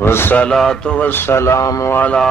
والصلاة والسلام على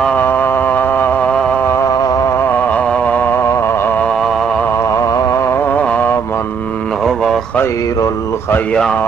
من هو خير الخيائر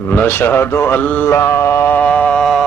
نشهد أن لا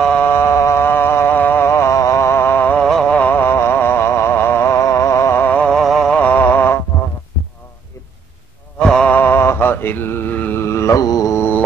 إلا الله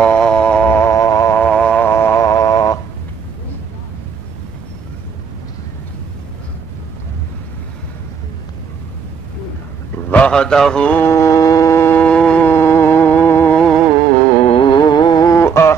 وحده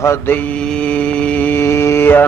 أحديا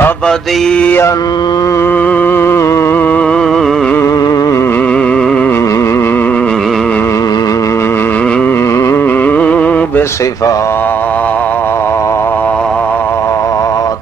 أبديا بصفات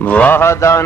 وحدا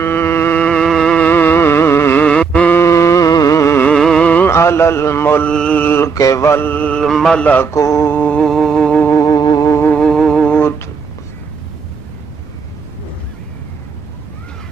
على الملك والملكوت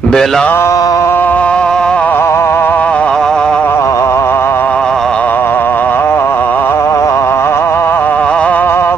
بلا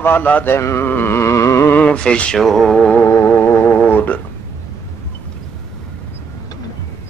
ولد في الشهود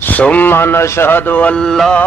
ثم نشهد أن لا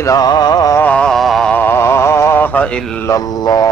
إله إلا الله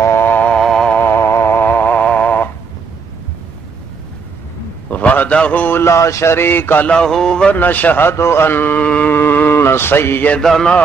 وحده لا شريك له ونشهد أن سيدنا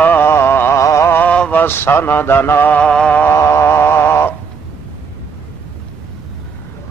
وسندنا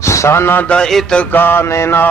سند اتقاننا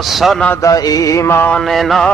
سند ایماننا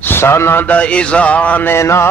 سند اذعاننا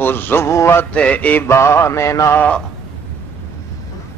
عزوت اباننا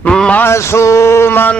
معصوما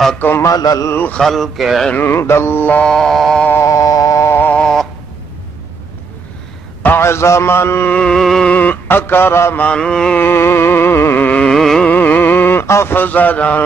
أكمل الخلق عند الله أعظما أكرما أفضلا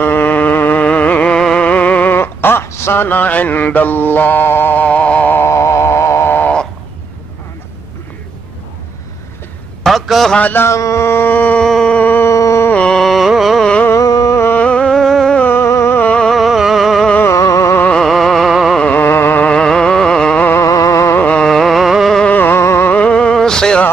أحسن عند الله أكهلا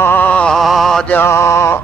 سراجا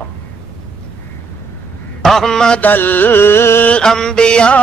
أحمد الأنبياء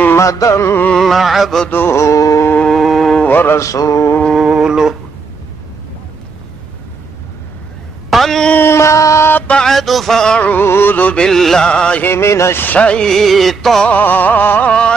محمدا عبده ورسوله أما بعد فأعوذ بالله من الشيطان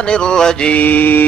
الرجيم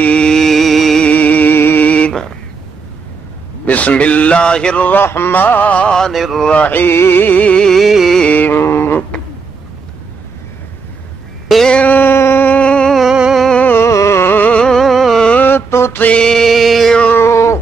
بسم الله الرحمن الرحيم إن تطيعوا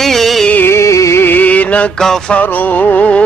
الذين كفروا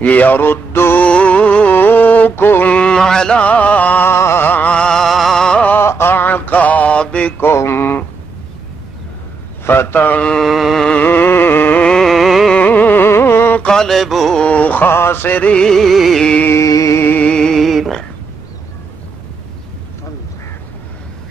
يردوكم على أعقابكم فتنقلبوا تنقلبوا خاسرين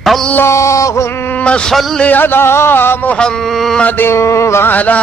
اللهم صل على محمد وعلى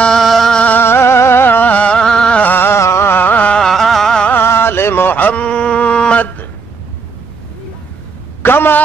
آل محمد كما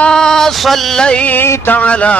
صليت على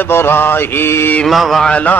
إبراهيم وعلى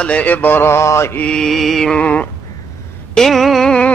آل إبراهيم إنك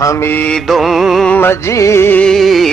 حميد مجيد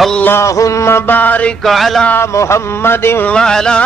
اللهم بارك على محمد وعلى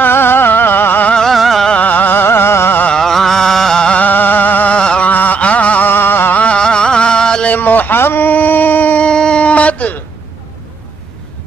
آل محمد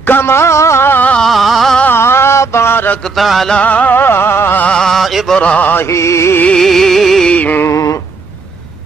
كما باركت على إبراهيم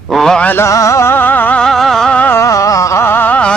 وعلى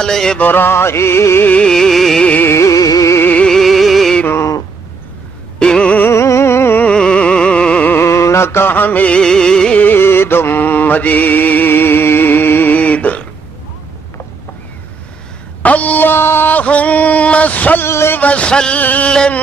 آل إبراهيم إنك حميد مجيد اللهم صل وسلم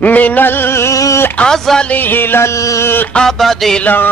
من الأزل إلى الأبد لا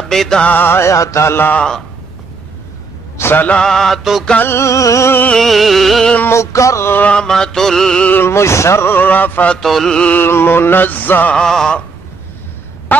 بداية لا صلاتك المكرمة المشرفة المنزهة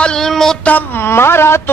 المتمرة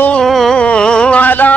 على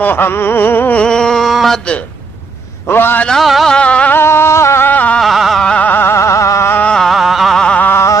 محمد وعلى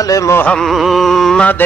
آل محمد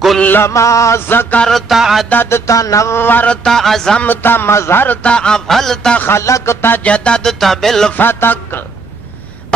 كلما ذكرت عددت نورت عزمت مظهرت أفلت خلقت جددت بالفتك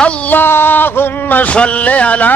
اللهم صل على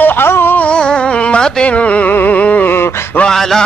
محمد وعلى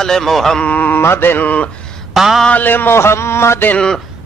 آل محمد آل محمد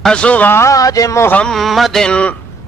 أزواج محمد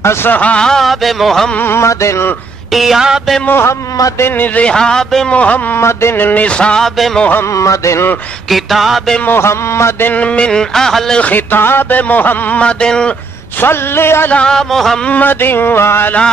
أصحاب محمد إياب محمد رحاب محمد نصاب محمد كتاب محمد من أهل خطاب محمد صل على محمد وعلى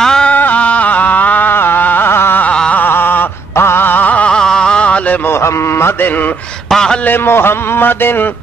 آل محمد أهل محمد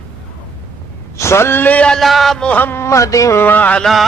صل على محمد وعلى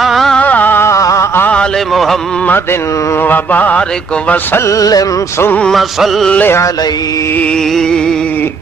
آل محمد وبارك وسلم ثم صل عليه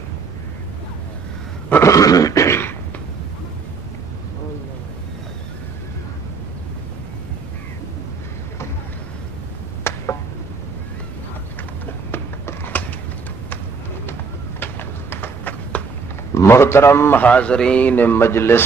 محترم حاضرین مجلس،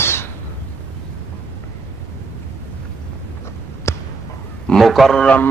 مکرم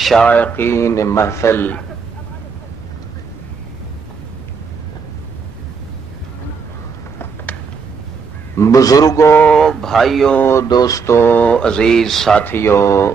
شائقین محفل، بزرگوں، بھائیوں، دوستوں، عزیز ساتھیوں،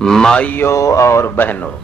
مائیوں اور بہنوں،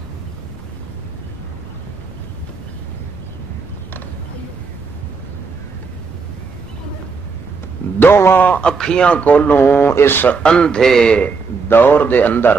دوواں اکھیاں کولوں اس اندھے دور دے اندر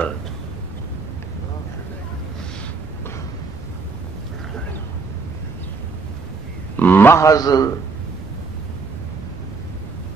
محض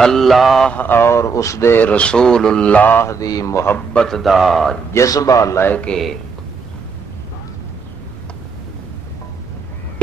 اللہ اور اس دے رسول اللہ دی محبت دا جذبہ لے کے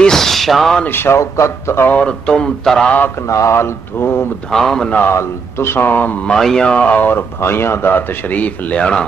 اس شان شوکت اور تم تراک نال دھوم دھام نال تساں مائیاں اور بھائیاں دا تشریف لیانا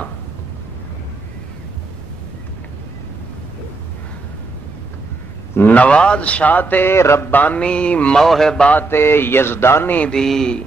نواز شاہ ربانی موہبات یزدانی دی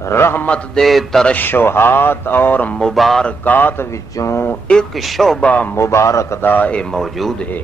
رحمت دے ترشحات اور مبارکات وچوں ایک شعبہ مبارک دا اے موجود ہے۔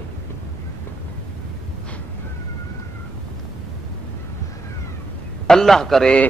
اللہ کرے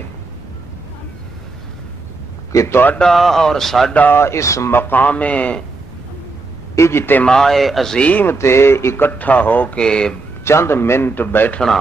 کہ تہاڈا اور ساڈا اس مقام اجتماع عظیم تے اکٹھا ہو کے چند منٹ بیٹھنا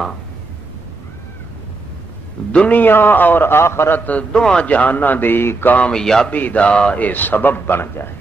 دنیا اور آخرت دونوں جہاناں دی کامیابی دا اے سبب بن جائے۔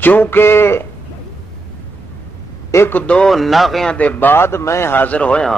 چونکہ ایک دو ناغیاں دے بعد میں حاضر ہویا،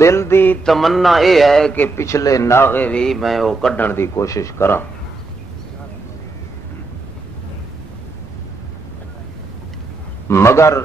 دل دی تمنا یہ ہے کہ پچھلے ناغے بھی میں وہ کڈن دی کوشش کراں۔ مگر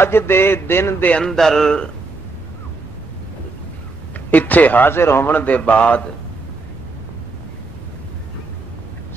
اج دے دن دے اندر اتھے حاضر ہون دے بعد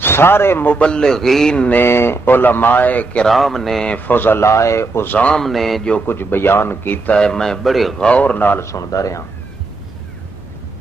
سارے مبلغین نے، علماء کرام نے، فضلاء عظام نے جو کچھ بیان کیتا ہے میں بڑے غور نال سندا رہا،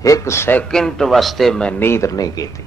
ایک سیکنڈ واسطے میں نیند نہیں کیتی۔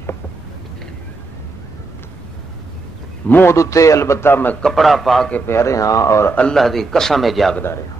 منہ دتے البتہ میں کپڑا پا کے پیا رہا اور اللہ دی قسم جاگدا رہا،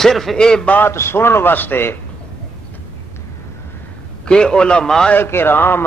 صرف یہ بات سنن واسطے کہ علماء کرام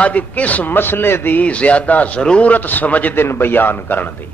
اج کس مسئلے دی زیادہ ضرورت سمجھ دن بیان کرن دی۔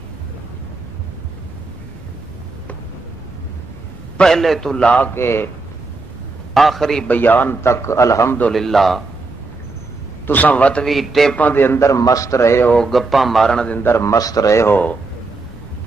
پہلے تو لا کے آخری بیان تک الحمدللہ تساں وطوی ٹیپاں دے اندر مست رہے ہو، گپاں مارن دے اندر مست رہے ہو،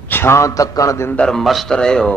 چھان تکن دے اندر مست رہے ہو۔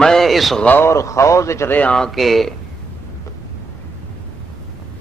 میں اس غور خوض وچ رہا کہ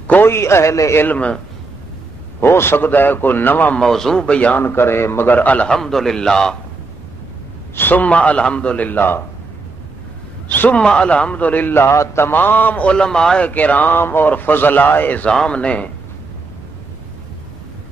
کوئی اہل علم ہو سکتا ہے کوئی نواں موضوع بیان کرے، مگر الحمدللہ ثم الحمدللہ ثم الحمدللہ تمام علماء کرام اور فضلاء اعظام نے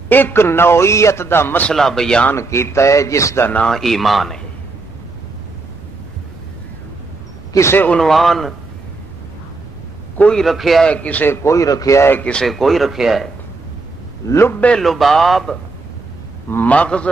ایک نوعیت دا مسئلہ بیان کیتا ہے جس دا نام ایمان ہے۔ کسے عنوان کوئی رکھیا ہے، کسے کوئی رکھیا ہے، کسے کوئی رکھیا ہے، لب لباب، مغز،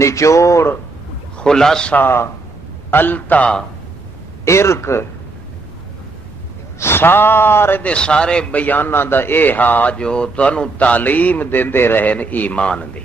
نچوڑ، خلاصہ، التا، ارک، سارے دے سارے بیاناں دا اے ہا جو تانوں تعلیم دیندے رہے ایمان دی۔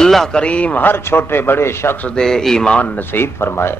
اللہ کریم ہر چھوٹے بڑے شخص دے ایمان نصیب فرمائے۔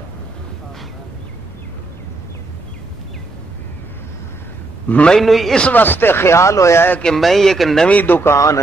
مینوں اس واسطے خیال ہویا ہے کہ میں ایک نویں دکان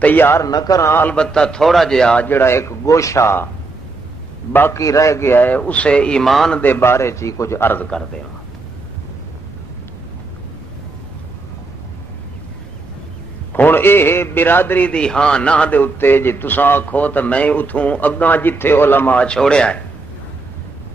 تیار نہ کراں، البتہ تھوڑا جہا جڑا ایک گوشہ باقی رہ گیا ہے اسے ایمان دے بارے چی کچھ عرض کر دیا۔ ہن اے برادری دی ہاں نہ دے اتے جی تساں آکھو تے میں اتھوں اگاں جتھے علماء چھوڑیا ہے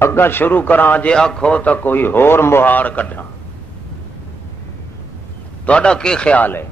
اگاں شروع کراں، جے آکھو تے کوئی ہور مہار کڈھاں۔ تہاڈا کی خیال ہے؟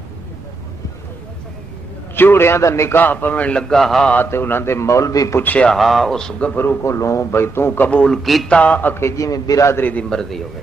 چوڑیاں دا نکاح پوین لگا ہا تے انہاں دے مولوی پوچھیا ہا اس گبھرو کولوں بھئی تو قبول کیتا؟ آکھے جی میں برادری دی مرضی ہوے۔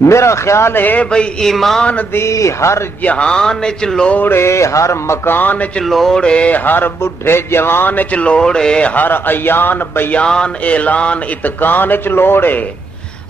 میرا خیال ہے بھئی ایمان دی ہر جہان وچ لوڑ ہے، ہر مکان وچ لوڑ ہے، ہر بڈھے جوان وچ لوڑ ہے، ہر عیان بیان اعلان اتقان وچ لوڑ ہے،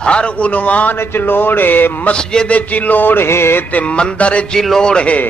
ہر عنوان وچ لوڑ ہے، مسجد وچ لوڑ ہے تے مندر وچ لوڑ ہے،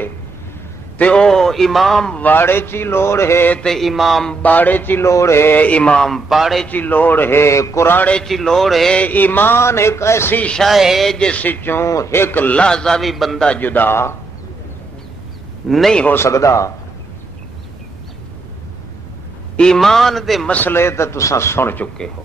تے او امام واڑے چی لوڑ ہے تے امام باڑے چی لوڑ ہے، امام پاڑے چی لوڑ ہے، قراڑے چی لوڑ ہے۔ ایمان ایک ایسی شے ہے جس چوں ایک لحظہ بھی بندہ جدا نہیں ہو سکتا۔ ایمان دے مسئلے تے تساں سن چکے ہو۔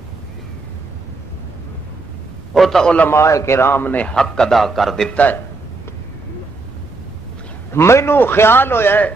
وہ تو علماء کرام نے حق ادا کر دیتا ہے۔ مینو خیال ہویا ہے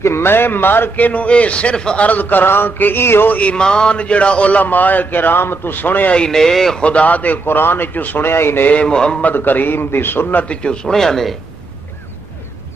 کہ میں مار کے نو اے صرف عرض کراں کہ ایہو ایمان جڑا علماء کرام تو سنیا ہی نے، خدا دے قرآن چو سنیا ہی نے، محمد کریم دی سنت چو سنیا نے،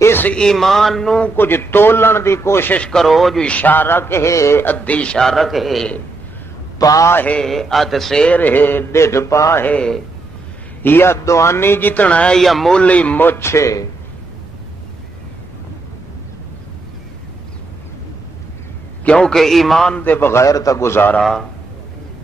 اس ایمان نو کچھ تولن دی کوشش کرو جو شارک ہے، ادھی شارک ہے، پا ہے، ادھ سیر ہے، ڈیڑھ پا ہے، یا دوانی جتنا ہے یا مولی مچھ ہے۔ کیونکہ ایمان دے بغیر تا گزارا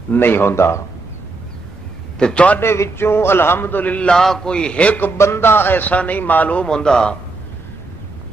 نہیں ہوندا۔ تے تواڈے وچوں الحمدللہ کوئی ایک بندہ ایسا نہیں معلوم ہوندا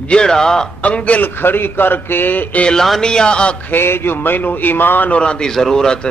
جیڑا انگل کھڑی کر کے اعلانیہ آکھے جو مینوں ایمان اوراں دی ضرورت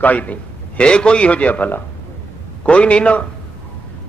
کوئی نہیں ہے۔ کوئی ہو جائے بھلا کوئی نہیں نا؟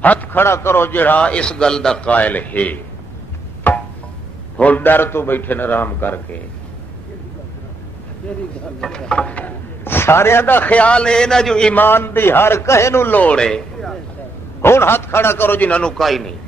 ہاتھ کھڑا کرو جیڑا اس گل دا قائل ہے۔ ہن ڈر تو بیٹھے ن آرام کر کے، سارے دا خیال ہے نا جو ایمان دی ہر کہے نو لوڑ ہے۔ ہن ہاتھ کھڑا کرو جنہاں نو کوئی نہیں۔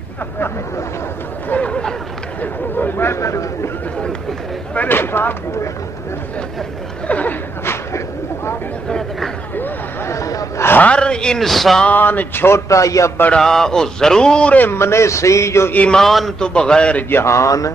ہر انسان چھوٹا یا بڑا وہ ضرور منیسی جو ایمان تو بغیر جہان،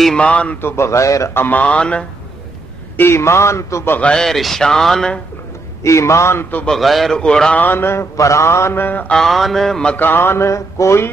ایمان تو بغیر امان، ایمان تو بغیر شان، ایمان تو بغیر اڑان پران آن مکان کوئی،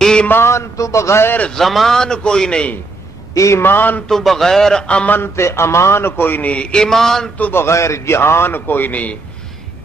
ایمان تو بغیر زمان کوئی نہیں، ایمان تو بغیر امن تے امان کوئی نہیں، ایمان تو بغیر جہان کوئی نہیں۔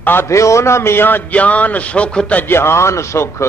آدھے ہونا میاں جان سکھ تا جہان سکھ،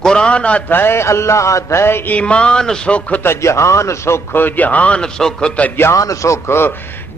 قرآن آتا ہے، اللہ آتا ہے ایمان سکھ تا جہان سکھ، جہان سکھ تا جان سکھ۔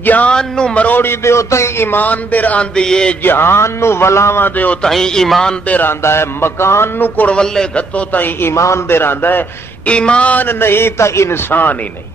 جان نو مروڑی دیو تائیں ایمان دیر آندی ہے، جہان نو ولاواں دیو تائیں ایمان دیر آندا ہے، مکان نو کڑولے گھتو تائیں ایمان دیر آندا ہے۔ ایمان نہیں تا انسان ہی نہیں۔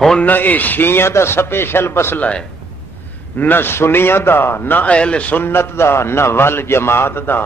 ہن نہ اے شیعہ دا سپیشل مسئلہ ہے، نہ سنیہ دا، نہ اہل سنت دا، نہ ول جماعت دا،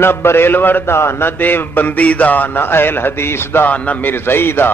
نہ بریلوڑ دا، نہ دیوبندی دا، نہ اہل حدیث دا، نہ مرزائی دا۔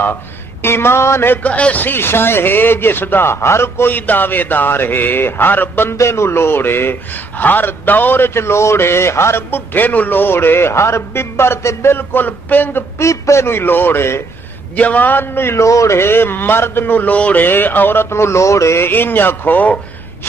ایمان ایک ایسی شے ہے جس دا ہر کوئی دعوے دار ہے، ہر بندے نو لوڑ ہے، ہر دور چ لوڑ ہے، ہر بڈھے نو لوڑ ہے، ہر ببر تے بالکل پنگ پیپے نو لوڑ ہے، جوان نو لوڑ ہے، مرد نو لوڑ ہے، عورت نو لوڑ ہے۔ ان آکھو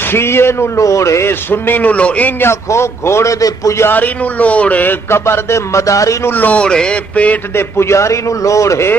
شیعے نو لوڑ ہے، سنی نو لوڑ، ان آکھو گھوڑے دے پجاری نو لوڑ ہے، قبر دے مداری نو لوڑ ہے، پیٹ دے پجاری نو لوڑ ہے۔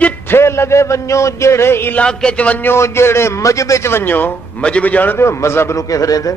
جتھے لگے ونجو، جیڑے علاقے چ ونجو، جیڑے مذہب چ ونجو، مذہب جاندے ہو مذہب نو کس رہندے،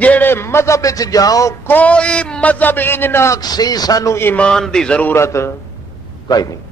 جیڑے مذہب چ جاؤ، کوئی مذہب انج نہ آکسی سانو ایمان دی ضرورت کوئی نہیں۔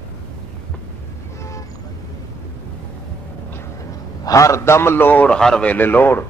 ہر دم لوڑ، ہر ویلے لوڑ۔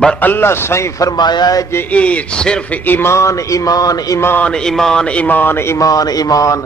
پر اللہ سائیں فرمایا ہے جے اے صرف ایمان ایمان ایمان ایمان ایمان ایمان ایمان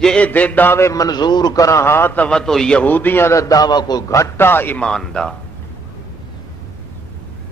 جے اے دے دعوے منظور کراں ہاں تا تو یہودیاں دا دعوی کوئی گھٹا ایمان دا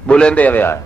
بولندے ہویا ہے۔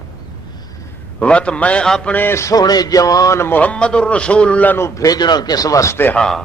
وت میں اپنے سونے جوان محمد الرسول اللہ نو بھیجنا کس واسطے ہاں؟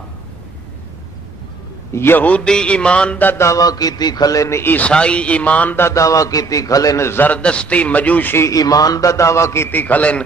یہودی ایمان دا دعویٰ کیتی کھلن، عیسائی ایمان دا دعویٰ کیتی کھلن، زردشتی مجوسی ایمان دا دعویٰ کیتی کھلن،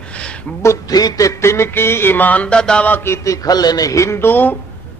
بدھی تے تنکی ایمان دا دعویٰ کیتی کھلن، ہندو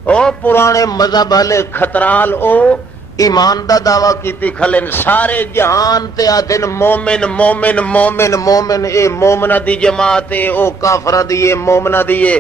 او پرانے مذہب والے کھترال او ایمان دا دعویٰ کیتی کھلن۔ سارے جہان تے آدن مومن مومن مومن مومن، اے مومنہ دی جماعت ہے، او کافرہ دی ہے، مومنہ دی ہے،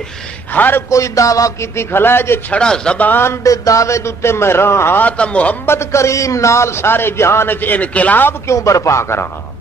ہر کوئی دعویٰ کیتی کھلا ہے۔ جے چھڑا زبان دے دعوے دوتے میں رہا تا محمد کریم نال سارے جہان چ انقلاب کیوں برپا کر رہا؟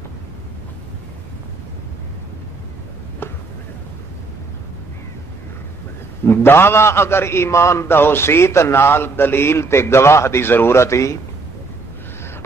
دعویٰ اگر ایمان دا ہو سی تے نال دلیل تے گواہ دی ضرورت ہی۔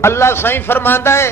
اللہ سائیں فرماندا ہے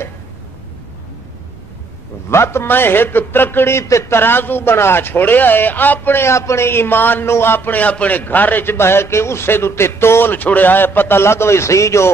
وت میں ایک ترکڑی تے ترازو بنا چھوڑیا ہے اپنے اپنے ایمان نو اپنے اپنے گھر چ بہ کے اسے دے تول چھوڑیا ہے. پتہ لگ وئی سی جو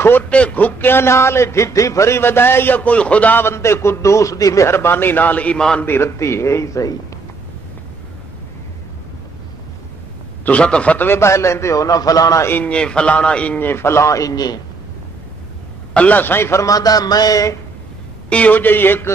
کھوٹے گھکیاں نال ڈھڈی بھری ودائے یا کوئی خدا بندے قدوس دی مہربانی نال ایمان دی رتی ہے ہی صحیح. تساں تو فتوی بہ لیندے ہو نا فلانا انجے فلانا انجے فلاں انجے. اللہ سائیں فرماندا میں ایہو جئی ایک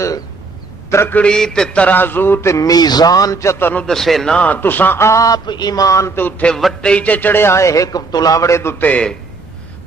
ترکڑی تے ترازو تے میزان چ تانوں دسے نا تساں آپ ایمان تے اوتھے وٹے چ چڑھے آئے ایک تلاوڑے دتے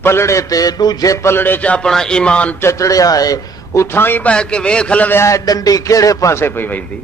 پلڑے تے دوجے پلڑے چ اپنا ایمان چ چڑھیا ہے اتھائی بہ کے ویکھ لویا ہے ڈنڈی کیڑے پاسے پئی ویندی.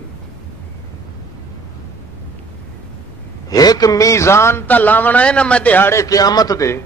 ایک میزان تا لاونا ہے نا میں دہاڑے قیامت دے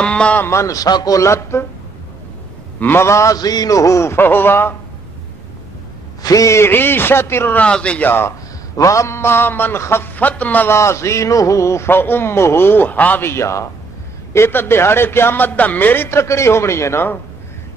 اما من ثقلت موازینہ فہو فی عیشۃ راضیہ واما من خفت موازینہ فامہ ہاویہ. یہ تو دہاڑے قیامت دا میری ترکڑی ہونی ہے نا.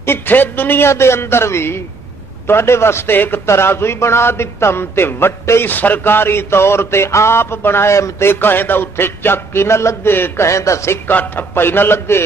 اتھے دنیا دے اندر بھی تواڈے واسطے ایک ترازو ہی بنا دتم تے وٹے ہی سرکاری طور تے آپ بنائے تے کہیں دا اتھے چک ہی نہ لگے کہیں دا سکہ ٹھپا ہی نہ لگے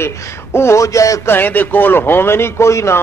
او ہو جائے کہیں دے کول ہووے نہیں کوئی نہ.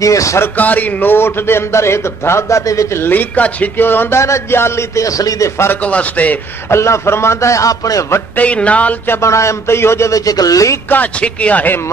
جویں سرکاری نوٹ دے اندر ایک دھاگا دے وچ لیکا چھکے ہوئے ہوندا ہے نا جعلی تے اصلی دے فرق واسطے. اللہ فرماندا ہے اپنے وٹے ہی نال چ بنائے تے ہو جائے وچ ایک لیکا چھکیا ہم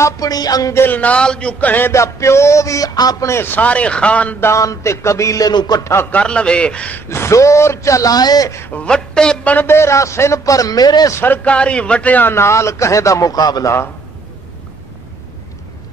اپنی انگل نال جو کہیں دا پیو بھی اپنے سارے خاندان تے قبیلے نو کٹھا کر لوے زور چلائے وٹے بندے راسن پر میرے سرکاری وٹیاں نال کہیں دا مقابلہ.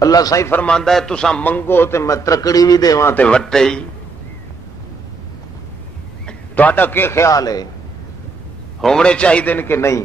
اللہ سائیں فرماندا ہے تساں منگو تے میں ترکڑی بھی دیواں تے وٹے ہی. تہاڈا کی خیال ہے ہونے چاہیے کہ نہیں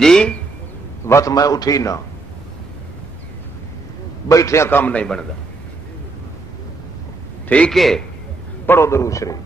جی؟ وت میں اٹھی نہ بیٹھیا کام نہیں بنتا. ٹھیک ہے پڑھو درود شریف.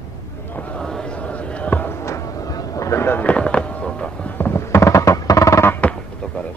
ڈنڈا دیا تو کرے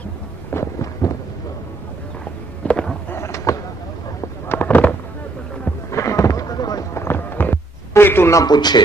کوئی تو نہ پوچھے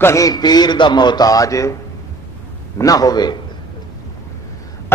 کہیں پیر دا محتاج نہ ہوئے.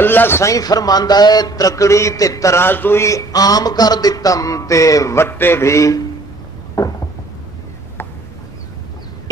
اللہ سائیں فرماندا ہے ترکڑی تے ترازوئی عام کر دتم تے وٹے بھی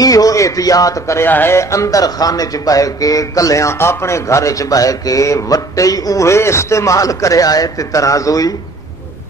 ایہو احتیاط کریا ہے اندر خانے چ بہ کے کلیاں اپنے گھر چ بہ کے وٹے ہی اوہے استعمال کریا ہے تے ترازوئی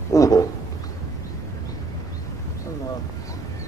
اوہو.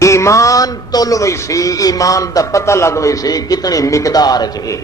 ایمان تول وئی سی ایمان دا پتہ لگ وئی سی کتنی مقدار چ ہے.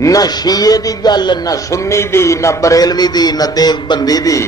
نہ شیعے دی گل نہ سنی دی نہ بریلوی دی نہ دیوبندی دی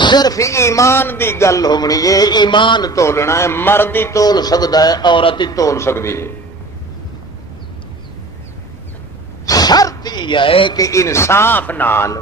صرف ایمان دی گل ہونی ہے. ایمان تولنا ہے مرد ہی تول سکتا ہے عورت ہی تول سکتی ہے. شرط یہ ہے کہ انصاف نال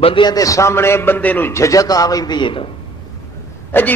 بندیاں دے سامنے بندے نو جھجک آ ویندی ہے. جی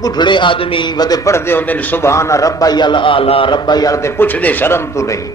بڑھڑے آدمی ودے پڑھتے ہوتے ہیں سبحان ربی الاعلی ربی تے پوچھتے شرم تو نہیں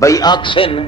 بھائی آکسن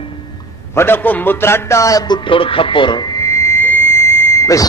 وڈا کو متراڈا ہے بڈھڑ کھپر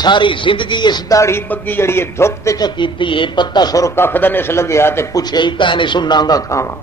ساری زندگی اس داڑھی بگی جڑی ہے دھوپ تے چکیتی ہے پتا سر کھ دنس لگیا تے پوچھے ہی کہنے سننا گا کھاواں.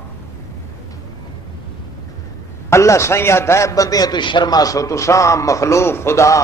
اللہ سائیں آتا ہے بندے تو شرما سو تو سام مخلوق خدا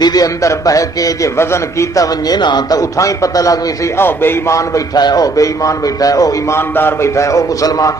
دے اندر بہ کے جے وزن کیتا ونجے نا تو اتھائی پتہ لگ گئی سی او بے ایمان بیٹھا ہے او بے ایمان بیٹھا ہے او ایماندار بیٹھا ہے او مسلمان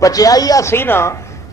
پچیائی سی نا.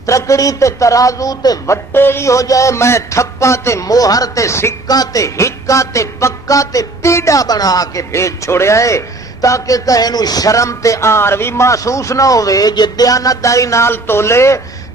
ترکڑی تے ترازو تے وٹے ہی ہو جائے میں تھپا تے موہر تے سکہ تے ہکا تے پکا تے پیڈا بنا کے بھیج چھوڑیا ہے تاکہ کہیں نو شرم تے آر بھی محسوس نہ ہوئے. جے دیانتداری نال تولے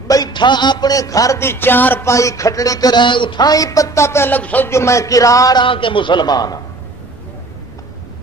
بیٹھا اپنے گھر دی چار پائی کھٹڑی تے رہے اتھائی پتہ پہ لگ سو جو میں کرار ہاں کہ مسلمان ہاں.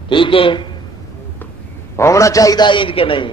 ٹھیک ہے ہونا چاہیے انج کے نہیں.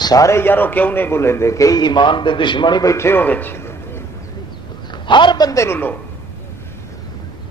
سارے یارو کیوں نہیں بولیں دے کئی ایمان دے دشمن ہی بیٹھے ہو وچ ہر بندے نو لو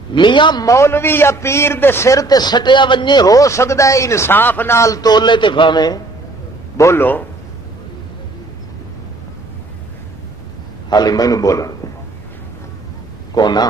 میاں مولوی یا پیر دے سر تے سٹیا ونجے ہو سکتا ہے انصاف نال تولے تے کھاویں. بولو حالی مینوں بولن کونا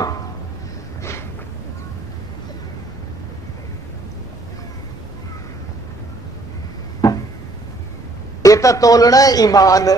یہ تو تولنا ایمان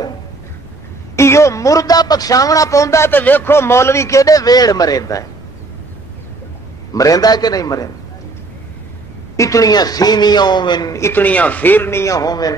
ایو مردہ بخشاونا پوندا تے ویکھو مولوی کیڑے ویڑ مریندا ہے مریندا ہے کہ نہیں مریندا اتنیاں سیویاں ہوون اتنیاں پھیرنیاں ہوون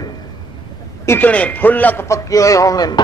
اتنے پھلک پکے ہوئے ہوون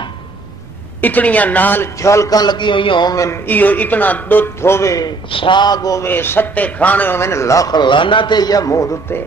اتنیاں نال جھلکاں لگی ہوئی ہوون ایو اتنا دودھ ہوے ساگ ہوے ستے کھانے ہوون لاکھ لعنت یا منہ تے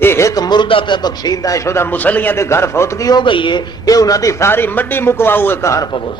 یہ ایک مردہ پہ بخشیندا ہے شودا مسلیاں دے گھر فوتگی ہو گئی ہے یہ انہاں دی ساری مڈی مکواؤ ہے کار پوس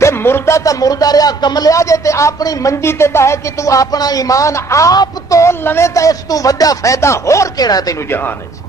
تے مردہ تا مردہ رہا کملیا جے تے اپنی منجی تے بہ کہ تو اپنا ایمان آپ تو لنے تے اس تو وڈا فائدہ ہور کیڑا ہے تینوں جہان وچ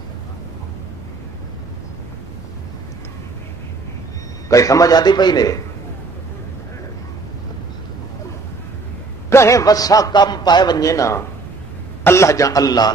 کئی سمجھ آتی پئی نے کہیں وسا کم پائے ونجے نا اللہ جا اللہ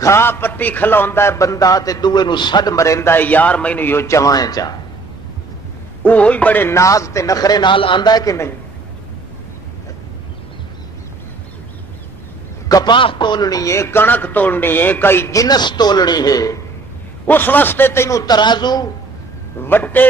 گھا پٹی کھلاوندا ہے بندہ تے دوے نو سڈ مریندا ہے یار مینوں یو چوائیں چا وہی بڑے ناز تے نخرے نال آندا ہے کہ نہیں کپاہ تولنی ہے کنک تولنی ہے کئی جنس تولنی ہے اس واسطے تینوں ترازو وٹے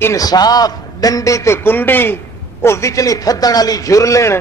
انصاف ڈنڈی تے کنڈی وہ وچلی تھدن والی جھرلن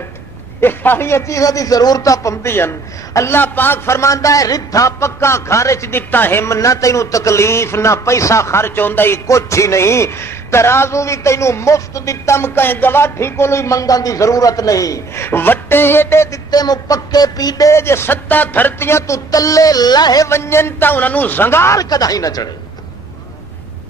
یہ ساری چیزاں دی ضرورت پوندی ہیں اللہ پاک فرماندا ہے رتھا پکا گھر وچ دتا ہم نہ تینوں تکلیف نہ پیسہ خرچ ہوندا ہی کچھ ہی نہیں ترازو بھی تینوں مفت دتم کہیں گواٹھی کولوں منگن دی ضرورت نہیں وٹے ایڈے دتے مو پکے پیڈے جے ستا دھرتیاں تو تلے لاہے ونجن تا انہاں نوں زنگار کدائی نہ چڑھے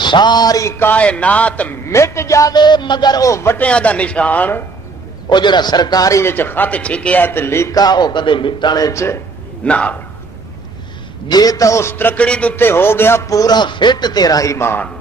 ساری کائنات مٹ جاوے مگر او وٹیاں دا نشان او جڑا سرکاری وچ خط چھکیا تے لیکا او کدے مٹانے چ نہ آوے جے تا اس ترکڑی دتے ہو گیا پورا فٹ تیرا ایمان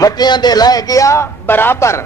وٹیاں دے لائے گیا برابر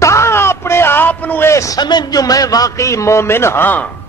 تا اپنے آپ نو اے سمجھ جو میں واقعی مومن ہاں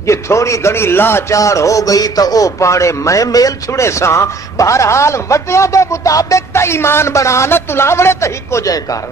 یہ تھوڑی گھڑی لاچار ہو گئی تو او پاڑے میں میل چھڑے سا بہرحال وٹیاں دے مطابق تا ایمان بنا نہ تلاوڑے تا ہی کو جائے کر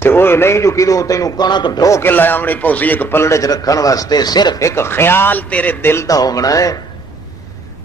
تے اوے نہیں جو کدوں تینوں کنک ڈھو کے لے آونی پوسی ایک پلڑے چ رکھن واسطے صرف ایک خیال تیرے دل دا ہونا ہے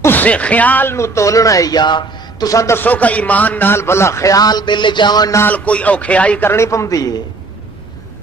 اسے خیال نو تولنا ہے یا تساں دسو کا ایمان نال بھلا خیال دل چاون نال کوئی اوکھیائی کرنی پوندی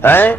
ہے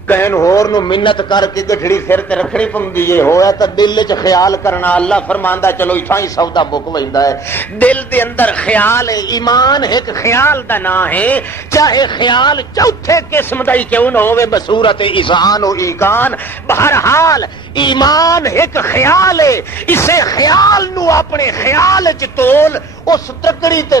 کہیں ہور نو منت کر کے گٹھڑی سر تے رکھنی پوندی ہے ہویا تے دل وچ خیال کرنا اللہ فرماندا چلو ایتھاں ہی سودا مک ویندا ہے دل دے اندر خیال ہے ایمان ایک خیال دا نام ہے چاہے خیال چوتھے قسم دا ہی کیوں نہ ہوے بصورت اذعان و ایقان بہرحال ایمان ایک خیال ہے اسے خیال نو اپنے خیال وچ تول اس تکڑی تے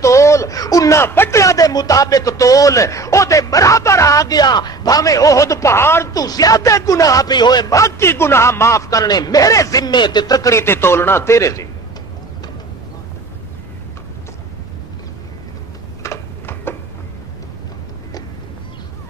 تول انہاں بٹیاں دے مطابق تول او دے برابر آ گیا بھاویں احد پہاڑ تو زیادہ گناہ بھی ہوئے باقی گناہ معاف کرنے میرے ذمے تے تکڑی تے تولنا تیرے ذمے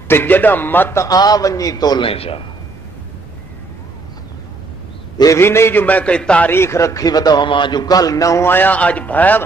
تے جڑا مت آ ونجی تولنے چاہ یہ بھی نہیں جو میں کئی تاریخ رکھی ودا ہوا جو کل نہ آیا آج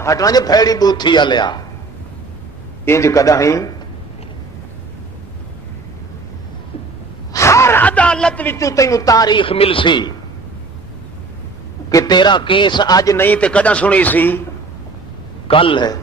ہٹوا جو پھیڑی بوتھی لیا انج کدا ہی ہر عدالت وچوں تینوں تاریخ مل سی کہ تیرا کیس اج نہیں تے کدا سنی سی کل ہے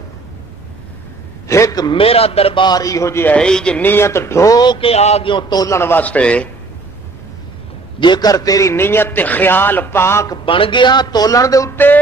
ایک میرا دربار یہ جی ہے جی نیت ڈھو کے آ گیوں تولن واسطے جے کر تیری نیت تے خیال پاک بن گیا تولن دے اتے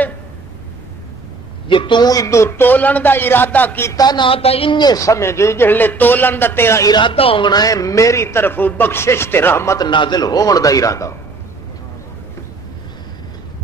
جے تو ادو تولن دا ارادہ کیتا نہ تا انجے سمجھ جہلے تولن دا تیرا ارادہ ہونا ہے میری طرف بخشش تے رحمت نازل ہون دا ارادہ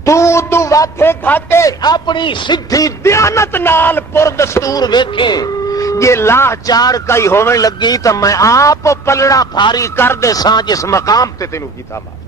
تو واٹھے کھاٹے اپنی سدھی دیانت نال پر دستور ویکھیں یہ لاہ چار کئی ہونے لگی تو میں آپ پلڑا بھاری کر دے ساں جس مقام تے تینوں کیتا بات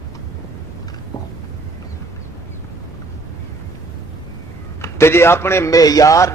تے جے اپنے معیار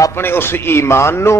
اپنے اس ایمان نو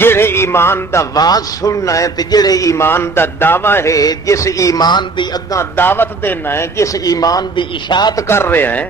جڑے ایمان دا واز سننا ہے تے جڑے ایمان دا دعویٰ ہے، جس ایمان دی اگاں دعوت دینا ہے، جس ایمان دی اشاعت کر رہے ہیں،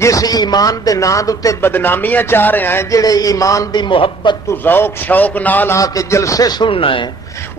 جس ایمان دے نام تے بدنامیاں چاہ رہے ہیں، جڑے ایمان دی محبت تو ذوق شوق نال آ کے جلسے سننا ہے،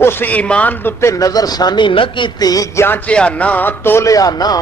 اس ایمان تے نظر ثانی نہ کیتی، جانچیا نہ، تولیا نہ،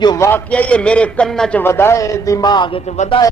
جو واقعہ یہ میرے کنا چ ودائے، دماغ چ ودائے،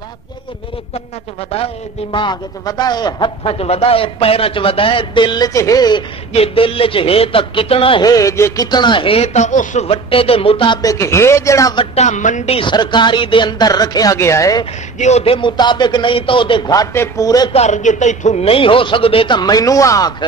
واقعہ یہ میرے کنا چ ودائے، دماغ چ ودائے، ہاتھ چ ودائے، پیراں چ ودائے، دل چ ہے، جے دل چ ہے تا کتنا ہے، جے کتنا ہے تا اس وٹے دے مطابق ہے، جڑا وٹا منڈی سرکاری دے اندر رکھیا گیا ہے، جے او دے مطابق نہیں تا او دے گھاٹے پورے کر، جے تیتھوں نہیں ہو سکدے تا مینوں آکھ،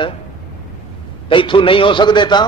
تیتھوں نہیں ہو سکدے تا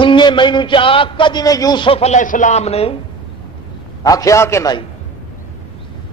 انہیں مینوں چ آکھ، جویں یوسف علیہ السلام نے آکھیا کہ نہیں،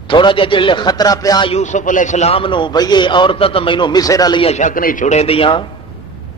تھوڑا جا جلے خطرہ پیا یوسف علیہ السلام نو بھئی یہ عورتاں تو مینوں مصر والیاں شک نہیں چھڑے دیاں،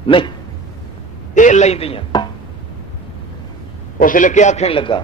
نہیں یہ لئی دیاں، اس لیے کیا آکھن لگا،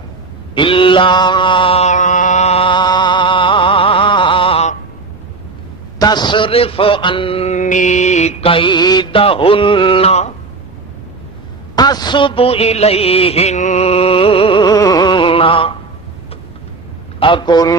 الا تصرف انی کیدہن اصب الیہن اکن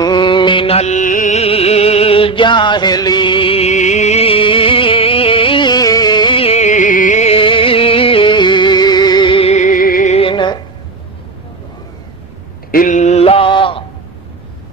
من الجاہلین،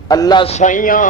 اللہ سائیاں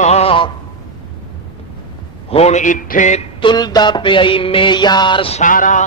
ہن اتھے تلدا پیائی معیار سارا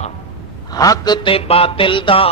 حق تے باطل دا،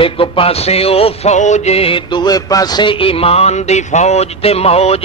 ایک پاسے او فوج، دوے پاسے ایمان دی فوج تے موج،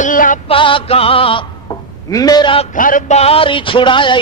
اللہ پاکا میرا گھر بار ہی چھڑایا،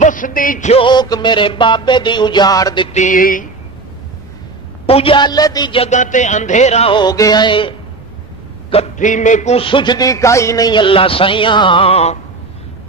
وسدی چوک میرے بابے دی اجاڑ دتی، اجالے دی جگہ تے اندھیرا ہو گیا ہے، کتھی میں کو سجدی کائی نہیں، اللہ سائیاں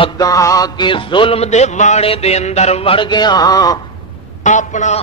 اگاں آ کے ظلم دے واڑے دے اندر وڑ گیا، اپنا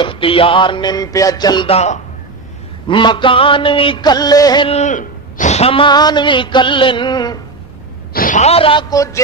اختیار نم پیا چلدا، مکان بھی کلے ہن، سامان بھی کلن، سارا کچھ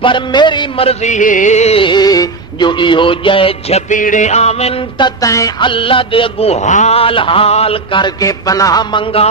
پر میری مرضی ہے، جو ایہو جائے جھپیڑے آمن تتائیں اللہ دے اگوں حال حال کر کے پناہ منگا،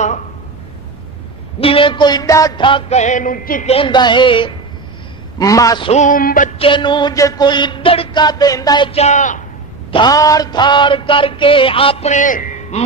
جویں کوئی ڈاٹھا کہے نو چکیندا ہے، معصوم بچے نو جے کوئی دڑکا دیندا ہے چاہ دھار دھار کر کے اپنے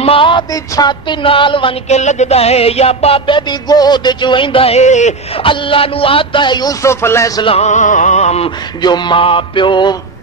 ماں دی چھاتی نال ون کے لگدا ہے، یا بابے دی گود چ ویندا ہے، اللہ نو آتا ہے یوسف علیہ السلام جو ماں پیو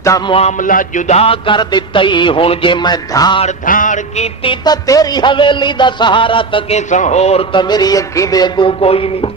دا معاملہ جدا کر دتا ہی، ہن جے میں دھاڑ دھاڑ کیتی تا تیری حویلی دا سہارا تکے سا، اور تا میری اکھی دے اگوں کوئی نہیں،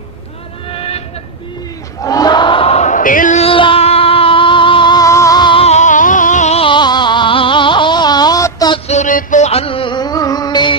تصرف عنی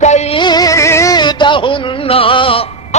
کیدہن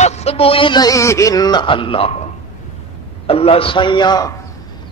اصب الیہن، اللہ سائیاں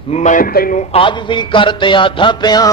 میں تینوں عاجزی کر دیا تھا پیا،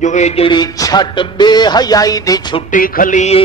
جو اے جڑی چھٹ بے حیائی دی چھٹی کھلیے،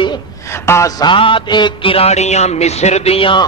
آزاد اے کراڑیاں مصر دیاں،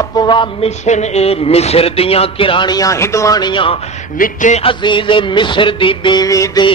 اپوا مشن اے مصر دیاں کرانیاں ہدوانیاں، وچے عزیز مصر دی بیوی دے،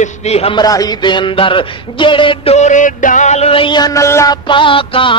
اس دی ہمراہی دے اندر جڑے ڈورے ڈال رہیاں اللہ پاکاں،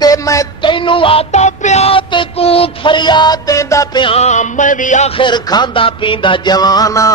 تے میں تینوں آتا پیا تے کو فریاد دیندا پیا، میں بھی آخر کھاندا پیندا جوانا،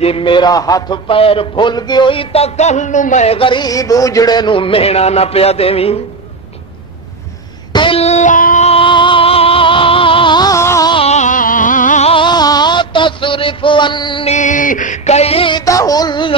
جے میرا ہاتھ پیر پھل گیا ہوئی تا کل نو میں غریب اجڑے نو مہنا نہ پیا دیویں، تصرف عنی کیدہن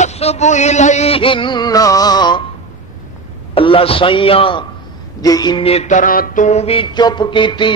اصب الیہن، اللہ سائیاں جے انی طرح تو بھی چپ کیتی،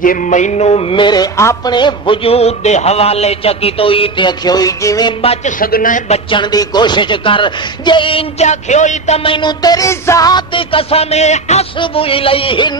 جے مینوں میرے اپنے وجود دے حوالے چکی توئی تے اکھیوئی جویں بچ سکنا ہے بچن دی کوشش کر، جے انچا کھیوئی تے مینوں تیری ذات دی قسم ہے، حسب الیہن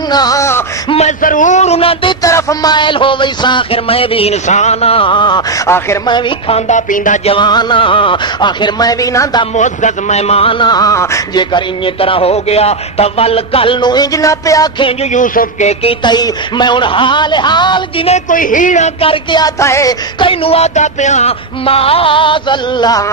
ضرور انہاں دی طرف مائل ہووی سا آخر میں بھی انسان ہاں آخر میں بھی کھاندا پیندا جوان ہاں آخر میں بھی انہاں دا معزز مہمان ہاں جے کر انہی طرح ہو گیا تو ول کل نو انج نہ پہ آکھیں جو یوسف کے کیتائی میں ان حال جنہیں کوئی ہیڑا کر کے آتا ہے کئی نو آتا پیا معاذ اللہ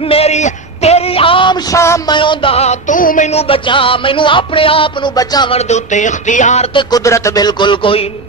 میری تیری عام شام میں ہوندا تو مینوں بچا مینوں اپنے آپ نو بچاون دے اوتے اختیار تے قدرت بالکل کوئی نہیں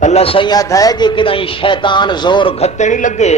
اللہ سیاد ہے جے کدیں شیطان زور گھتے نہیں لگے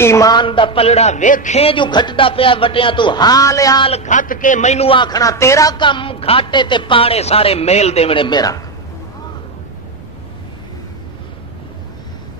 ایمان دا پلڑا ویکھیں جو گھٹدا پیا وٹیاں تو حال گھٹ کے مینوں آکھنا تیرا کم گھاٹے تے پاڑے سارے میل دیونے میرا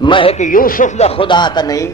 میں ایک یوسف دا خدا تا نہیں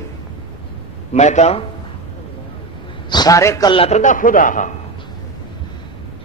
میں تا سارے کلتر دا خدا ہاں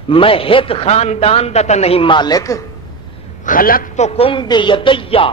میں ایک خاندان دا تا نہیں مالک خلقتکم بیدیا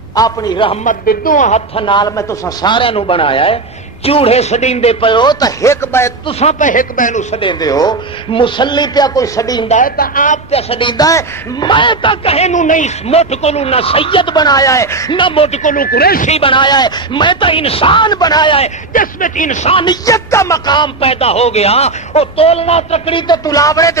اپنی رحمت دے دو ہاتھ نال میں تساں سارے نو بنایا ہے چوڑے سڈیندے پے ہو تا ایک بے تساں پہ ایک بے نو سڈیندے ہو مسلی پیا کوئی سڈیندا ہے تا آپ پیا سڈیندا ہے میں تا کہے نو نہیں مٹھ کولو نہ سید بنایا ہے نہ مٹھ کولو قریشی بنایا ہے میں تا انسان بنایا ہے جس میں انسانیت کا مقام پیدا ہو گیا او تولنا تکڑی تے تلاوڑے دے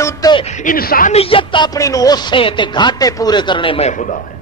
اوتے انسانیت اپنی نو اسے تے گھاٹے پورے کرنے میں خدا ہے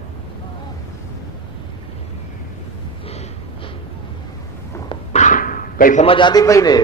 کئی سمجھ آتی پئی نے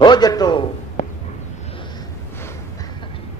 ہو جتو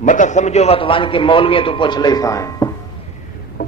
مطلب سمجھو وت ون کے مولویاں تو پوچھ لئی سائیں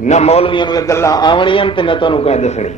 نہ مولویاں نو یہ گلاں آونیاں تے نہ تانوں کہیں دسنی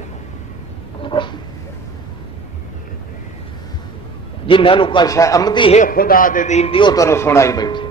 جنہاں نو کا شے عمدی ہے خدا دے دین دی او تانوں سنائی بیٹھے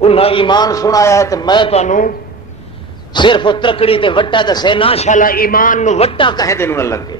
انہاں ایمان سنایا ہے تے میں تانوں صرف ترکڑی تے وٹا دسے نہ شالا ایمان نو وٹا کہیں دے نو نہ لگے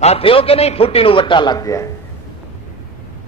آپ ہو کہ نہیں پھٹی نو وٹا لگ گیا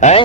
ہے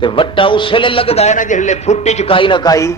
تے وٹا اس لیے لگتا ہے نا جسے پھٹی چکائی نہ کائی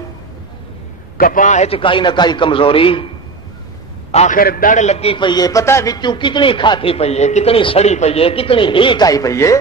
کپاہ چکائی نہ کائی کمزوری آخر دڑ لگی پئی ہے پتہ وچوں کتنی کھاتی پئی ہے کتنی سڑی پئی ہے کتنی ہیٹ آئی پئی ہے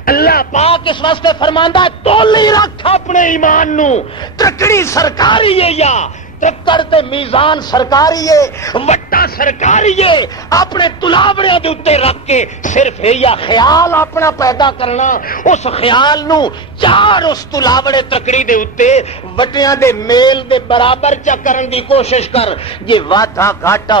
اللہ پاک اس واسطے فرماندا تولی رکھ اپنے ایمان نو تکڑی سرکاری ہے یا ٹکر تے میزان سرکاری ہے وٹا سرکاری ہے اپنے تلاوڑیاں دے اوتے رکھ کے صرف ہے یا خیال اپنا پیدا کرنا اس خیال نو چار اس تلاوڑے تکڑی دے اوتے وٹیاں دے میل دے برابر چا کرن دی کوشش کر جے واٹا گھاٹا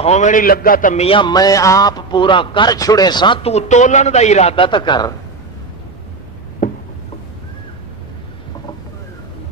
ہووے نہیں لگا تے میاں میں آپ پورا کر چھڑے سا تو تولن دا ارادہ تے کر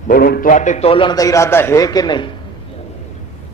بولن تواڈے تولن دا ارادہ ہے کہ نہیں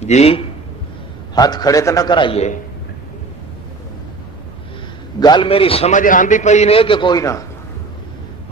جی ہاتھ کھڑے تو نہ کرائیے گل میری سمجھ آندی پئی نے کہ کوئی نہ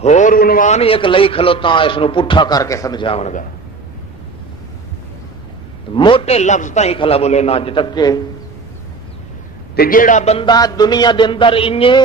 ہور عنوان ایک لئی کھلوتا اس نو پٹھا کر کے سمجھاون گا موٹے لفظ تاں ہی کھلا بولے نہ اج تک کے تے جیڑا بندہ دنیا دے اندر انجے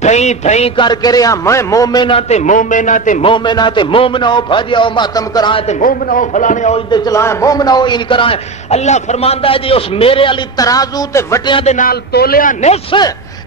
تھئی تھئی کر کے رہا میں مومنا تے مومنا تے مومنا تے مومنا ہو بھاجیا ہو ماتم کرائیں تے مومنا ہو فلانے ہو ادھر چلائیں مومنا ہو ان کرائیں اللہ فرماندا ہے جی اس میرے علی ترازو تے وٹیاں دے نال تولیا نس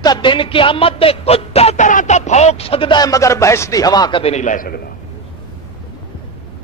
تا دن قیامت دے کتے طرح تا بھوک سکدا ہے مگر بحث دی ہوا کدے نہیں لے سکدا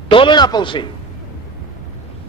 تولنا پوسی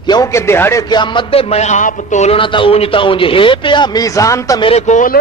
کیونکہ دہاڑے قیامت دے میں آپ تولنا تا اونج ہے پیا میزان تا میرے کول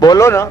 بولو نا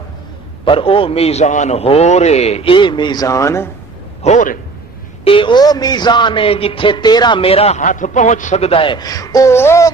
پر او میزان ہو رے اے میزان ہو رے اے او میزان ہے جتھے تیرا میرا ہاتھ پہنچ سکتا ہے او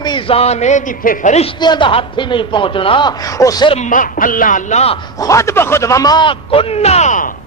میزان ہے جتھے فرشتیاں دا ہاتھ ہی نہیں پہنچنا او صرف اللہ اللہ خود بخود وما کننا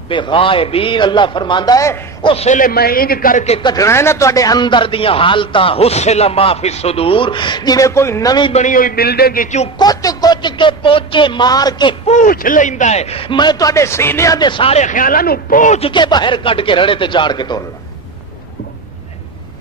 بغائبین اللہ فرماندا ہے اس لیے میں انج کر کے کٹنا ہے نا تواڈے اندر دیاں حالتاں حسل ما فی صدور جویں کوئی نویں بنی ہوئی بلڈنگ وچوں کچھ کچھ کے پوچے مار کے پوچھ لیندا ہے میں تواڈے سینیاں دے سارے خیالاں نو پوچھ کے باہر کڈ کے رڑے تے چاڑ کے تولنا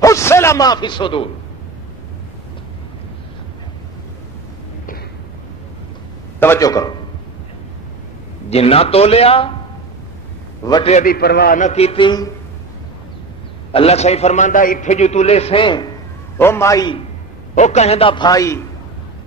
حسل ما فی صدور توجہ کرو جنہ تولیا وٹے دی پرواہ نہ کیتی اللہ صحیح فرماندا اتھے جو تولے سے او مائی او کہندا بھائی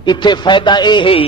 اتھے فائدہ اے ہے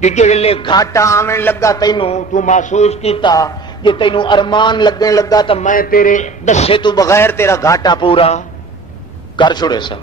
جو جڑے گھاٹا آویں لگا تینوں تو محسوس کیتا جی تینوں ارمان لگن لگا تو میں تیرے دسے تو بغیر تیرا گھاٹا پورا کر چھوڑے سا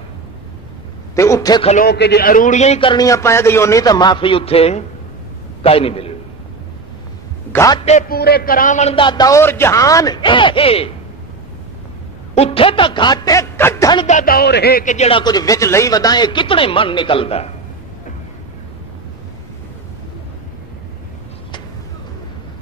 تے اٹھے کھلو کے جی اروڑیاں ہی کرنیاں پی گئی نہیں تو معافی اٹھے کئی نہیں ملی. گھاٹے پورے کراون دا دور جہان اے اٹھے تو گھاٹے کڈھن دا دور ہے کہ جڑا کچھ وچ لئی ودائے کتنے من نکلدا.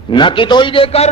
نہ کتوئی دے کر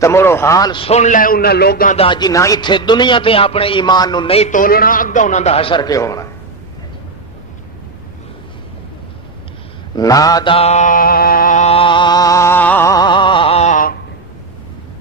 تمرو حال سن لے انہاں لوگاں دا جنہاں اتھے دنیا تے اپنے ایمان نو نہیں تولنا اگا انہاں دا حشر کے ہونا. نادا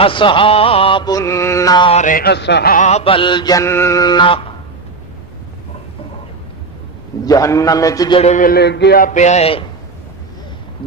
اصحاب النار اصحاب الجنہ جہنم وچ جڑے ویلے گیا پیا ہے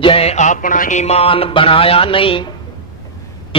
جے اپنا ایمان بنایا نہیں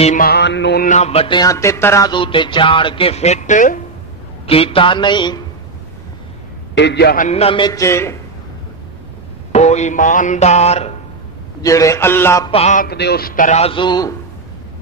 ایمان نو نہ وٹیاں تے ترازو تے چاڑ کے فٹ کیتا نہیں اے جہنم وچ او ایماندار جڑے اللہ پاک دے اس ترازو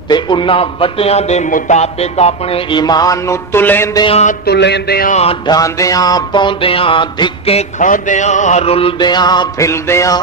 تے انہاں وٹیاں دے مطابق اپنے ایمان نو تلیندیاں ڈھاندیاں پوندیاں دھکے کھادیاں رلدیاں پھلدیاں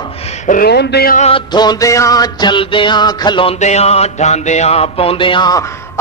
روندیاں دھوندیاں چلدیاں کھلوندیاں ڈھاندیاں پوندیاں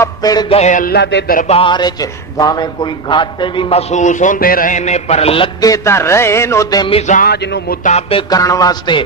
اپڑ گئے اللہ دے دربار وچ بھاویں کوئی گھاٹے بھی محسوس ہوندے رہے نے پر لگے تا رہے نو دے مزاج نو مطابق کرن واسطے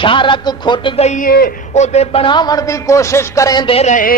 شارک کھٹ گئی ہے او دے بناون دی کوشش کریں دے رہے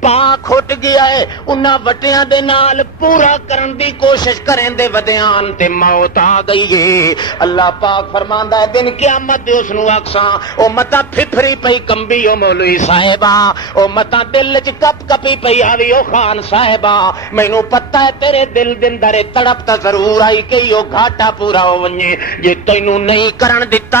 پا کھٹ گیا ہے انہاں وٹیاں دے نال پورا کرن دی کوشش کریں دے ودیان تے موت آ گئی ہے. اللہ پاک فرماندا ہے دن قیامت دے اس نو اکساں او متا پھپھری پئی کمبی او مولوی صاحبہ او متا دل وچ کپ کپی پئی آوی او خان صاحبہ مینوں پتہ ہے تیرے دل دے اندر تڑپ تا ضرور آئی کہ او گھاٹا پورا ہو ونجے جے تینوں نہیں کرن دتا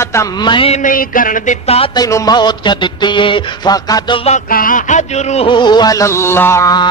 تا میں نہیں کرن دتا تینوں موت چا دتی ہے فقد وقع اجرہ علی اللہ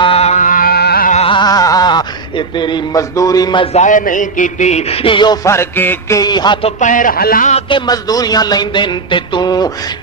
یہ تیری مزدوری میں ضائع نہیں کیتی یہ فرق ہے کہ ہاتھ پیر ہلا کے مزدوریاں لیندے تے تو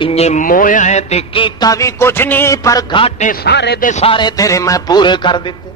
انجے مویا ہے تے کیتا بھی کچھ نہیں پر گھاٹے سارے دے سارے تیرے میں پورے کر دیتے.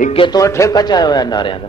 ہکے تو ٹھیکا چاہے ہوا نعرے کا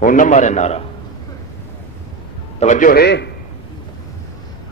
ہوں نہ مارے نعرہ توجہ ہے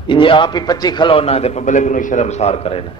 انجے آپ ہی 25 کھلونا دے پبلک نو شرمسار کرے نا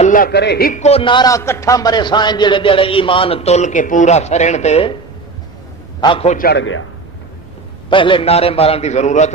اللہ کرے ہکو نعرہ کٹھا مرے سائیں جڑے جڑے ایمان تول کے پورا سرن تے آنکھوں چڑھ گیا. پہلے نعرے مارن دی ضرورت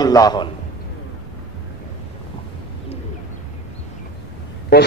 اللہ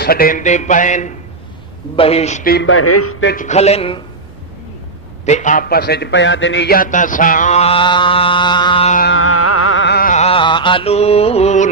سڈیندے پین بہشتی بہشت کھلن تے آپس پیا دنی یا تسالون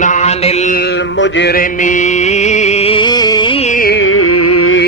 عن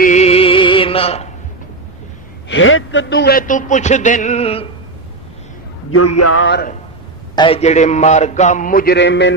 المجرمین ایک دوے تو پوچھ دن جو یار اے جڑے مارکا مجرمن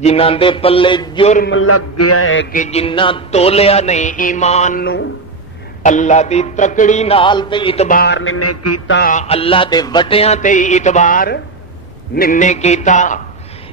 جنہاں دے پلے جرم لگ گیا ہے کہ جنہاں تولیا نہیں ایمان نو اللہ دی تکڑی نال تے اعتبار ننے کیتا اللہ دے وٹیاں تے اعتبار ننے کیتا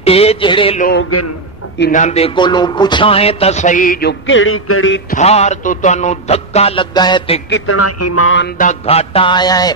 اے جڑے لوگ انہاں دے کولوں پوچھائیں تا صحیح جو کیڑی کیڑی تھار تو تانوں دھکا لگا ہے تے کتنا ایمان دا گھاٹا آیا ہے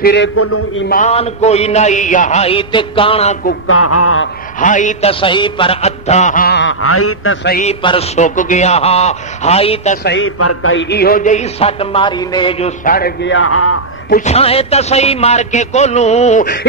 سرے کولوں ایمان کوئی نہیں ہائی تے کانا ککا ہاں ہائی تا صحیح پر ادھا ہاں ہائی تا صحیح پر سک گیا ہاں ہائی تا صحیح پر کئی ہو جئی سٹ ماری نے جو سڑ گیا ہاں پوچھائیں تا صحیح مار کے کولوں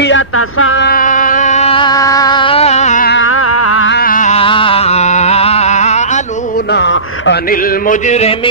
یا تسالون عن المجرمین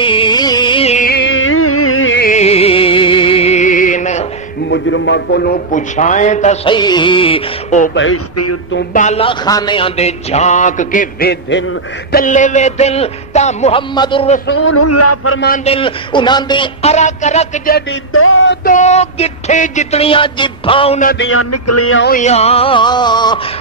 مجرمہ کولوں پوچھائیں تا صحیح او بہشتی اتوں بالا خانیاں دے جھانک کے ویدن تلے ویدن تا محمد رسول اللہ فرمان دل انہاں دی ارک ارک جڑی دو دو گٹھے جتنیاں جبھاں انہاں دیاں نکلیاں ہویاں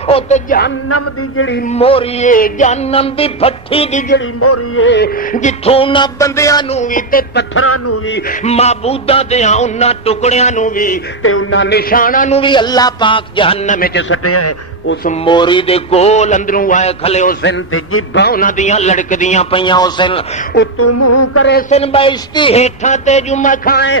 او تے جہنم دی جڑی موری ہے جہنم دی بھٹھی دی جڑی موری ہے جتھوں نہ بندیاں نو وی تے پتھراں نو وی معبوداں دیاں انہاں ٹکڑیاں نو وی تے انہاں نشاناں نو بھی اللہ پاک جہنم وچ سٹیا اس موری دے کول اندروں آئے کھلے ہو سن تے جبھاں انہاں دیاں لڑکدیاں پیاں ہو سن اتوں منہ کرے سن بائشتی ہیٹھاں تے جمعہ کھائیں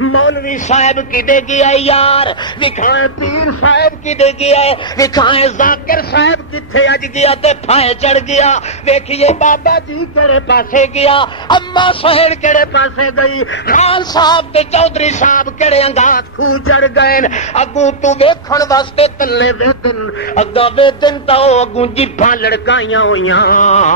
مولوی صاحب کدے گیا یار دکھائیں پیر صاحب کدے گیا دکھائیں ذاکر صاحب کتھے اج گیا تے پھائے چڑھ گیا ویکھیے بابا جی کہڑے پاسے گیا اما سہیڑ کہڑے پاسے گئی خان صاحب تے چودھری صاحب کہڑے انگات کھو چڑھ گئے اگوں تو ویکھن واسطے تلے ویدن اگا ویدن تاؤ اگوں جبھاں لڑکائیاں ہوئیاں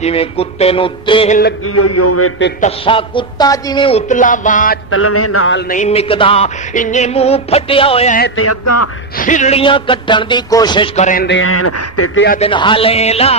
جویں کتے نو تیل لگی ہوئی ہوئے تے تسا کتا جویں اتلا واج تلوے نال نہیں مکدا انجے منہ پھٹیا ہویا ہے تے اگا سرڑیاں کٹن دی کوشش کریندے ہیں تے کیا دن حلیلا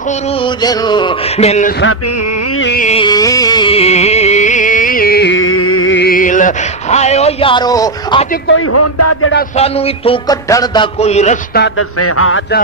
خروج من سبیل ہائے او یارو اج کوئی ہوندا جڑا سانو ایتھوں کڈھن دا کوئی رستہ دسے ہاں جا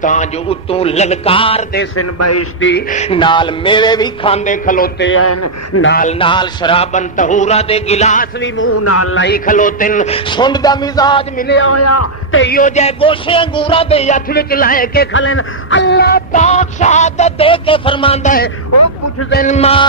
تاں جو اتوں للکار دے سن بہشتی نال میرے بھی کھاندے کھلوتے ہیں نال نال شرابن طہورا دے گلاس بھی منہ نال لائی کھلوتے ہیں سنڈ دا مزاج ملیا ہویا تے ایو جے گوشے انگورا دے ہتھ وچ لائے کے کھلن اللہ پاک شہادت دے کے فرماندا ہے او کچھ دن ماں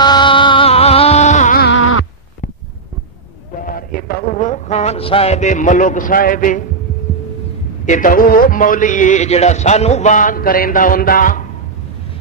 یہ تو وہ خان صاحب ملک صاحب یہ تو وہ مولی جڑا سانو واز کریندا ہوندا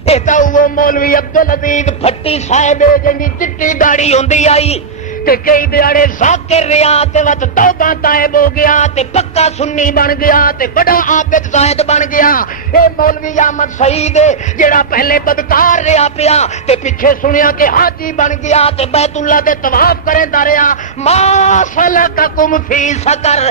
یہ تو وہ مولوی عبدالعزیز بھٹی صاحب جن دی چٹی داڑھی ہوندی آئی تے کئی دیاڑے ذاکر رہیا تے وت توبہ تائب ہو گیا تے پکا سنی بن گیا تے بڑا عابد زاہد بن گیا اے مولوی احمد سعید جڑا پہلے بدکار رہیا پیا تے پیچھے سنیا کہ حاجی بن گیا تے بیت اللہ دے طواف کریندا رہیا ما سلککم فی سقر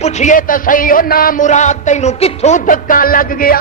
پوچھئے تے صحیح او نا مراد تینوں کتھوں دھکا لگ گیا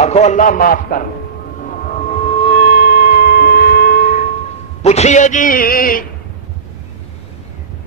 آخو اللہ معاف کر پوچھئے جی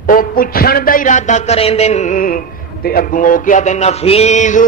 وہ پوچھن دا ارادہ کریں دن تے اگوں او کیا دن نفیذو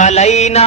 علینا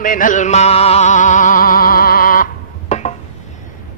من الماء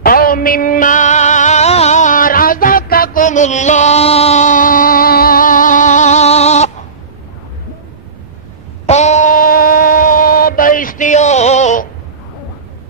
او مما رزقکم اللہ او بہشتیو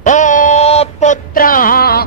او پترا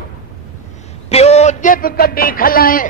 پیو جب کڈی کھلائے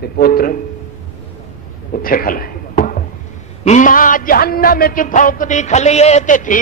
تے پوتر اتھے کھلائے ماں جہنم وچ پھونکدی کھلیے تے تھی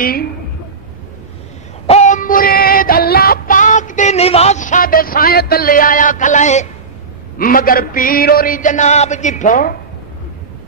او مرید اللہ پاک دی نواسا دے سائے تلے آیا کھلائے مگر پیر اوری جناب جتھوں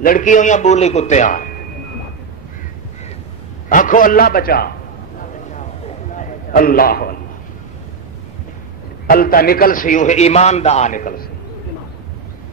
لڑکی ہویاں بولی کتے آ آخو اللہ بچا اللہ التا نکل سی وہ ایمان دا آ نکل سی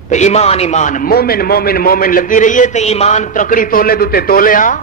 تو ایمان ایمان مومن مومن مومن لگی رہی ہے تو ایمان ترکڑی تولے دوتے تولے آ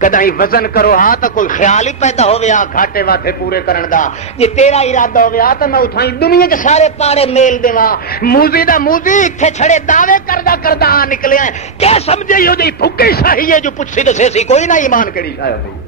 کدائی وزن کرو ہاں تو کوئی خیال ہی پیدا ہو گیا گھاٹے واٹے پورے کرن دا جی تیرا ارادہ ہو گیا تو میں اتھائی دنیا کے سارے پاڑے میل دیواں موزی دا موزی اتھے چھڑے دعوے کردہ آ نکلے ہیں کیا سمجھے یو جی پھکے شاہی ہے جو پچھ دسے سی کوئی نہ ایمان کری شاہ ہوتی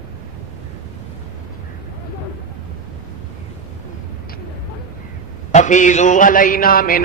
افیزو علینا من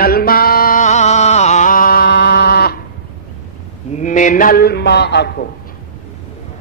الماء آکھو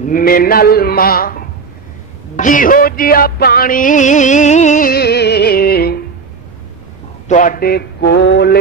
من الماء جی ہو جیا پانی تواڈے کول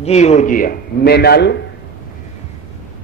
جی ہو جیا منل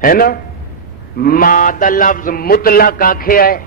ہے نا ماں دا لفظ مطلق آکھیا ہے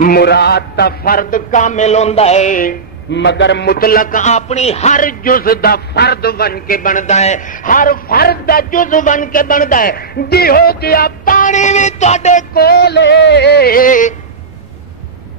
مراد تا فرد کامل ہوندا ہے مگر مطلق اپنی ہر جز دا فرد بن کے بندا ہے ہر فرد دا جز بن کے بندا ہے جی ہو گیا پانی بھی تواڈے کول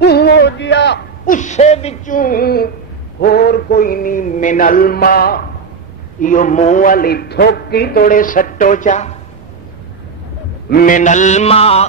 ہو گیا اسے وچوں ہور کوئی نہیں من الماء یہ منہ والی تھوکی توڑے سٹو چا من الماء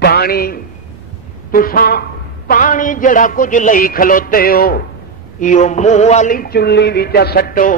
پانی تساں پانی جڑا کچھ لئی کھلوتے ہو یہ منہ والی چلی وچا سٹو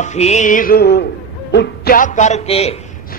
افیزو اچا کر کے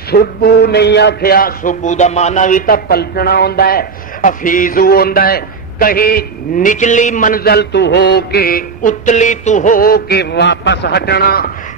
سبو نہیں آکھیا سبو دا معنی بھی تا پلٹنا ہوندا ہے حفیظ ہوندا ہے کہیں نچلی منزل تو ہو کے اتلی تو ہو کے واپس ہٹنا،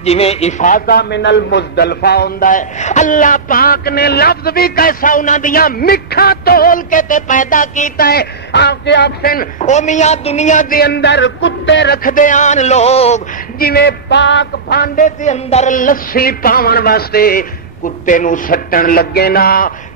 جویں افاضہ من المزدلفہ ہوندا ہے۔ اللہ پاک نے لفظ بھی کیسا انہاں دیاں مٹھا تول کے تے پیدا کیتا ہے۔ آپ کے آپشن او میاں دنیا دے اندر کتے رکھ دے آن لوگ، جویں پاک بھانڈے دے اندر لسی پاون واسطے کتے نو سٹن لگے نا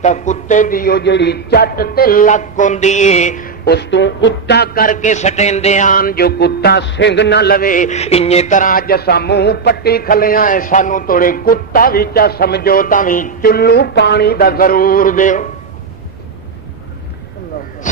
تا کتے دی او جڑی چٹ تے لک ہوندی ہے اس تو کتا کر کے سٹیندے آن جو کتا سنگ نہ لوے۔ انہی طرح جسا منہ پٹی کھلیاں ہے سانو توڑے کتا بھی چا سمجھو تاویں چلو پانی دا ضرور دیو۔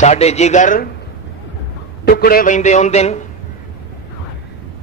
ساڈے جگر ٹکڑے ویندے ہوندے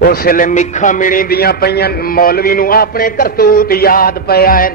اس لیے مکھا مڑی دیاں پیاں، مولوی نو اپنے کرتوت یاد پے آئے،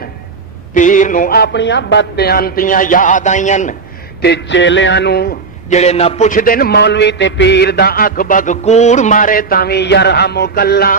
پیر نو اپنیاں بدیانتیاں یاد آئیاں، تے چیلیاں نو جڑے نہ پوچھ دین مولوی تے پیر دا اکھ بگ کوڑ مارے تاویں یرحمک اللہ،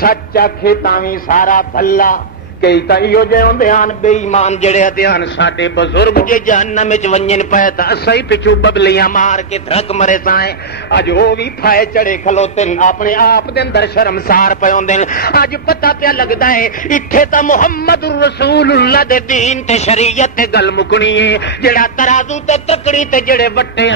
سچ آکھے تاویں سارا بھلا۔ کئی تا ایو جے ہوندے آن بے ایمان جڑے آدھیان ساڈے بزرگ جے جہنم وچ ونجن پئے تا اساں پچھو ببلیاں مار کے دھڑک مرے سائیں۔ اج او وی پھائے چڑے کھلوتے اپنے آپ دے اندر شرمسار پے ہوندے۔ اج پتہ پیا لگدا ہے ایتھے تا محمد رسول اللہ دے دین تے شریعت تے گل مکنی ہے، جڑا ترازو تے تکڑی تے جڑے وٹے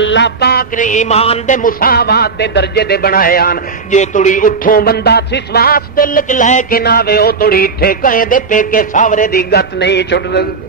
اللہ پاک نے ایمان دے مساوات دے درجے دے بنائے آن، جے تڑی اٹھوں بندہ سسواس دل وچ لے کے نہ آوے او تڑی ایتھے کہیں دے کے ساورے دی گت نہیں چھٹ سکتی۔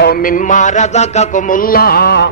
او مما رزقکم اللہ،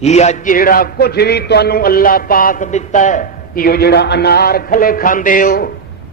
یا جیڑا کچھ بھی تانوں اللہ پاک دتا ہے، یہ جیڑا انار کھلے کھاندے ہو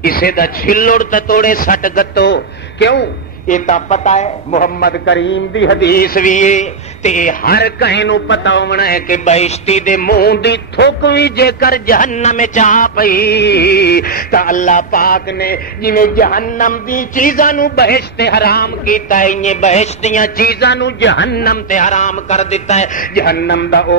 اسے دا چھلڑ تے توڑے سٹ گتو، کیوں؟ یہ تا پتہ ہے محمد کریم دی حدیث بھی ہے تے ہر کہیں نو پتہ ہونا ہے کہ بہشتی دے منہ دی تھوک وی جے کر جہنم چا پئی تا اللہ پاک نے جویں جہنم دی چیزاں نو بہشت تے حرام کیتا ہے، یہ بہشت دیاں چیزاں نو جہنم تے حرام کر دیتا ہے۔ جہنم دا او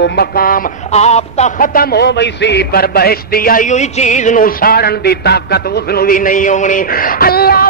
مقام آپ تا ختم ہو وئی سی، پر بہشت دی آئی ہوئی چیز نو ساڑن دی طاقت اس نو بھی نہیں ہونی۔ اللہ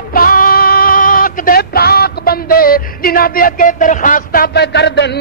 دے پاک بندے جنہ دے اگے درخواستاں پہ کر دن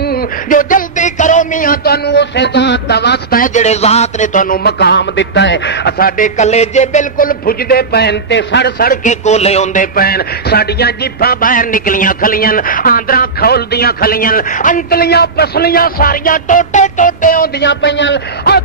جو جلدی کرو میاں تانوں اسے ذات دا واسطہ ہے جڑے ذات نے تانوں مقام دتا ہے۔ ساڈے کلیجے بالکل بھجدے پین تے سڑ سڑ کے کولے ہوندے پین، ساڈیاں جیباں باہر نکلیاں کھلیاں، آندراں کھولدیاں کھلیاں، انتلیاں پسلیاں ساریاں ٹوٹے ٹوٹے ہوندیاں پیاں۔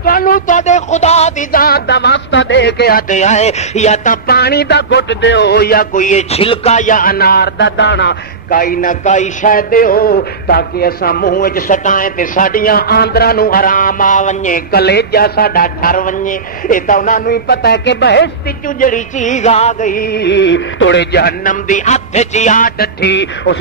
تانوں تواڈے خدا دی ذات دا واسطہ دے کے آتے آئے یا تا پانی دا گھٹ دیو یا کوئی چھلکا یا انار دا دانا کائی نہ کائی شے دیو تاکہ اساں منہ وچ سٹائیں تے ساڈیاں آندراں نو آرام آ ونجے، کلیجا ساڈا ٹھر ونجے۔ اے تاں انہاں نوں ہی پتہ ہے کہ بہشت چ جڑی چیز آ گئی توڑے جہنم دی ہتھ چ آ ڈٹھی، اس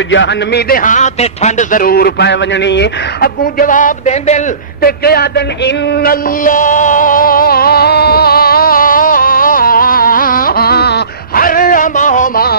جہنمی دے ہاں تے ٹھنڈ ضرور پے ونجنی ہے۔ اگوں جواب دین دل تے کہہ دن ان اللہ حرمہما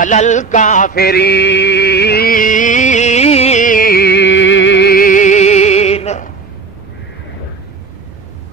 علی الکافرین۔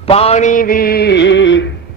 پانی بھی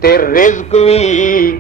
تے رزق بھی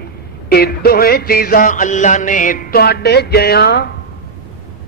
یہ دوہیں چیزاں اللہ نے تواڈے جیاں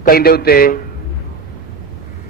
کہیں دے اتے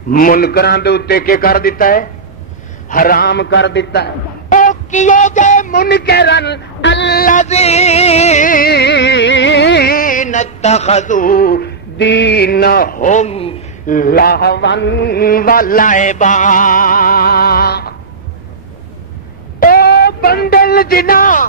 منکراں دے اتے کے کر دیتا ہے؟ حرام کر دیتا ہے۔ او کیو گئے منکرن الذین اتخذوا دینہم لہوا ولعبا۔ او بندل جنہاں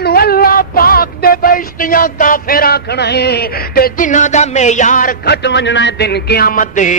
نو اللہ پاک دے بہشتیاں کافر آکھنا ہے تے جنہاں دا معیار گھٹ ونجنا ہے دن قیامت دے،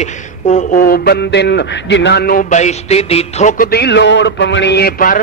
او بندن جنہاں نو بہشتی دی تھوک دی لوڑ پونی ہے۔ پر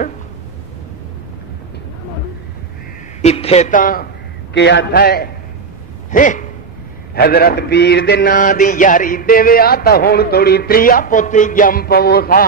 اتھے تاں کیا ہے حضرت پیر دے ناں دی یاری دے ویا تا ہن تھوڑی تریا پوتری جم پو سا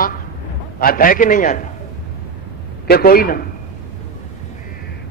آتا ہے کہ نہیں آتا کہ کوئی نہ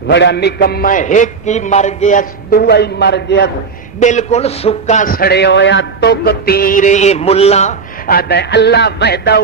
بڑا نکما ایک ہی مر گیا دوسرا ہی مر گیا بالکل سکا سڑے ہویا تک تیرے ملا آتا ہے اللہ وحدہ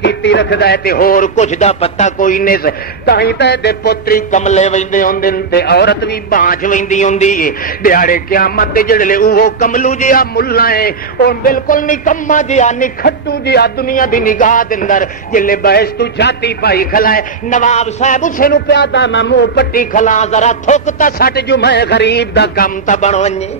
کیتی رکھدا ہے تے ہور کچھ دا پتہ کوئی نہیں تائیں تے پوتری کملے ویندے ہوندے تے عورت بھی بانچ ویندی ہوندی ہے دیاڑے قیامت دے جڑے او کملو جیا ملا ہے او بالکل نکما جیا نکھٹو جیا دنیا دی نگاہ دے اندر جلے بحث تو چھاتی پائی کھلائے نواب صاحب اسے نو پیادا میں منہ پٹی کھلا ذرا تھوکتا سٹ جو میں غریب دا کم تا بن ونجے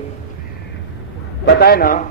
پتہ ہے نا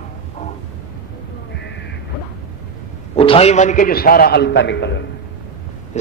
اٹھائی ون کے جو سارا التا نکل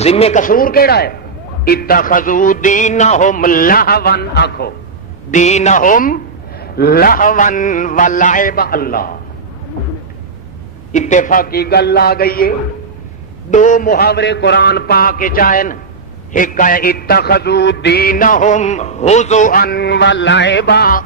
ذمے قصور کیڑا ہے اتخذوا دینہم لہون آکھو دینہم لہون ولعب اللہ اتفاقی گل آ گئی ہے دو محاورے قرآن پاک چاہن ایک ہے اتخذوا دینہم ہزوا ولعبا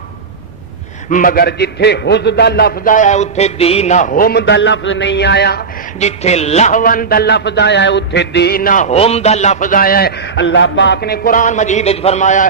مگر جتھے حز دا لفظ آیا اتھے دینہم دا لفظ نہیں آیا جتھے لہون دا لفظ آیا اتھے دینہم دا لفظ آیا ہے اللہ پاک نے قرآن مجید وچ فرمایا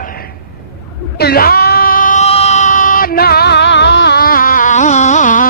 اذا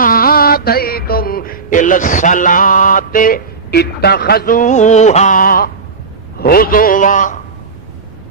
نادیتم الی الصلاۃ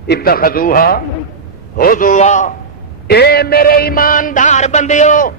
اتخذوها ہزوا اے میرے ایماندار بندیو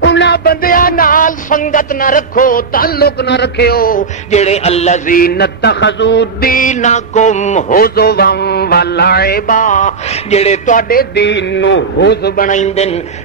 انہاں بندیاں نال سنگت نہ رکھو تعلق نہ رکھو جڑے الذین اتخذوا دینکم ہزوا ولعبا جڑے تواڈے دین نو ہزو بنائیندے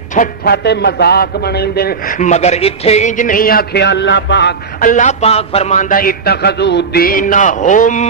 ٹھٹھا تے مذاق بنائیندے مگر ایتھے انج نہیں آکھیا اللہ پاک فرماندا اتخذوا دینہم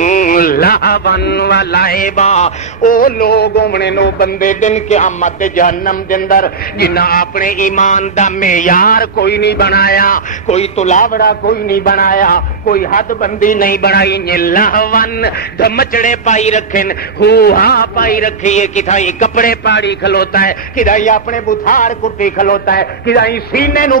لہوا ولعبا او لوگ ہونے نو بندے دن قیامت جہنم دے اندر جنہاں اپنے ایمان دا معیار کوئی نہیں بنایا کوئی تلاوڑا کوئی نہیں بنایا کوئی حد بندی نہیں بنائی لہون دھمچڑے پائی رکھن ہوا پائی رکھی ہے کدھائی کپڑے پاڑی کھلوتا ہے کدھائی اپنے بتھار کٹی کھلوتا ہے کدھائی سینے نو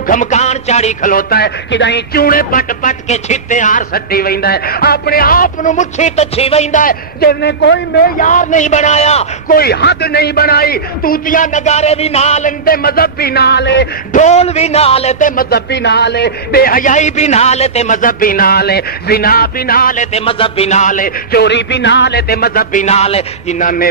گھمکان چاڑی کھلوتا ہے کدھائی چونے پٹ پٹ کے چھتے ہار سٹی ویندا ہے اپنے آپ نو مچھی تچھی ویندا ہے جس نے کوئی معیار نہیں بنایا کوئی حد نہیں بنائی توتیاں نگارے بھی نال تے مذہب بھی نال ڈھول بھی نال تے مذہب بھی نال بے حیائی بھی نال تے مذہب بھی نال زنا بھی نال تے مذہب بھی نال چوری بھی نال تے مذہب بھی نال جنہاں نے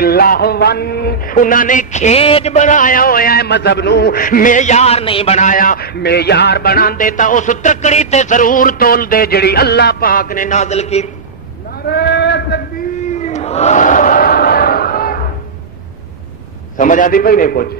لاہون انہاں نے کھیج بنایا ہویا ہے مذہب نو معیار نہیں بنایا معیار بنا دے تا اس تکڑی تے ضرور تول دے جڑی اللہ پاک نے نازل کی نعرہ تکبیر سمجھ آتی پئی نہیں کچھ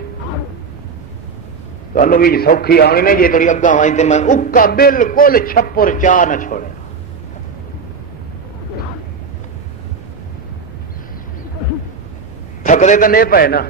تو بھی سوکھی آنی نا جی تھوڑی اگاں آئی تو میں اکا بالکل چھپر چاہ نہ چھوڑے تھکدے تو نہیں پے نا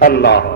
اللہ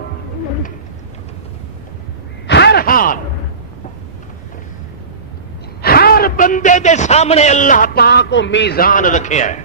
ہر حال ہر بندے دے سامنے اللہ پاک کو میزان رکھیا ہے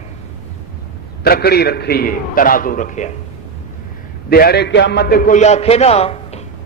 ترکڑی رکھی ہے ترازو رکھیا ہے دیہڑے قیامت کوئی آکھے نا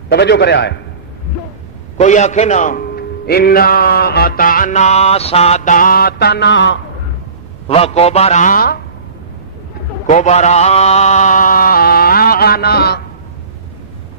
توجہ کرے آئے کوئی آکھے نا انا اطعنا ساداتنا وکبراءنا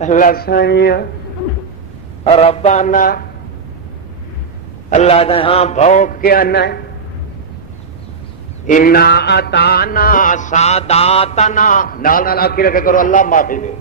اللہ سائیاں ربانا اللہ دا ہاں بھوک کے آنا ہے انا اطعنا ساداتنا نال نال آخر رکھے کرو اللہ معافی دے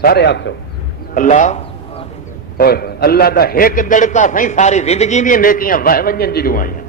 سارے آخو اللہ اللہ دا ایک دڑکا سائیں ساری زندگی دی نیکیاں وہ ونجن جدوں آئیاں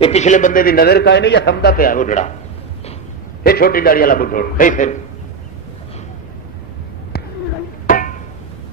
یہ پچھلے بندے دی نظر کا نہیں یا سمدا پیا وہ ڈڑا یہ چھوٹی داڑھی والا بڈھوڑ صحیح پھر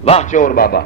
واہ چور بابا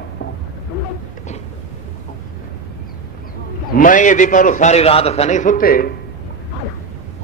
میں یہ پر ساری رات اصا نہیں ستے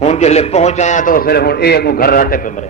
ہوں جلے پہنچ آیا تو پھر ہوں یہ اگوں گھر راٹے پہ مرے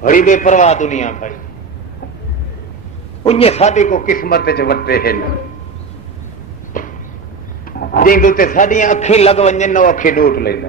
بڑی بے پرواہ دنیا کھڑی انہیں ساری کو قسمت وٹے ہیں جن سڈیا اکھی لگ ونجن نو اکھی ڈوٹ لینا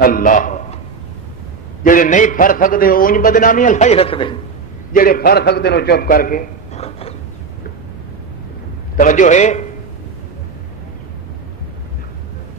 اللہ جڑے نہیں پھر سکتے وہ انج بدنامی لائی رکھتے جڑے پھر سکتے ہیں چپ کر کے توجہ ہے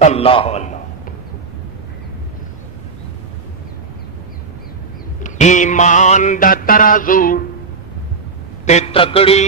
اللہ اللہ ایمان دا ترازو تے تکڑی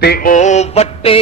تے او وٹے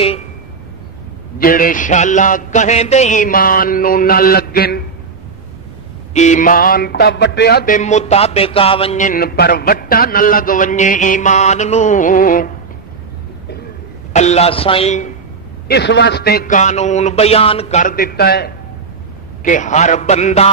جڑے شالا کہیں دے ایمان نو نہ لگن. ایمان تا وٹیا دے مطابق آ ونجن پر وٹا نہ لگ ونجے ایمان نو. اللہ سائیں اس واسطے قانون بیان کر دیتا ہے کہ ہر بندہ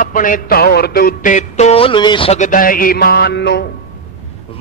اپنے طور دے اتے تول بھی سکتا ہے ایمان نو،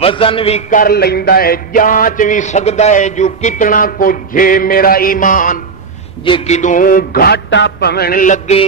وزن بھی کر لیندا ہے، جانچ بھی سکتا ہے جو کتنا کو جے میرا ایمان. جے کدوں گھاٹا پون لگے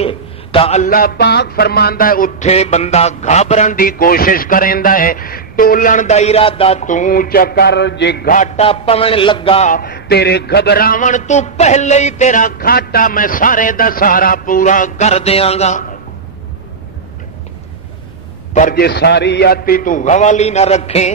تا اللہ پاک فرماندا ہے اٹھے بندہ گھبرن دی کوشش کریندا ہے، ٹولن دا ارادہ تو چکر. جے گھاٹا پون لگا تیرے گھبراون تو پہلے ہی تیرا گھاٹا میں سارے دا سارا پورا کر دیاں گا. پر جے ساری آتی تو غوالی نہ رکھیں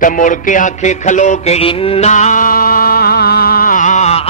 تو مڑ کے آنکھیں کھلو کہ انا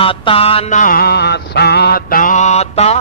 آتانا ساداتا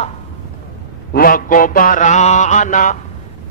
وکبرانا.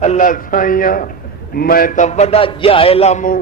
اللہ سائیاں میں تو بڑا جاہل ہوں،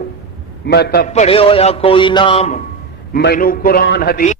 میں تو پڑھے ہویا کوئی نام، مینوں قرآن حدیث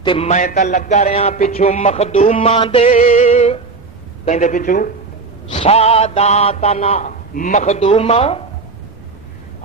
تے میں تو لگا رہا پچھوں مخدوماں دے کہندے پچھوں ساداتنا مخدوما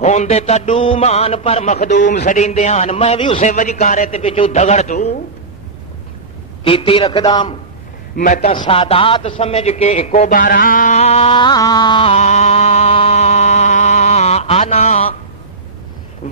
ہوندے تا ڈومان پر مخدوم سڑیندے آن. میں بھی اسے وجکارے تے پچھو دھگڑ تو کیتی رکھدام. میں تا سادات سمجھ کے ایکو بارا آنا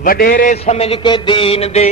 وڈیرے سمجھ کے دین دے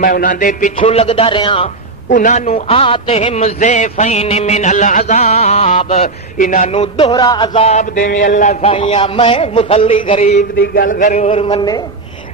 میں انہاں دے پچھو لگدا رہا. انہوں آتہم زیفین من العذاب، انہوں دوہرا عذاب دے اللہ سائیاں. میں مسلی غریب دی گل ضرور منے،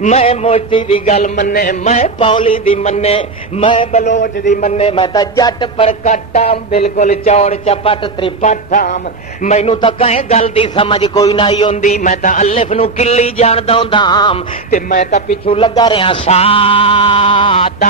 میں موچی دی گل منے، میں پولی دی منے، میں بلوچ دی منے، میں تا جٹ پر کٹام بالکل چوڑ چپٹ تریپٹ ہام. مینوں تا کہیں گل دی سمجھ کوئی نہیں ہوندی، میں تا الف نو کلی جان داں تے میں تا پیچھو لگا رہا ساداتنا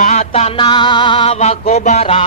وکبرانا.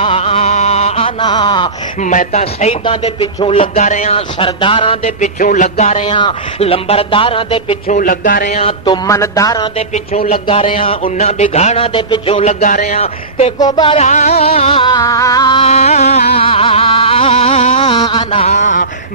میں تا شہیداں دے پیچھوں لگا رہا، سرداراں دے پیچھوں لگا رہا، لمبرداراں دے پیچھوں لگا رہا، تمنداراں دے پیچھوں لگا رہا، انہاں بگھاڑاں دے پیچھوں لگا رہا تے کبرانا.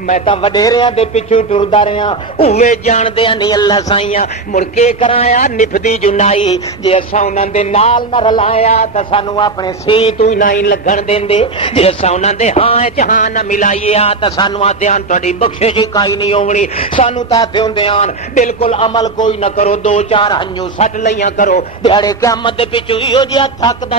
میں تا وڈیریاں دے پیچھوں ٹردا رہا، اوے جان دے نہیں اللہ سائیاں. مڑ کے کرایا نفدی جنائی، جے اساں انہاں دے نال نہ رلایا تے سانو اپنے سی تو ہی نہیں لگن دیندے. جے اساں انہاں دے ہاں چ ہاں نہ ملائیے تے سانو آتیاں تہاڈی بخشش کائی نہیں ہونی. سانو تا تے ہوندے آن بالکل عمل کوئی نہ کرو، دو چار ہنجو سٹ لیاں کرو، دیہڑے قیامت دے پیچھوں ایہو جہا تھک دا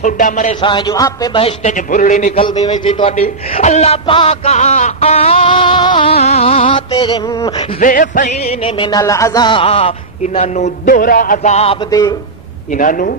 ٹھڈا مرے سا جو آپے بہشت چ پھرڑی نکل دی ویسی تہاڈی. اللہ پاک آتہم زیفین من العذاب، انہاں دوہرا عذاب دے. انہاں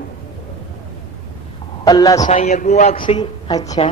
اللہ سائیں اگوں آکسی اچھا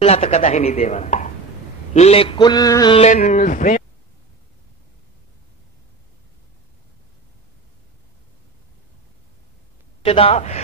اللہ تو کدا ہی نہیں دے والا. لکل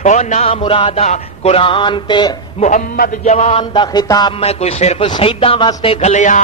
او نا مرادا قرآن تے محمد جوان دا خطاب میں کوئی صرف شہیداں واسطے گھلیا،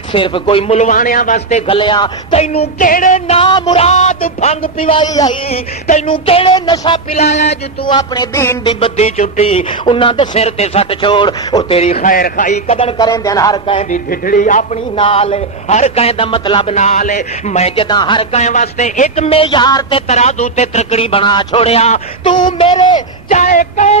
صرف کوئی ملوانیاں واسطے گھلیا. تینوں کیڑے نا مراد بھنگ پیوائی آئی، تینوں کیڑے نشا پلایا جو تو اپنے دین دی بدی چٹی انہاں دے سر تے سٹ چھوڑ. او تیری خیر خائی کدن کریں دین ہر کہیں دی ڈھڈڑی اپنی نال، ہر کہیں دا مطلب نال. میں جداں ہر کہیں واسطے ایک معیار تے ترازو تے ترکڑی بنا چھوڑیا، تو میرے چاہے کہیں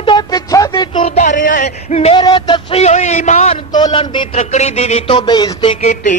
دے پیچھے بھی ٹردا رہا ہے، میرے دسی ہوئی ایمان تولن دی ترکڑی دی بھی تو بے عزتی کیتی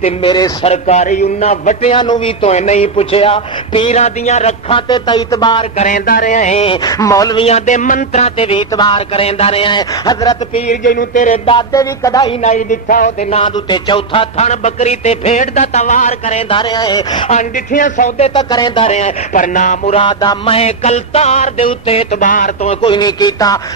تے میرے سرکاری انہاں وٹیاں نو بھی تو نہیں پوچھیا. پیراں دیاں رکھاں تے اعتبار کریندا رہے ہیں، مولویاں دے منتراں تے بھی اعتبار کریندا رہے ہیں. حضرت پیر جنوں تیرے دادے بھی کدا ہی نہیں دکھا تے نہ تے چوتھا تھن بکری تے بھیڑ دا توار کریندا رہے ہیں، انڈٹھیاں سودے تے کریندا رہے ہیں. پر نا مرادا میں کلتار دے اتے اعتبار تو کوئی نہیں کیتا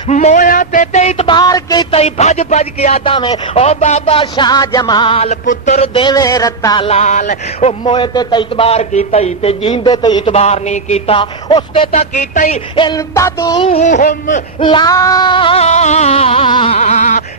مویا تے اعتبار کیتا ہی بھج بھج کے آتا میں او بابا شاہ جمال پتر دیوے رتا لال او موئے تے اعتبار کیتا ہی تے جیندے تے اعتبار نہیں کیتا اس تے تا کیتا ہی التدوہم لا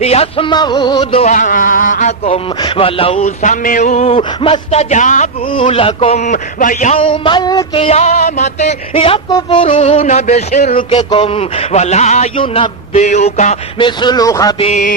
یسمعوا دعاءکم ولو سمعوا مستجابوا لکم ویوم القیامت یکفرون بشرککم ولا ینبئک مثل خبیر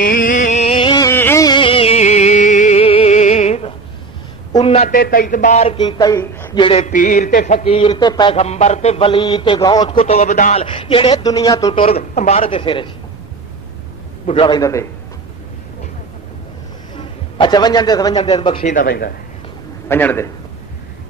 انہاں تے اعتبار کیتا ہی جڑے پیر تے فقیر تے پیغمبر تے ولی تے غوث کتب ابدال جڑے دنیا تو ٹر گئے مار تے سر بڈھا ویندا تے اچھا ونجن دے بخشیندہ ویندا ونجن دے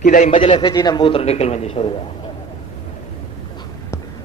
کدا مجلس وچ نہ موتر نکل ونجے شروع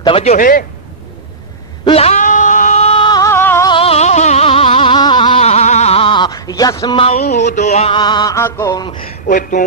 توجہ ہے لا یسمعوا دعاءکم اوے تو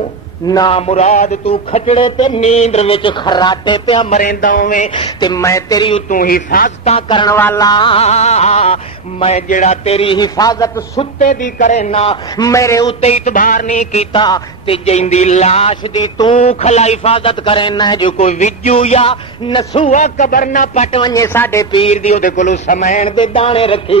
نا مراد تو کھچڑے تے نیندر وچ خراٹے پیا مریندا ہوویں تے میں تیری اتوں حفاظتاں کرن والا میں جڑا تیری حفاظت ستے دی کرے نا میرے اتے اعتبار نہیں کیتا تے جیندی لاش دی تو کھلا حفاظت کرے نا جو کوئی وجو یا نسوا قبر نہ پٹ ونجے ساڈے پیر دی اودے کولوں سمین دے دانے رکھی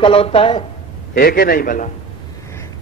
کلوتا ہے کہ نہیں بلا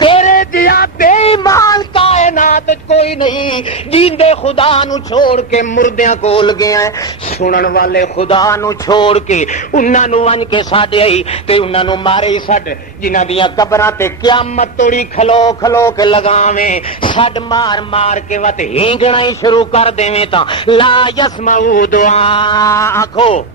تیرے جیا بے ایمان کائنات کوئی نہیں جیندے خدا نو چھوڑ کے مردیاں کول گیا ہے سنن والے خدا نو چھوڑ کے انہاں نو ون کے ساڈے آئی تے انہاں نو مارے ہی سڈ جنہاں دیاں قبراں تے قیامت توڑی کھلو کھلو کے لگاویں سڈ مار مار کے وت ہینگنا ہی شروع کر دیویں تاں لا یسمعوا دعاءکم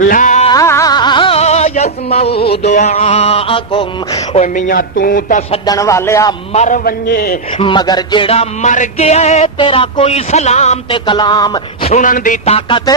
لا یسمعوا دعاءکم اوے میاں تا سڈن والیا مر ونجے مگر جیڑا مر گیا ہے تیرا کوئی سلام تے کلام سنن دی طاقت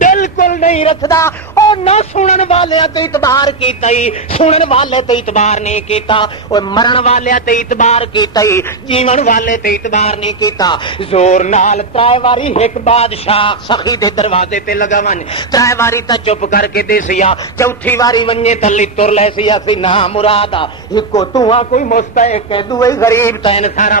بالکل نہیں رکھدا اور نہ سنن والے تے اعتبار کیتا ہی سنن والے تے اعتبار نہیں کیتا اور مرن والے تے اعتبار کیتا ہی جیون والے تے اعتبار نہیں کیتا زور نال ترائے واری ایک بادشاہ سخی دے دروازے تے لگا ون ترائے واری تا چپ کر کے دے سیا چوتھی واری ونجے تلی تر لے سیا سی نا مرادا کو تو کوئی مستحق ہے دوے غریب تین سارا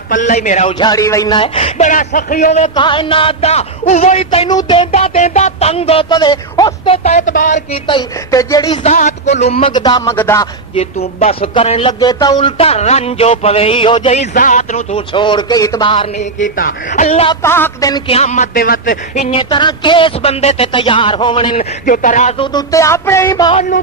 پلہ ہی میرا اجاڑی وینا ہے بڑا سخی ہوے کائنات دا وہی تینوں دیندا دیندا تنگ اس تے اعتبار کیتا ہی تے جیڑی ذات کو مگدا جے تو بس کرن لگے تا الٹا رنجو پوے ہی ہو جئی ذات نو تو چھوڑ کے اعتبار نہیں کیتا اللہ پاک دن قیامت دے وقت انہی طرح کیس بندے تے تیار ہون جو ترازو تے اپنے ایمان نو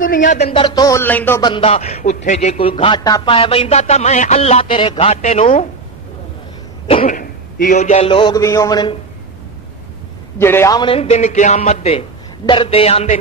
دنیا دے اندر تول لیندو بندہ اوتھے جے کوئی گھاٹا پائے ویندا تا میں اللہ تیرے گھاٹے نو ایو جے لوگ بھی ہون جڑے آونے دن قیامت دے ڈردے آندے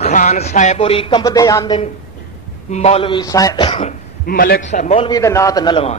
خان صاحب اور کمبدے آندے مولوی صاحب ملک صاحب مولوی دا نام تے نہ لواں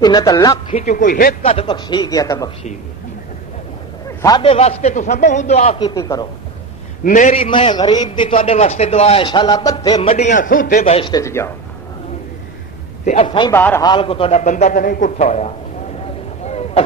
انہاں تے لاکھ ہی کوئی ایک کد بخشی گیا تے بخشی گیا ساڈے واسطے تساں بہت دعا کیتی کرو میری میں غریب دی تواڈے واسطے دعا ہے شالا بتے مڈیاں سوتے بہشت وچ جاؤ تے اساں باہر حال کو تواڈا بندہ تے نہیں کٹھا ہویا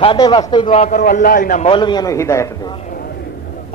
ساڈے واسطے دعا کرو اللہ انہاں مولویاں نو ہدایت دے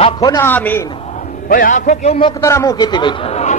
آکھو نا آمین ہوئے آکھو کیوں مقترا منہ کیتی بیٹھا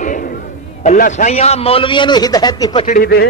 اللہ سائیاں مولویاں نو ہدایت دی پچڑی دے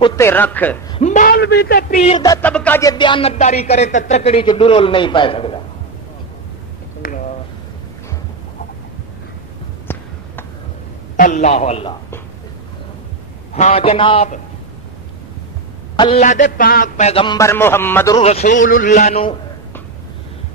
اتے رکھ مولوی تے پیر دا طبقہ جے دیانتداری کرے تے تکڑی چ ڈرول نہیں پائے سکدا اللہ اللہ ہاں جناب اللہ دے پاک پیغمبر محمد رسول اللہ نو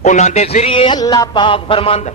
انہاں دے ذریعے اللہ پاک فرماندا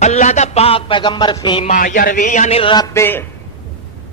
اللہ دا پاک پیغمبر فیما یروی عن الرب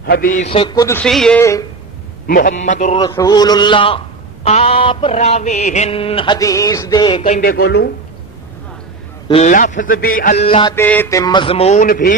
حدیث قدسی محمد رسول اللہ آپ راوی ہن حدیث دے کہندے کولو لفظ بھی اللہ دے تے مضمون بھی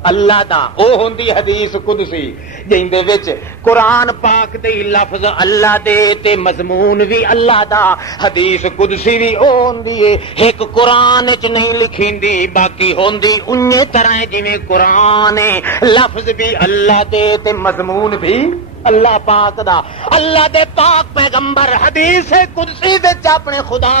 اللہ دا او ہوندی حدیث قدسی جیندے وچ قرآن پاک دے لفظ اللہ دے تے مضمون بھی اللہ دا حدیث قدسی بھی او ہوندی ہے ایک قرآن وچ نہیں لکھیندی باقی ہوندی انہی طرح جویں قرآن لفظ بھی اللہ دے تے مضمون بھی اللہ پاک دا اللہ دے پاک پیغمبر حدیث قدسی دے اپنے خدا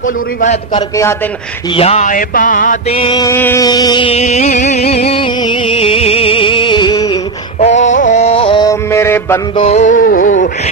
کو روایت کر کے آدن یا عبادی او میرے بندو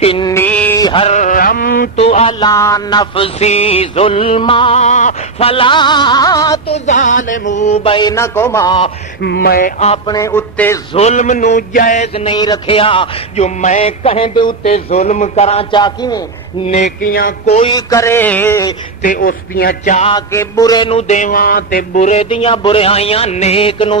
انی حرمت علی نفسی ظلما فلا تظالموا بینکما، میں اپنے اتے ظلم نو جائز نہیں رکھیا جو میں کہیں دے اتے ظلم کراں چاہ کیویں نیکیاں کوئی کرے تے اس دیاں چاہ کے برے نو دیواں تے برے دیاں برائیاں نیک نو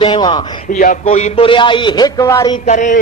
دیواں، یا کوئی برائی ایک واری کرے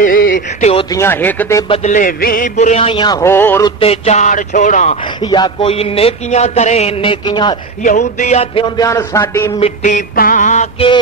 تے او دیاں ایک دے بدلے 20 برائیاں ہور اتے چاڑ چھوڑاں، یا کوئی نیکیاں کرے نیکیاں یہودی آتے ہوندیاں ساڈی مٹی پا کے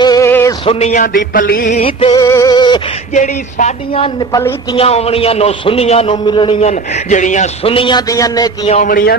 سنیاں دی پلیت جیڑی ساڈیاں پلیتیاں ہونیاں نو سنیاں نو ملنیاں جیڑیاں سنیاں دیاں نیکیاں ہونیاں۔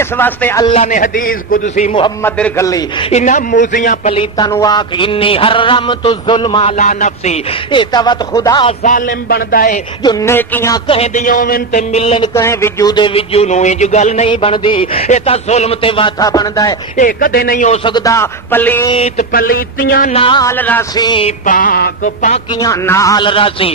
اس واسطے اللہ نے حدیث قدسی محمد رکھلی انہاں موزیاں پلیتاں نو آکھ انی حرمت الظلم علی نفسی، اے توت خدا ظالم بندا ہے جو نیکیاں کہیں دیاں وین تے ملن کہیں وجو دے وجو نو انج گل نہیں بندی، اے تا ظلم تے واٹھا بندا ہے، اے کدے نہیں ہو سکدا۔ پلیت پلیتیاں نال راسی پاک پاکیاں نال راسی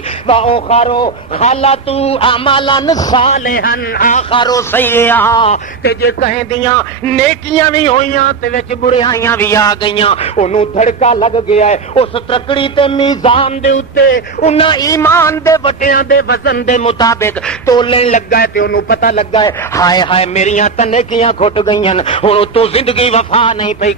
واخرو خلطوا عملا صالحا آخر سیئا، تے جے کہیں دیاں نیکیاں بھی ہوئیاں تے وچ برائیاں بھی آ گئیاں، انہوں دھڑکا لگ گیا ہے اس ترکڑی تے میزان دے اتے انہاں ایمان دے وٹیاں دے وزن دے مطابق تولن لگا ہے تے انہوں پتہ لگا ہے ہائے ہائے میریاں تے نیکیاں کھٹ گئیاں، ہن تو زندگی وفا نہیں پئی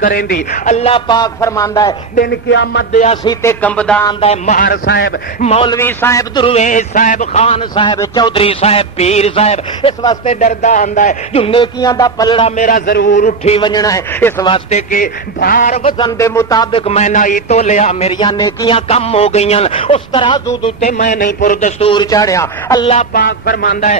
کریندی۔ اللہ پاک فرماندا ہے دن قیامت دے اسی تے کمبدا آندا ہے مہر صاحب، مولوی صاحب، درویش صاحب، خان صاحب، چودھری صاحب، پیر صاحب، اس واسطے ڈردا آندا ہے جو نیکیاں دا پلڑا میرا ضرور اٹھی ونجنا ہے، اس واسطے کہ بھار وزن دے مطابق میں نائی تو لیا میریاں نیکیاں کم ہو گئیاں، اس ترازو تے میں نہیں پر دستور چاڑیا۔ اللہ پاک فرماندا ہے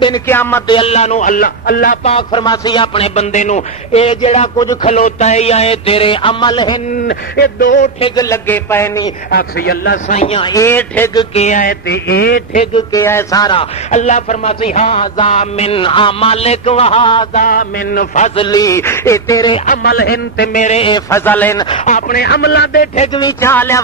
دن قیامت دے اللہ پاک فرماسی اپنے بندے نو اے جڑا کچھ کھلوتا ہے یا اے تیرے عمل ہن، اے دو ٹھگ لگے پے نہیں، اکسی اللہ سائیاں اے ٹھگ کے آئے تے اے ٹھگ کے آئے سارا۔ اللہ فرماسی ہاذا من عملک وہذا من فضلی، اے تیرے عمل ہن تے میرے اے فضل ہن، اپنے عملہ دے ٹھگ بھی چاہ لیا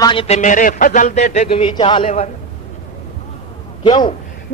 وانج تے میرے فضل دے ٹھگ بھی چاہ لیا وانج۔ کیوں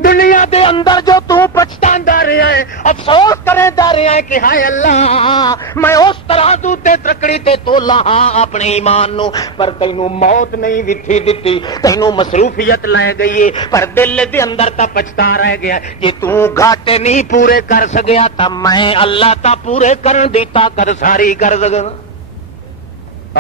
دنیا دے اندر جو تو پچھتاندا رہا ہے افسوس کریندا رہا ہے کہ ہائے اللہ میں اس طرح تو تے ترکڑی تے تولا ہاں اپنے ایمان نو، پر تینوں موت نہیں وتھی دتی، تینوں مصروفیت لے گئی ہے، پر دل دے اندر تا پچھتا رہ گیا جے تو گھاٹے نہیں پورے کر سکیا تا میں اللہ تا پورے کرن دی طاقت ساری کر سکاں۔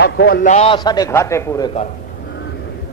آکھو اللہ ساڈے گھاٹے پورے کر،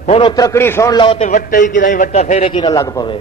ہن او ترکڑی سن لو تے وٹے ہی کدی وٹا پھیرے چ نہ لگ پوے،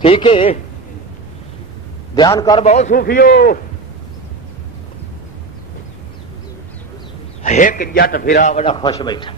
ٹھیک ہے؟ دھیان کر بہت صوفیو، ایک جٹ پھرا بڑا خوش بیٹھا،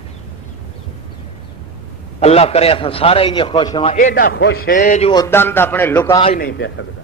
اللہ کرے اصل سارے ہی خوش ہوا، ایڈا خوش ہے جو وہ دند اپنے لکا ہی نہیں پہ سکتا،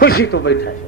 خوشی تو بیٹھا ہے۔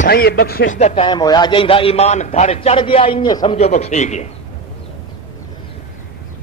سائیں یہ بخشش دا ٹائم ہویا جائیں ایمان دھڑ چڑھ گیا، انہیں سمجھو بخشی گیا۔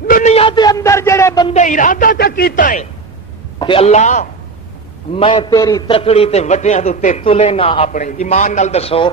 دنیا دے اندر جڑے بندے ارادہ چا کیتا ہے کہ اللہ میں تیری ترکڑی تے وٹیاں دے تلے نہ اپنے ایمان نال دسو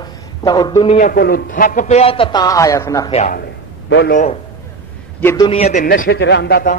تو دنیا کو تھک پیا تا آیا سنا خیال ہے، بولو جی دنیا دے نشے چ رہندا تا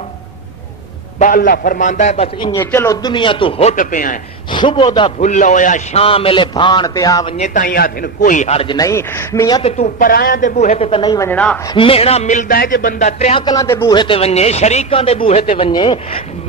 با اللہ فرماندا ہے بس انہیں چلو دنیا تو ہٹ پیا ہے، صبح دا بھلا ہویا شام ویلے بھان تے آ ونجے تائیں آدھن کوئی حرج نہیں، میاں تے تو پرایاں دے بوہے تے نہیں ونجنا، میڑا ملدا ہے جے بندہ تریاکلاں دے بوہے تے ونجے، شریکاں دے بوہے تے ونجے،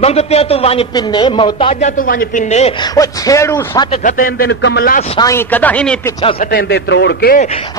منگتیاں تو ونج پنے، محتاجاں تو ونج پنے، او چھیڑو سٹ کھٹیندے کملا سائیں کدا ہی نہیں پیچھا سٹیندے تروڑ کے،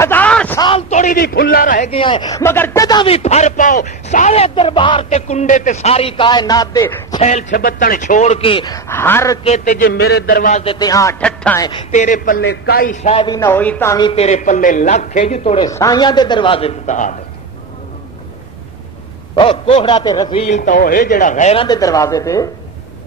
1000 سال توڑی دی پھلا رہ گیا ہے مگر جدا بھی پھر پاؤ سارے دربار تے کنڈے تے ساری کائنات دے چھیل چھبتن چھوڑ کے ہر کے تے جے میرے دروازے تے آ ٹھٹھا ہے تیرے پلے کائی شے بھی نہ ہوئی تاویں تیرے پلے لکھ ہے جو توڑے سائیاں دے دروازے تے آ دے او کوہڑا تے رسیل تو ہے جڑا غیراں دے دروازے تے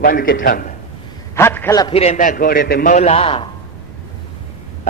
بن کے ٹھاندا ہاتھ کھلا پھریندا گھوڑے تے مولا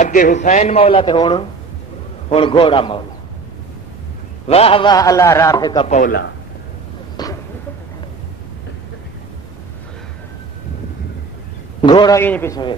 اگے حسین مولا تے ہن گھوڑا مولا، واہ واہ اللہ رافع کا پولا۔ گھوڑا یہ پیچھے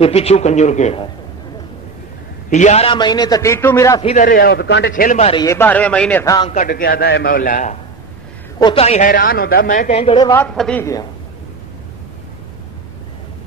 یہ پچھو کنجور کیڑا 11 مہینے تو ٹیٹو میرا سیدھا رہا کنڈ چھل ماری ہے 12ویں مہینے سانگ کٹ کے آتا ہے مولا وہ تو ہی حیران ہوتا میں کہیں گڑے بات پتی دیا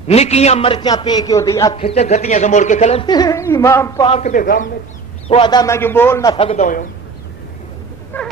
نکیاں مرچاں پی کے ہوتی اکھ گتیاں سے مڑ کے کھلتے امام پاک کے سامنے وہ آدھا میں جو بول نہ سکتا ہوں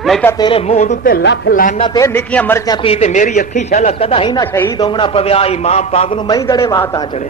نہیں تو تیرے منہ دے لکھ لانا تے نکیاں مرچاں پی تے میری اکھی شالا کدا ہی نہ شہید ہونا پویا امام پاک نو میں گڑے بات آ چڑے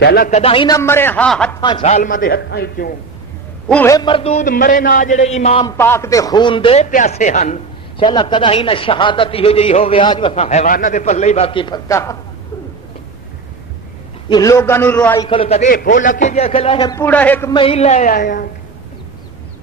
شالا کدا ہی نہ مرے ہاں ہتھاں ظالماں دے ہتھاں کیوں اوہے مردود مرے نہ جڑے امام پاک دے خون دے پیاسے ہن شالا کدا ہی نہ شہادت ہو جئی ہوے اج وساں حیواناں دے پلے ہی باقی پکا یہ لوگاں نو روائی کھلو تے بھولا کے جے کھلا ہے پورا ایک میں ہی لے آیا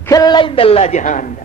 کھلا ہی دلہ جہان دا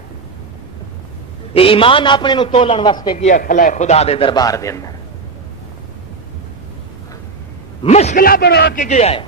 یہ ایمان اپنے نو تولن واسطے گیا کھلا ہے خدا دے دربار دے اندر مسئلہ بنا کے گیا ہے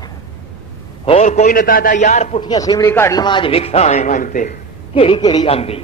اور کوئی نہ تا یار پٹھیاں سیمڑی کاٹ لواں اج وکھا ہے مانتے کیڑی کیڑی آندی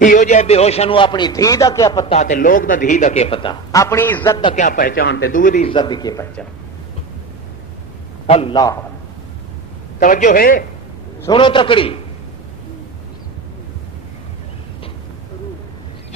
یہ جے بے ہوشاں نو اپنی دھی دا کیا پتا تے لوگ دا دھی دا کیا پتا اپنی عزت دا کیا پہچان تے دوسری عزت دی کیا پہچان اللہ توجہ ہے سنو تکڑی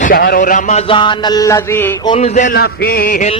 شہر رمضان الذی انزل فیہ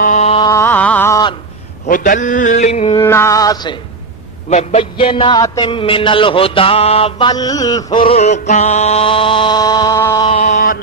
القرآن ھدی للناس وبینات من الہدی والفرقان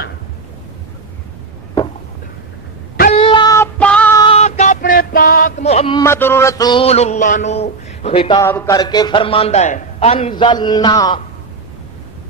اللہ پاک اپنے پاک محمد رسول اللہ نو خطاب کر کے فرماندا ہے انزلنا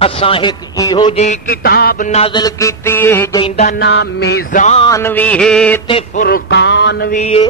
اساں ایک ایہو جی کتاب نازل کیتی ہے جیندا نام میزان وی ہے تے فرقان وی ہے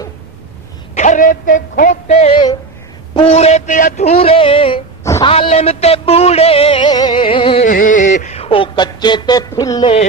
کھرے تے کھوٹے پورے تے ادھورے سالم تے بوڑھے او کچے تے پھلے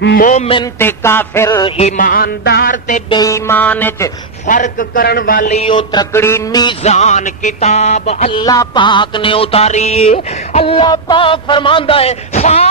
مومن تے کافر ایماندار تے بے ایمان وچ فرق کرن والی او تکڑی میزان کتاب اللہ پاک نے اتاری ہے اللہ پاک فرماندا ہے ساری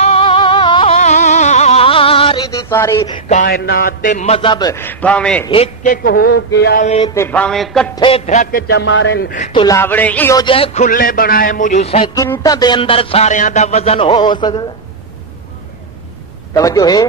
دی ساری کائنات دے مذہب بھاویں ایک ایک ہو کے آوے تے بھاویں کٹھے دھک چمارن تلاوڑے ایو جے کھلے بنائے مجھو سیکنڈاں دے اندر ساریاں دا وزن ہو سکدا توجہ ہے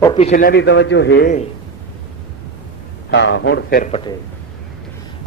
وہ پچھلے بھی توجہ ہے ہاں ہوں پھر پٹے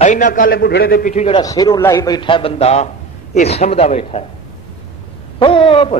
اینا کالے بڑھڑے دے پیچھے جڑا سروں لائی بیٹھا ہے بندہ یہ سمجھدا بیٹھا ہے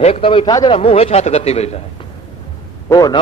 ایک تو بیٹھا جڑا منہ چھت گتی بیٹھا ہے وہ نہ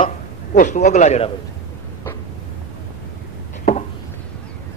اس تو اگلا جڑا بیٹھا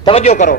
توجہ کرو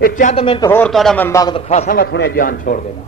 یہ چند منٹ ہور تہاڈا میں وقت کھاساں گا تھوڑی جان چھوڑ دینا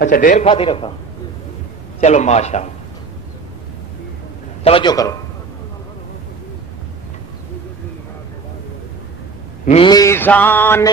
اچھا دیر کھاتی رکھا چلو ماشاء توجہ کرو میزان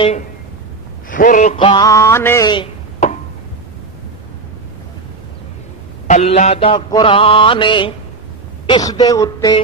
فرقان اللہ دا قرآن اس دے اتے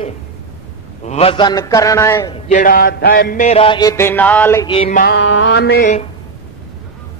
وزن کرنا ہے جڑا ہے میرا ادے نال ایمان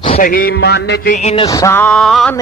صحیح معنی چ انسان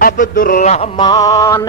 عبد الرحمان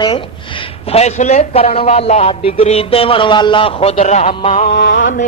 فیصلے کرن والا ڈگری دیون والا خود رحمان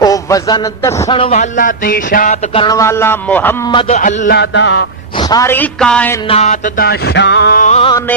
او وزن دسن والا تے اشاعت کرن والا محمد اللہ دا ساری کائنات دا شان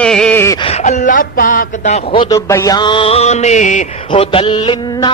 اللہ پاک دا خود بیان ھدی للناس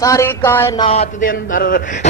ساری کائنات دے اندر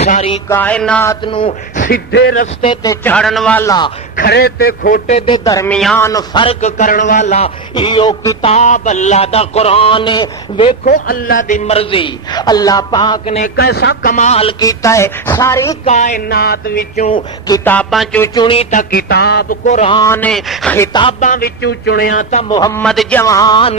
ساری کائنات نو سیدھے رستے تے چڑھن والا کھرے تے کھوٹے دے درمیان فرق کرن والا ایو کتاب اللہ دا قرآن ہے ویکھو اللہ دی مرضی اللہ پاک نے کیسا کمال کیتا ہے ساری کائنات وچوں کتاباں چوں چنی تا کتاب قرآن ہے خطاباں وچوں چنیا تا محمد جوان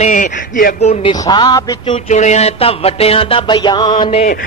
ہے جے اگوں نصاب وچوں چنیا تا وٹیاں دا بیان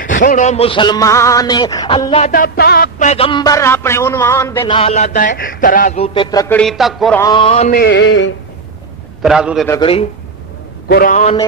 سنو مسلمان اللہ دا پاک پیغمبر اپنے عنوان دے نال آدا ہے ترازو تے ترکڑی تا قرآن ترازو تے ترکڑی قرآن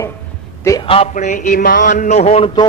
تے اپنے ایمان نو ہون تو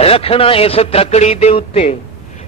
رکھنا اس ترکڑی دے اوتے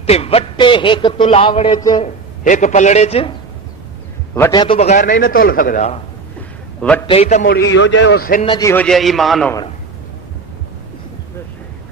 تے وٹے ایک تلاوڑے چ ایک پلڑے چ وٹیاں تو بغیر نہیں نہ تول سکدا وٹے ہی تو مڑی ہو جائے وہ سن جی ہو جائے ایمان ہونا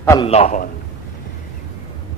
اللہ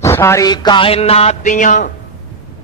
ساری کائنات دیاں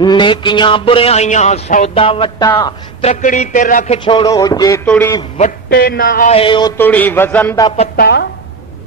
نیکیاں برائیاں سودا وٹا ترکڑی تے رکھ چھوڑو جے توڑی وٹے نہ آئے او توڑی وزن دا پتہ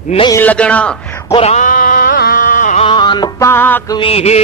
نہیں لگنا قرآن پاک بھی ہے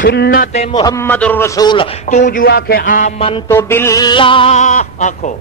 سنت محمد الرسول تو جو آکھے آمنت باللہ آکھو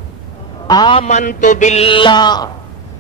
آمنت باللہ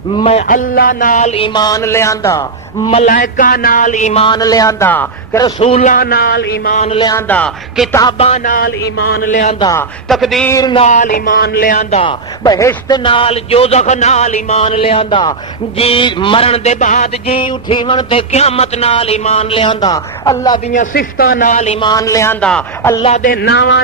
میں اللہ نال ایمان لے آندا ملائکہ نال ایمان لے آندا رسولاں نال ایمان لے آندا کتاباں نال ایمان لے آندا تقدیر نال ایمان لے آندا بہشت نال دوزخ نال ایمان لے آندا جی مرن دے بعد جی اٹھیون تے قیامت نال ایمان لے آندا اللہ دیاں صفتاں نال ایمان لے آندا اللہ دے ناواں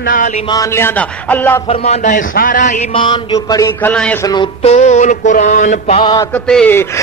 نال ایمان لے آندا اللہ فرماندا ہے سارا ایمان جو پڑھی کھلا اس نو تول قرآن پاک تے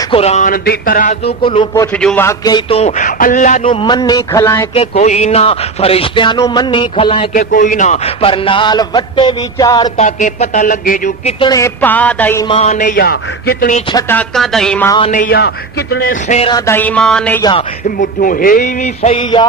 قرآن دی ترازو کو پوچھ جو واقعی تو اللہ نو منی کھلائے کہ کوئی نہ فرشتیاں نو منی کھلائے کہ کوئی نہ پر نال وٹے وچار تاکہ پتہ لگے جو کتنے پا دا ایمان ہے یا کتنی چھٹاکاں دا ایمان ہے یا کتنے سیراں دا ایمان ہے یا مٹھوں ہے بھی صحیح یا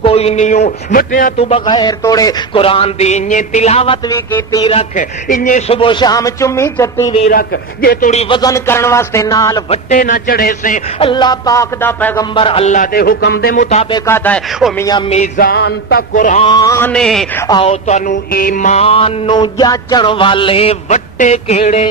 کوئی نہیں وٹیاں تو بغیر توڑے قرآن دی انجے تلاوت بھی کیتی رکھ انجے صبح شام چمی چتی بھی رکھ جے توڑی وزن کرن واسطے نال وٹے نہ چڑھے سے اللہ پاک دا پیغمبر اللہ دے حکم دے مطابق آتا ہے او میاں میزان تا قرآن ہے آؤ تانوں ایمان نو جاچن والے وٹے کیڑے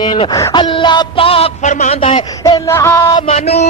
اللہ پاک فرماندا ہے ان آمنو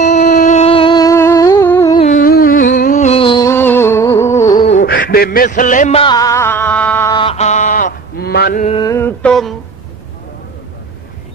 بمثل ما آمنتم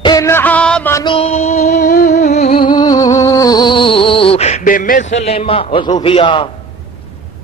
ان آمنوا بمثل ما او صوفیہ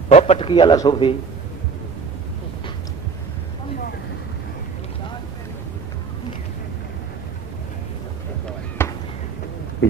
او پٹکی والا صوفی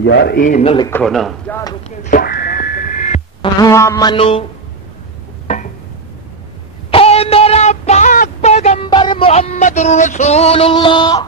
یار یہ نہ لکھو نا آمنوا میرا پاک پیغمبر محمد رسول اللہ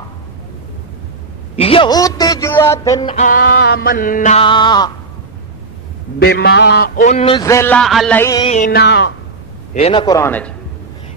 یہود جوات آمنا بما انزل علینا یہ نا قرآن ہے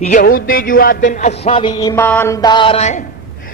یہودی جوات اساں بھی ایماندار ہیں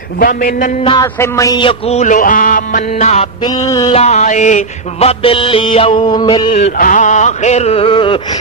وَمِنَ النَّاسِ مَن يَقُولُ آمَنَّا بِاللَّهِ وَبِالْيَوْمِ الْآخِرِ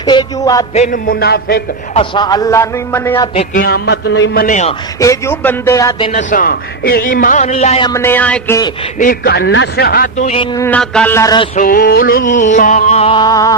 اے جو آدھن منافق اساں اللہ نہیں منیا تے قیامت نہیں منیا اے جو بندے آدھن اساں ایمان لائے منیا ہے کہ نَشْهَدُ إِنَّكَ لَرَسُولُ اللَّهِ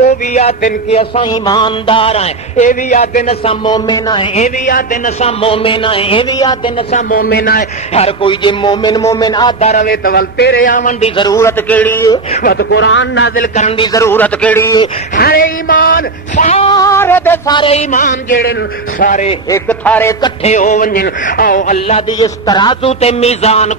او بھی آدھن کہ اساں ایماندار ہیں اے بھی آدھن اساں مومن ہیں اے بھی آدھن اساں مومن ہیں اے بھی آدھن مومن ہے ہر کوئی جی مومن مومن آتا رہے تو تیرے آمن دی ضرورت کیڑی ہے وقت قرآن نازل کرن دی ضرورت کیڑی ہے ہر ایمان سارے دے سارے ایمان جڑے سارے ایک تھارے کٹھے ہو ونجن آؤ اللہ دی اس ترازو تے میزان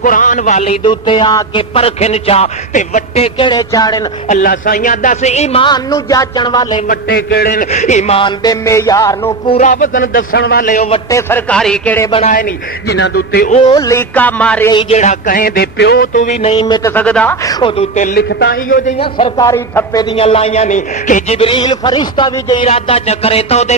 قرآن والی دوتے آ کے پرکھن چا تے وٹے کیڑے چاڑن اللہ سائیاں دس ایمان نو جاچن والے وٹے کیڑے ایمان دے معیار نو پورا وزن دسن والے او وٹے سرکاری کیڑے بنائے نہیں جنہاں دوتے او لیکا مارے جیڑا کہیں دے پیو تو بھی نہیں مٹ سکدا او دوتے لکھتا ہی ہو جائیاں سرکاری تھپے دیاں لائیاں نہیں کہ جبریل فرشتہ بھی جے ارادہ چکرے تو دے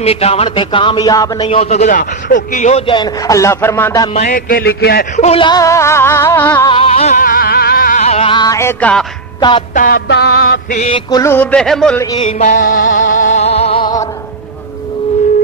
مٹاون تے کامیاب نہیں ہو سکدا او کی ہو جائیں اللہ فرماندا میں کہ لکھیا ہے اولئک کتب فی قلوبہم الایمان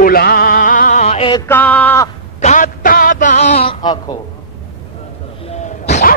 اولئک کاتبا آخو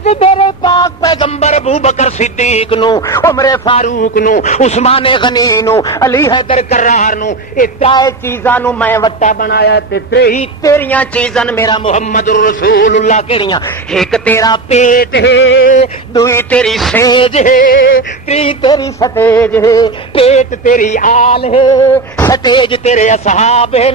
میرے پاک پیغمبر ابو بکر صدیق نو عمر فاروق نو عثمان غنی نو علی حیدر کرار نو اے ترے چیزاں نو میں وٹا بنایا تے تیریاں چیزاں میرا محمد رسول اللہ کیڑیاں ایک تیرا پیٹ ہے دوئی تیری سیج ہے تیری سٹیج ہے پیٹ تیری آل ہے سٹیج تیرے اصحاب ہیں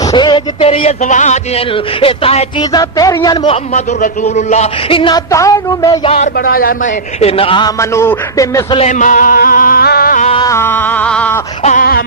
سیج تیری ازواج ہیں اے ترے چیزاں تیریاں محمد رسول اللہ انہاں نو میں یار بنایا میں ان آمنو بمثل ما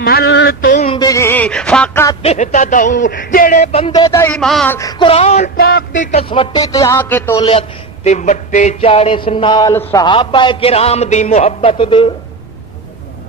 آمنتم به فقد اهتدوا جڑے بندے دا ایمان قرآن پاک دی کسوٹی تے آ کے تولیا تے وٹے چاڑے نال صحابہ کرام دی محبت دے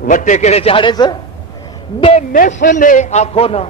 وٹے کیڑے چاڑے سے بے مثل آکھو نا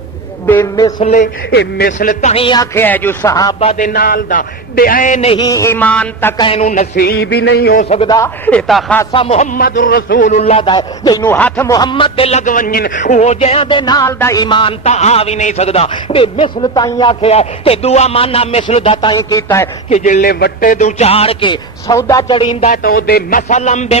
بے مثل اے مثل تاہی آکھیا ہے جو صحابہ دے نال دا بے اے نہیں ایمان تک اینو نصیب ہی نہیں ہو سکدا اے تا خاصا محمد رسول اللہ دا جنوں ہاتھ محمد دے لگ ونجن او جیاں دے نال دا ایمان تا آ وی نہیں سکدا بے مثل تاہی آکھیا ہے تے دعا مانا مثل دا تاہی کیتا ہے کہ جلے وٹے دو چاڑ کے سودا چڑیندا ہے تو دے مسلم بے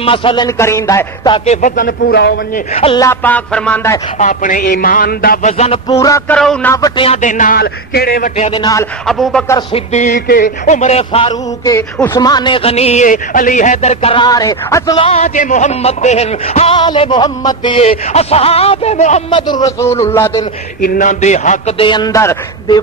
مثلن کریندا ہے تاکہ وزن پورا ہو ونجے اللہ پاک فرماندا ہے اپنے ایمان دا وزن پورا کرو نہ وٹیاں دے نال کیڑے وٹیاں دے نال ابو بکر صدیق عمر فاروق عثمان غنی علی حیدر کرار ازواج محمد دے آل محمد دے اصحاب محمد رسول اللہ دے انہاں دے حق دے اندر بے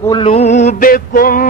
قلوبکم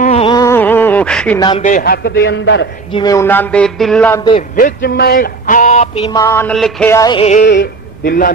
انہاں دے حق دے اندر جویں انہاں دے دلاں دے وچ میں آپ ایمان لکھیا ہے دلاں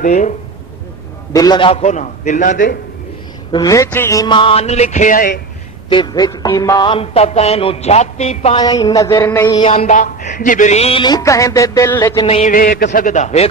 آکھو نا دلاں دے وچ ایمان لکھیا ہے تے وچ ایمان تک اینو جاتی پایا ہی نظر نہیں آندا جبریل ہی کہندے دل وچ نہیں ویکھ سکدا ہے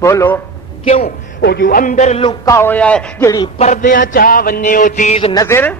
بولو کیوں او جو اندر لکا ہویا ہے جڑی پردیاں چا ونجے او چیز نظر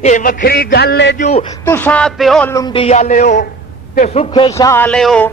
اے وکھری گل ہے جو تساں تے او لنڈی والے ہو تے سکھے شاہ والے ہو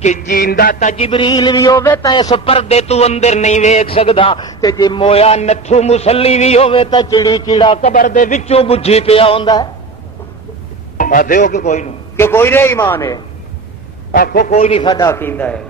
کہ جیندا تا جبریل بھی ہوے تا اس پردے تو اندر نہیں ویکھ سکدا تے جے مویا نتھو مسلی بھی ہوے تا چڑی چیڑا قبر دے وچوں بجھی پیا ہوندا ہے آدھے ہو کہ کوئی نہیں ایمان ہے آکھو کوئی نہیں ساڈا کیندا ہے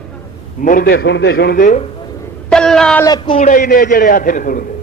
مردے سندے تلا والے کوڑے ہی نے جڑے ہاتھ نے سندے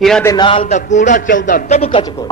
انہاں دے نال دا کوڑا چلدا طبقہ چ کوئی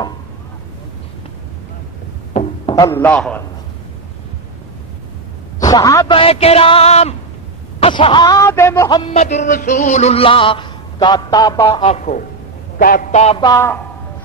اللہ صحابہ کرام اصحاب محمد رسول اللہ کاتابہ آکھو کاتابہ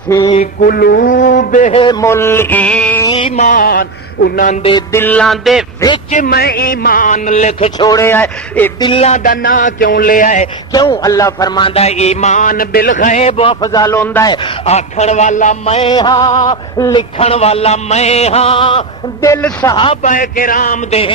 فی قلوبہم الایمان انہاں دے دلاں دے وچ میں ایمان لکھ چھوڑیا ہے اے دلاں دا نام کیوں لیا ہے کیوں اللہ فرماندا ہے ایمان بالغیب افضل ہوندا ہے آکھن والا میں ہاں لکھن والا میں ہاں دل صحابہ کرام دے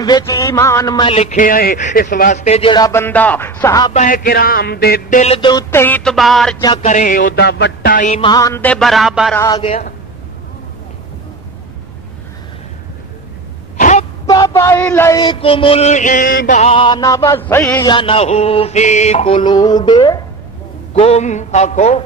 وچ ایمان میں لکھیا ہے اس واسطے جڑا بندہ صحابہ کرام دے دل دے اوتے اعتبار چا کرے او دا وٹا ایمان دے برابر آ گیا حبب الیکم الایمان وزینہ فی قلوبکم آکھو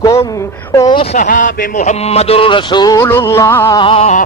کم او صحاب محمد رسول اللہ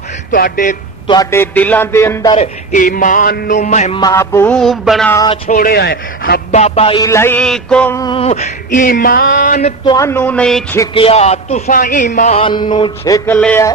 تواڈے دلاں دے اندر ایمان نو میں محبوب بنا چھوڑیا ہے حبب الیکم ایمان تانوں نہیں چھکیا تساں ایمان نو چھک لیا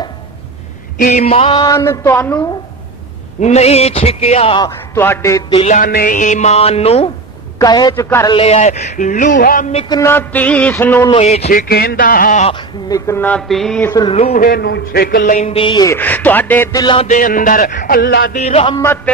ایمان تانوں نہیں چھکیا تواڈے دلاں نے ایمان نو قید کر لیا ہے لوہا مقناطیس نو نہیں چھکیندا مقناطیس لوہے نو چھک لیندی ہے تواڈے دلاں دے اندر اللہ دی رحمت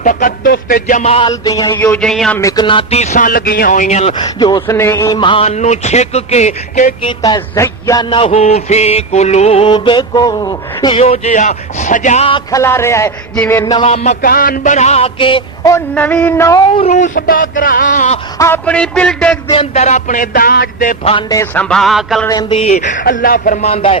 تقدس تے جمال دیاں یو جیاں مقناطیساں لگیاں ہوئیاں جو اس نے ایمان نو چھک کے کہ کیتا زینہ فی قلوبکم یو جیا سجا کھلا رہا ہے جویں نواں مکان بنا کے او نویں نو روس کرا اپنی بلڈنگ دے اندر اپنے داج دے پھانڈے سنبھال کر رہندی اللہ فرماندا ہے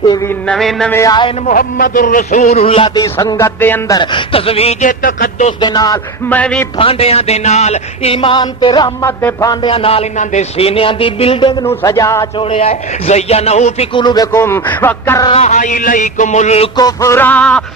اے وی نویں نویں آئے محمد رسول اللہ دی سنگت دے اندر تزویج تقدس دے نال میں وی پھانڈیاں دے نال ایمان تے رحمت دے پھانڈیاں نال انہاں دے سینیاں دی بلڈنگ نو سجا چھوڑیا ہے زینہ فی قلوبکم وکرہ الیکم الکفر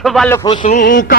والفسوق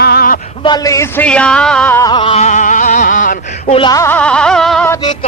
والعصیان اولئک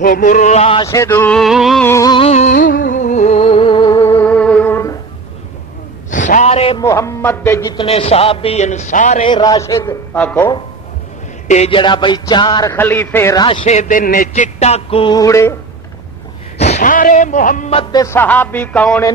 هم الراشدون سارے محمد دے جتنے صحابی ہیں سارے راشد آکھو اے جڑا بھائی چار خلیفے راشد نے چٹا کوڑے سارے محمد دے صحابی کون ہیں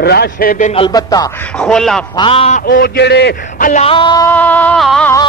راشدین البتہ خلفاء او جڑے اللہ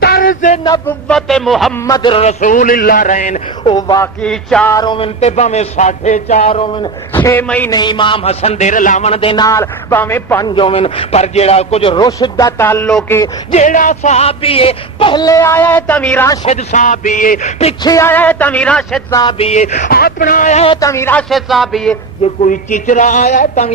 طرز نبوت محمد رسول اللہ رہن او واقعی 4 ہوون تے بھاویں 4.5 ہوون 6 مہینے امام حسن دے رلاون دے نال بھاویں 5 ہوون پر جیڑا کچھ رشد دا تعلق ہے جیڑا صحابی ہے پہلے آیا ہے تاں راشد صحابی ہے پیچھے آیا ہے تاں راشد صحابی ہے اپنا آیا ہے تاں راشد صحابی ہے جے کوئی چچرا آیا ہے تاں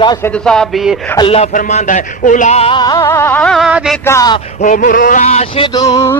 راشد صحابی ہے اللہ فرماندا ہے اولئک هم الراشدون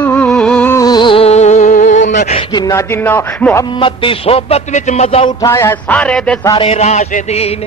جنہ جنہ محمد دی صحبت وچ مزہ اٹھایا ہے سارے دے سارے راشدین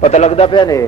پتہ لگدا پیا نے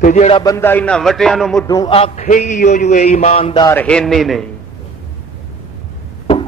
تو جیڑا بندہ انہاں وٹیاں نو مڈھوں آکھے ہی ہو جو ایماندار ہے نہیں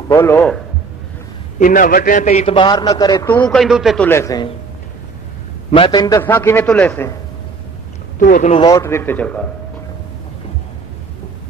بولو انہاں وٹیاں تے اعتبار نہ کرے تو کہندو تے تلے سے میں تینوں دساں کیویں تلے سے تو تینوں ووٹ دیتے چکا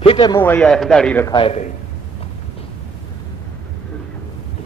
پھٹے منہ آئی ہے داڑھی رکھائے تے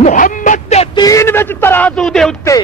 محمد دے دین وچ ترازو دے اتے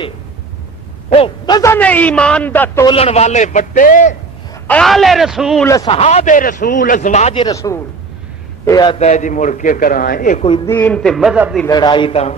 او وزن ایمان دا تولن والے وٹے آل رسول صحابہ رسول ازواج رسول اے آتا ہے جی مڑ کے کراں اے کوئی دین تے مذہب دی لڑائی تاں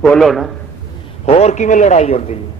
بولو نا اور کیویں لڑائی ہوندی ہے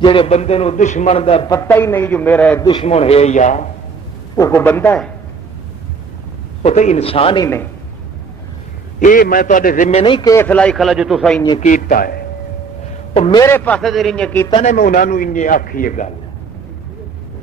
جڑے بندے نو دشمن دا پتہ ہی نہیں جو میرا دشمن ہے یا وہ کو بندہ ہے وہ تو انسان ہی نہیں یہ میں تے ذمے نہیں کیس لائی کھلا جو تصا انجے کیتا ہے وہ میرے پاس جی انجے کیتا نے میں انہوں انجے آخی یہ گل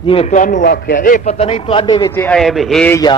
جی میں تمہوں آخیا یہ پتہ نہیں تے عیب ہے یا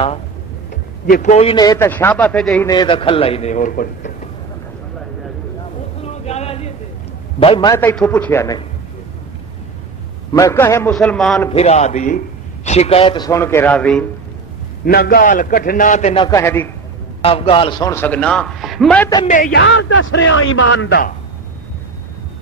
جی کوئی نہیں تو شابت ہے جی نہیں تو کھلا ہی نہیں اور کوئی بھائی میں تو اتوں پوچھیا نہیں میں کہیں مسلمان پھرا دی شکایت سن کے راضی نہ گال کٹنا تے نہ کہیں دی گال سن سکنا میں تے معیار دس رہا ایمان دا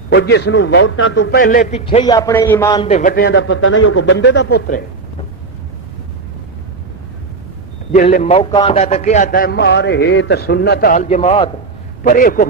اور جس نو ووٹاں تو پہلے پیچھے ہی اپنے ایمان دے وٹیاں دا پتہ نہیں وہ کوئی بندے دا پتر ہے جلے موقع آندا تے کیا آتا ہے مارے ہے تے سنت ال جماعت پر ایک کو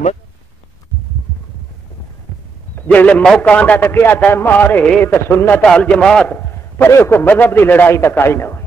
جلے موقع آندا تے کیا آتا ہے مارے ہے تے سنت ال جماعت پر ایک کو مذہب دی لڑائی تک آئی نہ ہوئی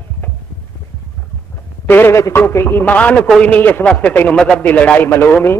تیرے وچ کیونکہ ایمان کوئی نہیں اس واسطے تینوں مذہب دی لڑائی معلوم ہی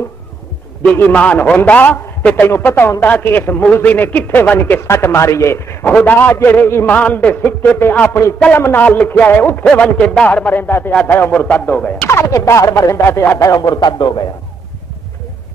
جے ایمان ہوندا تے تینوں پتہ ہوندا کہ اس موذی نے کتھے ون کے سٹ ماری ہے خدا جڑے ایمان دے سکے تے اپنی قلم نال لکھیا ہے اوتھے ون کے داڑ مریندا تے آدھا مرتد ہو گیا کہ داڑ مریندا تے آدھا مرتد ہو گیا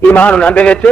ایمان انہاں دے وچ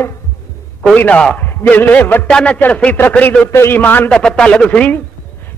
کوئی نہ جلے وٹا نہ چڑسی ترکڑی دے اوتے ایمان دا پتہ لگ سی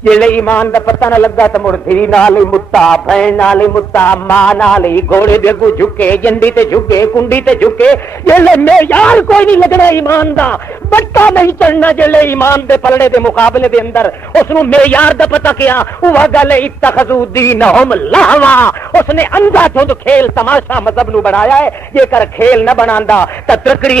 جلے ایمان دا پتہ نہ لگا تو مڑ دھی نال ہی متا بہن نال ہی متا ماں نال ہی گھوڑے دے اگوں جھکے جنڈی تے جھکے کنڈی تے جھکے جلے معیار کوئی نہیں لگنا ایمان دا بٹا نہیں چڑھنا جلے ایمان دے پلڑے دے مقابلے دے اندر اس نو معیار دا پتہ کیا وہ گل اتخذوا دینہم لہوا اس نے اندھا دھند کھیل تماشا مذہب نو بنایا ہے جے کر کھیل نہ بناندا تے ترکڑی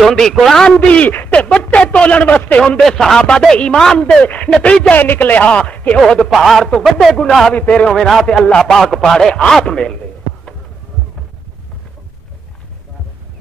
ہوندی قرآن دی تے بٹے تولن واسطے ہوندے صحابہ دے ایمان دے نتیجہ نکلے ہاں کہ احد پہاڑ تو بڑے گناہ بھی تیرے ہوئے نہ تے اللہ پاک پہاڑے آپ میل دے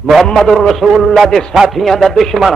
محمد الرسول اللہ دے ساتھیاں دا دشمن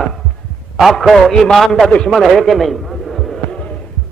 آکھو ایمان دا دشمن ہے کہ نہیں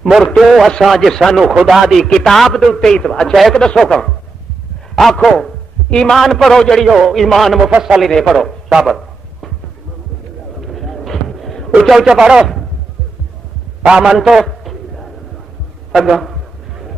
مر تو اساں جے سانو خدا دی کتاب دے اوتے اچھا ایک دسو کہ آکھو ایمان پڑھو جڑی ہو ایمان مفصل ہی نہیں پڑھو ثابت اونچا اونچا پڑھو آمن تو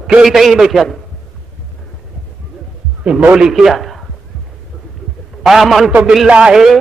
کئی تھی بیٹھا مولی کیا تھا آمن تو باللہ ہے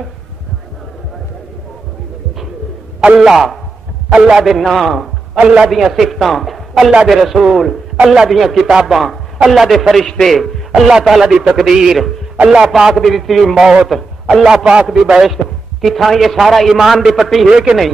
اللہ دے نام اللہ دیاں صفتاں اللہ دے رسول اللہ دیاں کتاباں اللہ دے فرشتے اللہ تعالی دی تقدیر اللہ پاک دی دتی موت اللہ پاک دی بہشت کتھاں یہ سارا ایمان دی پٹی ہے کہ نہیں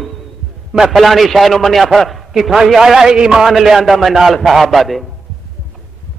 میں فلانی شے نو منیا کتھاں ہی آیا ہے ایمان لے آندا میں نال صحابہ دے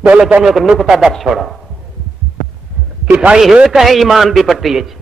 بولو تمہیں ایک نقطہ دس چھوڑا کتھاں ہی ہے کہیں ایمان دی پٹی وچ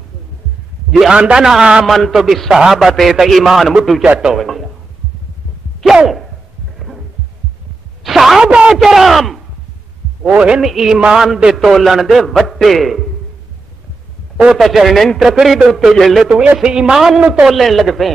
جی آندا نا آمن تو بھی صحابہ تے تے ایمان مٹھو چٹ ہو گیا کیوں صحابہ کرام وہ ہیں ایمان دے تولن دے وٹے وہ تو چڑھنے ترکڑی دے اتنے جلے تو اس ایمان نو تولن لگ پے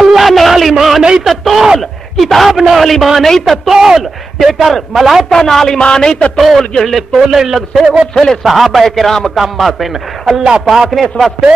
اللہ نال ایمان ہے تو تول کتاب نال ایمان نہیں تو تول، جے کر ملائکہ نال ایمان نہیں تو تول، جلے تولن لگ سے اس ویلے صحابہ کرام کم آسن۔ اللہ پاک نے اس واسطے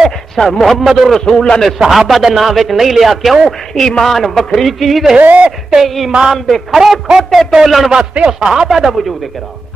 محمد رسول اللہ نے صحابہ دے نام وچ نہیں لیا، کیوں؟ ایمان وکھری چیز ہے تے ایمان دے کھڑے کھوٹے تولن واسطے او صحابہ دا وجود کرام ہے۔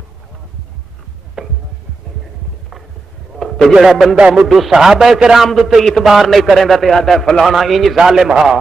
تے جڑا بندہ مڈو صحابہ کرام دے تے اعتبار نہیں کریندا تے آندا فلانا انج ظالم ہا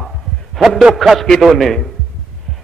فدو خس کی دونے،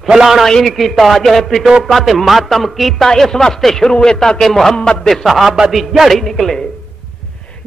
فلانا انج کیتا جے پٹوکا تے ماتم کیتا، اس واسطے شروع ہے تاکہ محمد دے صحابہ دی جڑ ہی نکلے،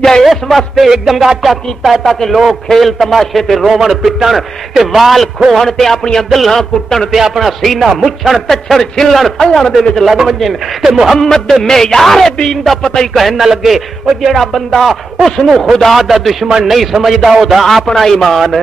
یا اس واسطے ایک گنگاچا کیتا ہے تاکہ لوگ کھیل تماشے تے روون پٹن تے وال کھوہن تے اپنی گلاں کٹن تے اپنا سینہ مچھن تچھن چھلن تھلن دے وچ لگ ونجن تے محمد دے معیار دین دا پتہ ہی کہن نہ لگے۔ او جیڑا بندہ اس نو خدا دا دشمن نہیں سمجھدا او دا اپنا ایمان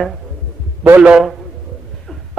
بولو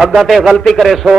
اگا تے غلطی کرے سو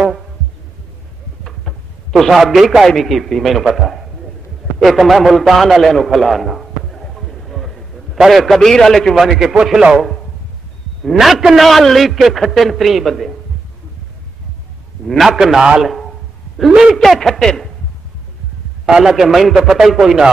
تساں اگے ہی قائم نہیں کیتی، مینوں پتہ ہے، یہ تو میں ملتان والے نو کھلانا کرے کبیر والے چوانی کے پوچھ لو، نک نال لیک کے کھٹے تری بندے، نک نال لیک کے کھٹے، حالانکہ مینوں تو پتہ ہی کوئی نہ،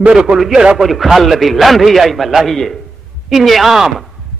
میرے کو جیڑا کچھ کھل دی لنڈی آئی میں لاہیے انجے عام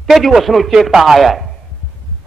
کہ جو اس نو چیتا آیا ہے،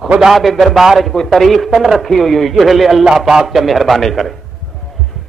خدا دے دربار وچ کوئی تاریخ تن رکھی ہوئی جہے لے اللہ پاک چا مہربانی کرے،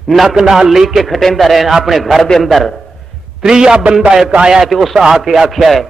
نک نال لیک کے کھٹیندا رہن اپنے گھر دے اندر۔ تریا بندہ ایک آیا ہے تے اس آ کے آکھیا ہے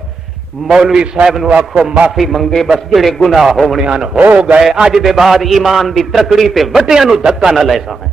مولوی صاحب نو آکھو معافی منگے، بس جڑے گناہ ہونے ہو گئے، اج دے بعد ایمان دی ترکڑی تے وٹیاں نو دھکا نہ لے سا ہے۔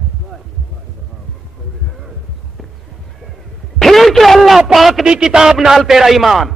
ٹھیک ہے اللہ پاک دی کتاب نال تیرا ایمان،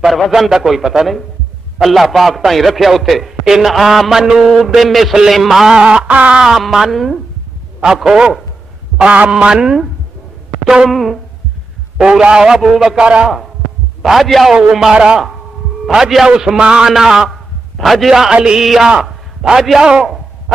پر وزن دا کوئی پتہ نہیں، اللہ پاک تائیں رکھیا اتنے ان آمنو بمثل ما آمن، آکھو آمن تم اوراؤ ابو بکرا بھاجیاؤ عمارا بھاجیاؤ عثمانا بھاجیا علیہ بھاجیاؤ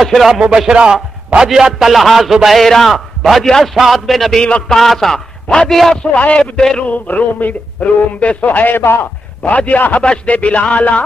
اشرا مبشرا بھاجیا طلحہ زبیرہ بھاجیا سعد بن نبی وقاسا بھاجیا صہیب دے روم دے صہیبہ بھاجیا حبش دے بلالا،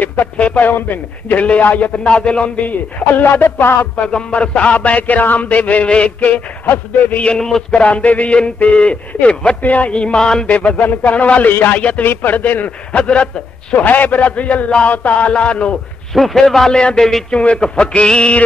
اکٹھے پے ہوندے جلے آیت نازل ہوندی اللہ دے پاک پیغمبر صحابہ کرام دے ویکھ کے ہسدے وی ان مسکراندے وی ان تے اے وٹیاں ایمان دے وزن کرن والی آیت وی پڑھدے۔ حضرت صہیب رضی اللہ تعالی عنہ صوفے والیاں دے وچوں ایک فقیر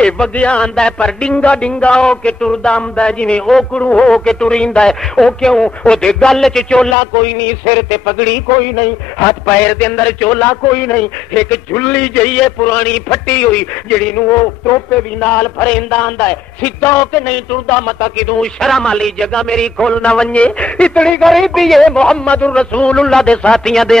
اے وگیا آندا ہے پر ڈنگا ڈنگا ہو کے ٹردا آندا ہے جویں اوکڑو ہو کے ٹریندا ہے۔ او کیوں؟ او دے گل چ چولا کوئی نہیں، سر تے پگڑی کوئی نہیں، ہاتھ پیر دے اندر چولا کوئی نہیں، ایک جھلی جئی ہے پرانی پھٹی ہوئی جڑی نو او توپے وی نال پھریندا آندا ہے، سیدھا ہو کے نہیں ٹردا متا کدوں شرم والی جگہ میری کھول نہ ونجے۔ اتنی غریبی ہے محمد رسول اللہ دے ساتھیاں دے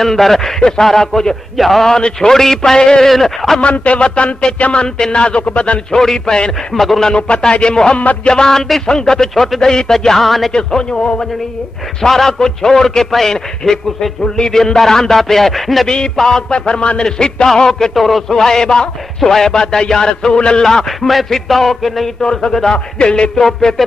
اندر، اے سارا کچھ جان چھوڑی پے، امن تے وطن تے چمن تے نازک بدن چھوڑی پین، مگر انہاں نوں پتہ ہے جے محمد جوان دی سنگت چھٹ گئی تے جہان وچ سونو ہو ونجنی ہے، سارا کچھ چھوڑ کے پین ایک اسے جھلی دے اندر آندا پیا ہے۔ نبی پاک پہ فرماندے نے سیدھا ہو کے ٹورو صہیبہ، صہیبہ دا یا رسول اللہ میں سیدھا ہو کے نہیں ٹر سکدا، جلے توپے تے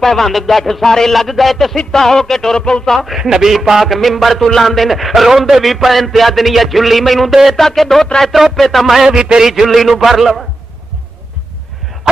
پیوند گٹھ سارے لگ گئے تے سیدھا ہو کے ٹر پوسا۔ نبی پاک منبر تو لاندے نے روندے وی پین تے ادنی جھلی مینوں دے تاکہ دو ترے توپے تے میں بھی تیری جھلی نو بھر لواں۔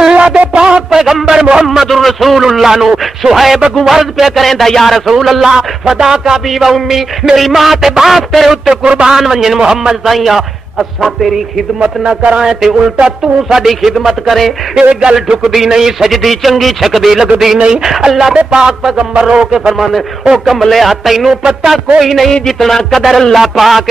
اللہ دے پاک پیغمبر محمد رسول اللہ نو صہیب اگوں عرض پہ کریندا یا رسول اللہ فدا کا بی و امی، میری ماں تے باپ تیرے اوتے قربان ونجن محمد سائیاں، اساں تیری خدمت نہ کرائیں تے الٹا تو ساڈی خدمت کرے، اے گل ٹھکدی نہیں، سجدی چنگی چھکدی لگدی نہیں۔ اللہ دے پاک پیغمبر رو کے فرمانے او کملیا تینوں پتہ کوئی نہیں جتنا قدر اللہ پاک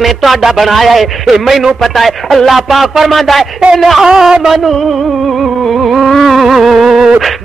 نے تہاڈا بنایا ہے، اے مینوں پتہ ہے۔ اللہ پاک فرماندا ہے ان آمنو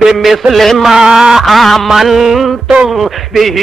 بمثل ما آمنتم به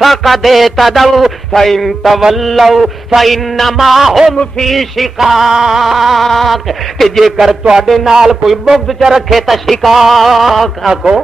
فقد اهتدوا فإن تولوا فإنما هم في شقاق، کہ جے کر تواڈے نال کوئی بغض چ رکھے تا شقاق آکھو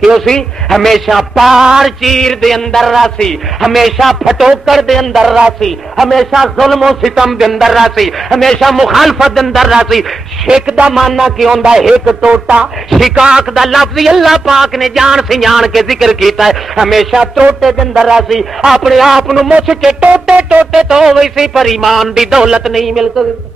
کیوں سی ہمیشہ پار چیر دے اندر راسی، ہمیشہ پھٹوکر دے اندر راسی، ہمیشہ ظلم و ستم دے اندر راسی، ہمیشہ مخالفت دے اندر راسی۔ شک دا معنی کی ہوندا ہے ایک ٹوٹا، شقاق دا لفظ اللہ پاک نے جان سے جان کے ذکر کیتا ہے، ہمیشہ ٹوٹے دے اندر راسی، اپنے آپ نو مچھ کے ٹوٹے ٹوٹے تو ہوئی سی پر ایمان دی دولت نہیں مل سکتی۔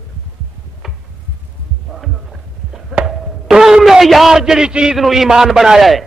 تو میں یار جڑی چیز نو ایمان بنایا ہے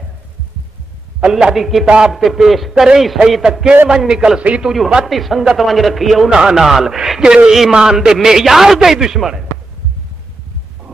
اللہ دی کتاب تے پیش کرے ہی صحیح تک کہ ونج نکل سی تو جو واتی سنگت ونج رکھی ہے انہاں نال جڑے ایمان دے معیار دے دشمن ہے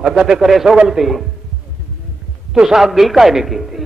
اگے تے کرے سو غلطی تسا اگے کائے نہیں کیتی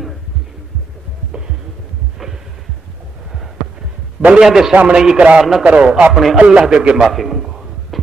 بندیاں دے سامنے اقرار نہ کرو اپنے اللہ دے اگے معافی مانگو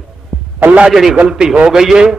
اللہ جڑی غلطی ہو گئی ہے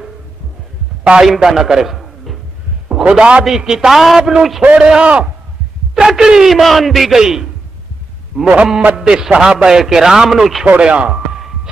آئندہ نہ کرے خدا دی کتاب نو چھوڑیا تکڑی ایمان دی گئی محمد دے صحابہ کرام نو چھوڑیا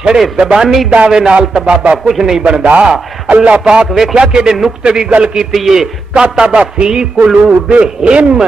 چھڑے زبانی دعوے نال تے بابا کچھ نہیں بندا اللہ پاک ویکھیا کہ دے نقطے دی گل کیتی ہے کاتب فی قلوبہم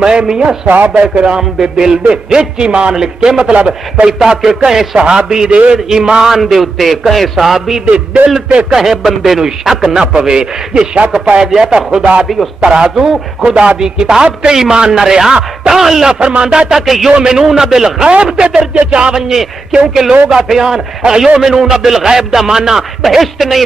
میں میاں صحابہ کرام دے دل دے وچ ایمان لکھ کے مطلب بھئی تاکہ کہیں صحابی دے ایمان دے اوتے کہیں صحابی دے دل تے کہیں بندے نو شک نہ پوے یہ شک پایا گیا تا خدا دی اس ترازو خدا دی کتاب تے ایمان نہ رہا تا اللہ فرماندا تاکہ یؤمنون بالغیب دے درجے چ آونجے کیونکہ لوگ آتیان یؤمنون بالغیب دا مانا بہشت نہیں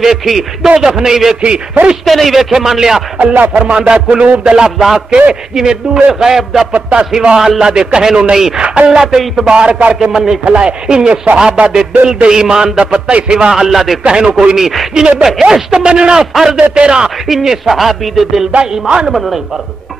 ویکھی دوزخ نہیں ویکھی فرشتے نہیں ویکھے مان لیا اللہ فرماندا ہے قلوب دا لفظ آ کے جویں دوے غیب دا پتہ سوا اللہ دے کہنو نہیں اللہ تے اعتبار کر کے منی کھلائے انہیں صحابہ دے دل دے ایمان دا پتہ ہی سوا اللہ دے کہنو کوئی نہیں جنہیں بہشت مننا فرض ہے تیرا انہیں صحابی دے دل دا ایمان مننا ہی فرض ہے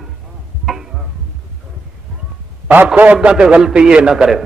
آنکھو اگاں تے غلطی یہ نہ کرے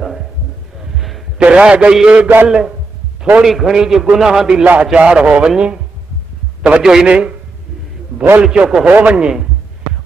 تے رہ گئی یہ گل تھوڑی گھنی جی گناہ دی لاچار ہو ونجے توجہ ہی نہیں بھول چوک ہو ونجے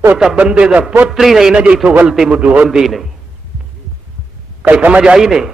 وہ تو بندے دا پتر ہی نہیں نہ جی تو غلطی مڈو ہوندی نہیں کئی سمجھ آئی نہیں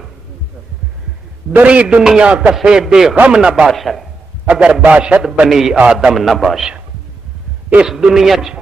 دری دنیا کسے بے غم نہ باشد اگر باشد بنی آدم نہ باشد اس دنیا چ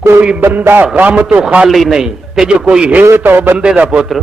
کوئی بندہ غم تو خالی نہیں تے جو کوئی ہے تو بندے دا پتر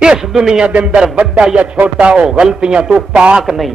اس دنیا دے اندر وڈا یا چھوٹا ہو غلطیاں تو پاک نہیں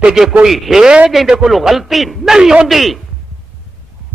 تے جے کوئی ہے جن دے کول غلطی نہیں ہوندی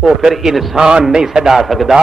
وہ پھر انسان نہیں سدا سکدا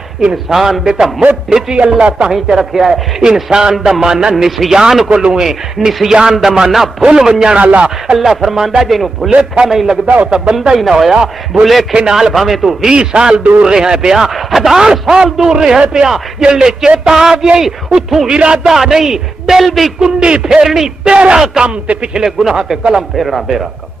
انسان دے تا موٹے چی اللہ تاہیں چ رکھیا ہے انسان دا مانا نسیان کو لوئے نسیان دا مانا بھول ونجان والا اللہ فرماندا جینوں بھلیکھا نہیں لگدا او تا بندہ ہی نہ ہویا بھلیکھے نال بھاویں تو 20 سال دور رہیا پیا 1000 سال دور رہیا پیا جلے چیتا آ گئی اتھوں ارادہ نہیں دل دی کنڈی پھیرنی تیرا کم تے پچھلے گناہ تے قلم پھیرنا تیرا کم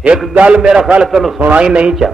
ایک گل میرا خیال تمہیں سنا ہی نہیں چاہ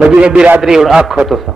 مجھے برادری ہوں آخو تو سا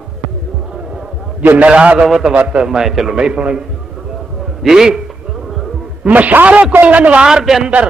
جو ناراض ہو تو بات میں چلو نہیں سنیں جی مشارق الانوار دے اندر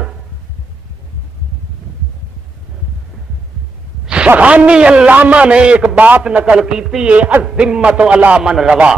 سخانی علامہ نے ایک بات نقل کی تھی الذمۃ علی من روا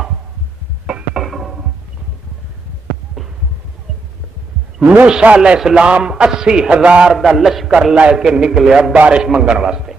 موسیٰ علیہ السلام 80,000 دا لشکر لائے کے نکلے بارش منگن واسطے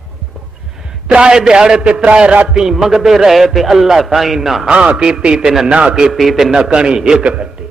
ترائے دیہڑے تے ترائے راتی منگدے رہے تے اللہ سائیں نہ ہاں کیتی تے نہ کیتی تے نہ کਣੀ ایک سٹی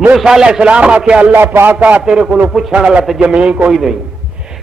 موسیٰ علیہ السلام آکھیا اللہ پاکا تیرے کولوں پوچھن والا تے جمیں کوئی نہیں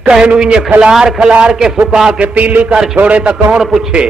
کہیں نو انہیں کھلار کے سکا کے تیلی کر چھوڑے تا کون پوچھے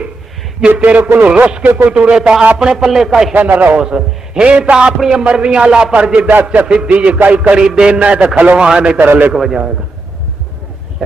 جی تیرے کو رس کے کوئی ٹورے تا اپنے پلے کا شہ نہ رہو ہے تا اپنی مرضیاں لا پر جی دس سدھی جی کئی کڑی دینا ہے تو کھلوا ہے نہیں تو رلے کو بجائے گا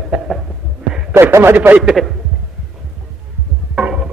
کوئی سمجھ پائی دے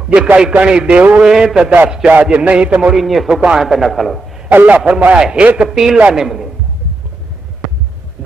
جی کئی کڑی دیوے تو دس چاہ جی نہیں تو مڑی انہیں سکا ہے تو نہ کھلو اللہ فرمایا ایک تیلا نم دے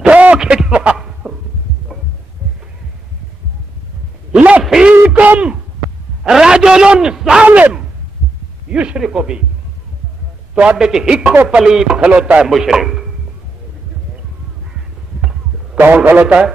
دو کھچوا لفیکم رجل ظالم یشرک بھی تو آڈے کی ہکو پلیت کھلوتا ہے مشرک کون کھلوتا ہے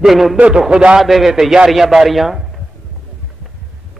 جنہوں دو تو خدا دے وے تے یاریاں باریاں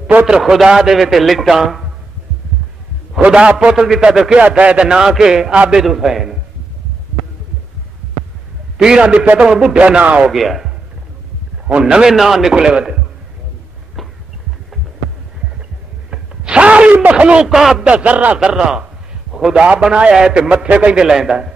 پتر خدا دے وے تے لٹاں خدا پتر دیتا تو کیا تھا ہے نہ کہ عابد حسین پیران دیتا تو بڈھا نہ ہو گیا ہوں نویں نہ نکلے ہوتے ساری مخلوقات دا ذرہ ذرہ خدا بنایا ہے تے متھے کہیں لیندا ہے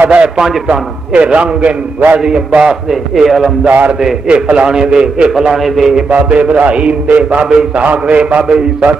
آدھا ہے 5 ٹن اے رنگن غازی عباس دے اے علمدار دے اے فلانے دے اے فلانے دے اے بابے ابراہیم دے بابے اسحاق دے بابے عیسیٰ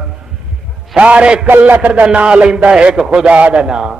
سارے کلتر دا نام لیندا ہے ایک خدا دا نام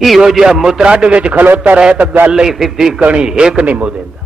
ایہو جہا مترڈ وچ کھلوتا رہے تے گل ہی سیدھی کڑی ایک نہیں مو دیندا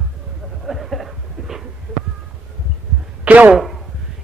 کیوں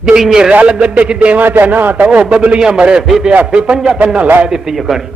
جی رل گڈے چ دیواں چاہنا تو وہ ببلیاں مرے سی تے اسی 5 تنہ لائے دیتی کھڑی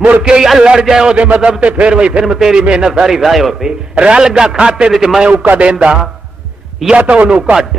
مڑ کے لڑ جائے وہ مذہب تے پھر وہی پھر تیری محنت ساری ضائع ہوتی رل گا کھاتے وچ میں اوکا دیندا یا تو انہوں کٹ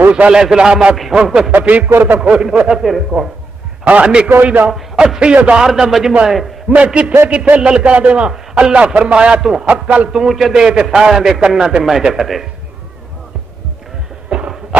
موسیٰ علیہ السلام آکھے ان کو سفید کر تو کوئی نہ ہوا تیرے کو ہاں نہیں کوئی نہ 80,000 دا مجمع ہے میں کتھے کتھے للکا دیواں اللہ فرمایا تو حقل تو چ دے تے سارے دے کنا تے میں چ پھٹے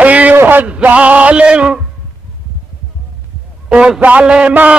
ایوہ الظالم او ظالما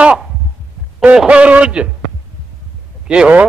اخرج کی ہو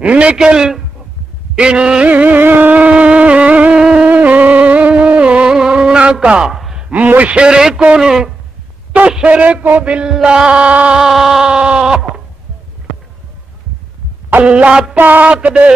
نکل انکا مشرکن تشرک باللہ اللہ پاک دے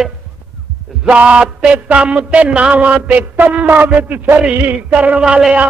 ذات تے کم تے ناواں تے کماں وچ شریک کرن والے آ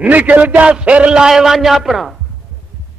نکل جا سر لائے وانجا اپنا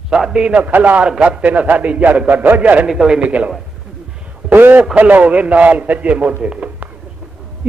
ساڈی نہ کھلار گھت تے نہ ساڈی جڑ کڈو جڑ نکلے نکلوا او کھلوے نال سجے موٹے تے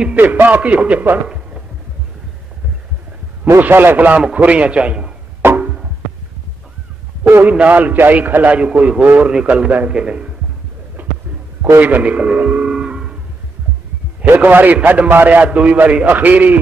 اتفاق ہی ہو جے بن موسیٰ علیہ السلام کھریاں چاہیاں وہی نال چائی کھلا جو کوئی ہور نکلدا ہے کہ نہیں کوئی نہ نکلے ایک باری سڈ ماریا دوئی باری اخیری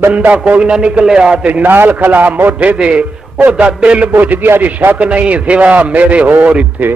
بندہ کوئی نہ نکلیا تے نال کھلا موٹے دے او دا دل بوجھ گیا جی شک نہیں سوا میرے ہور ایتھے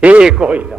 اے کوئی نہ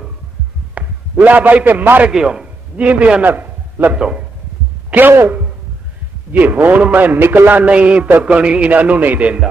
لا بھائی تے مر گیو جیندیاں نہ لتو کیوں جی ہون میں نکلا نہیں تو کہیں انہاں نوں نہیں دیندا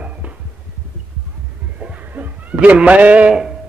جی میں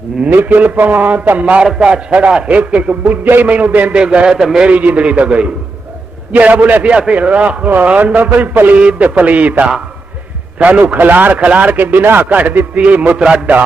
نکل پواں تو مار کا چھڑا ایک ایک بجا ہی مینوں دیندے گئے تو میری زندگی تو گئی جڑا بولے سی اسی پلیت دے پلیت آ سانو کھلار کھلار کے بنا کٹ دیتی متراڈا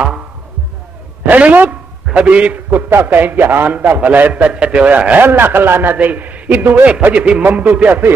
خبیث کتا کہیں جہان دا ولایت دا چھٹے ہویا ہے لاکھ لعنت دے ادو اے پھج سی ممدو تے اسی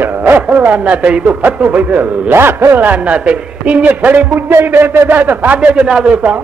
لعنت دے ادو فتو پھج لاکھ لعنت دے انجے چھڑے بجا ہی دیندے گئے تو ساڈے جنازے تا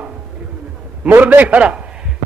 مردے کھڑا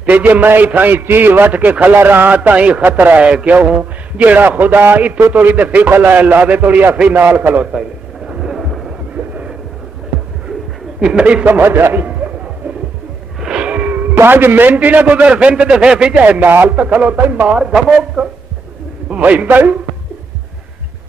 تے جے میں اتھائی چی وٹ کے کھلا رہا تائیں خطرہ ہے کیوں جیڑا خدا اتھو توڑی دسی کھلا ہے لا دے توڑی اسی نال کھلوتا ہے نہیں سمجھ آئی 5 منٹ ہی نہ گزر سنت دسے سی چاہے نال تو کھلوتا ہی مار گھموک وہیندا ہی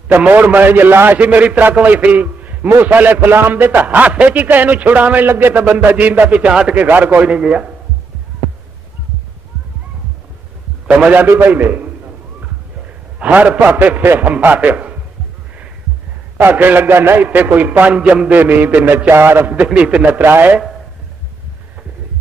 تے موڑ میں جے لاش میری ترک وئی سی موسیٰ علیہ السلام دے تو ہاتھے چی کہے نو چھڑاویں لگے تو بندہ جیندا پیچھے ہٹ کے گھر کوئی نہیں گیا سمجھ آتی بھائی نے ہر پاسے سے ہمارے آخر لگا نہ اتنے کوئی 5 جمدے نہیں تے نہ 4 آمدے نہیں تے نہ 3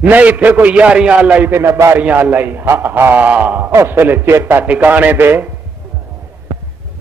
نہ اتنے کوئی 11 لائی تے نہ 12 لائی ہاں اس ویلے چیتا ٹھکانے تے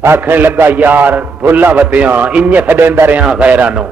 آخر لگا یار بھولا وتیاں انجے سڈیندا رہا غیرانو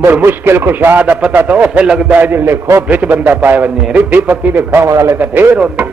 مڑ مشکل کشا دا پتہ تو اسے لگتا ہے جلے خوف وچ بندہ پائے ونجے ردھی پکی دے کھاون والے تے ڈھیر ہوندے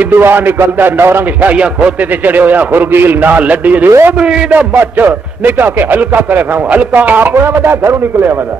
ادوا نکلدا نورنگ شاہیاں کھوتے تے چڑھے ہویا خرگیل نال لڈی دے او بھی دا مچ نہیں تا کہ ہلکا کرے تھا ہلکا آپ ہویا ودا گھروں نکلیا ودا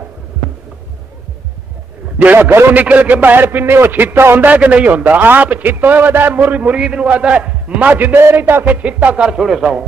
جڑا گھروں نکل کے باہر پینے وہ چھتا ہوندا ہے کہ نہیں ہوندا آپ چھتا ہوئے ودا ہے مرید نو آتا ہے مجھ دے نہیں تا کہ چھتا کر چھوڑے ساؤں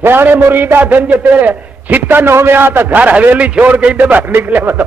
سیانے مرید آدھن جے تیرے چھتا نہ ہوئے آتا گھر حویلی چھوڑ کے ادھر باہر نکلے ودا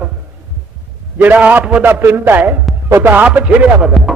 جڑا آپ ودا پندا ہے وہ تو آپ چھڑیا ودا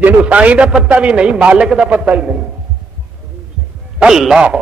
جنوں سائیں دا پتہ بھی نہیں مالک دا پتہ ہی نہیں اللہ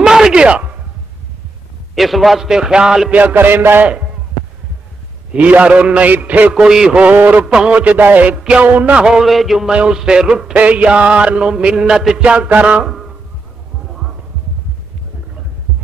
مر گیا اس واسطے خیال پیا کریندا ہے یارو نہیں تھے کوئی ہور پہنچدا ہے کیوں نہ ہوئے جو میں اس سے رٹھے یار نو منت چا کراں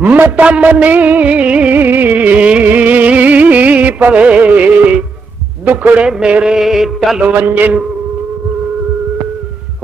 متا منی پوے دکھڑے میرے ٹل ونجن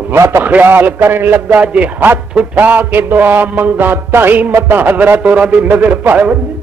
وقت خیال کرن لگا جے ہاتھ اٹھا کے دعا منگا تائیں متا حضرت اور دی نظر پائے ونجن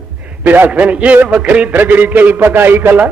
آخر یہ وکری درگڑی کئی پکائی کلا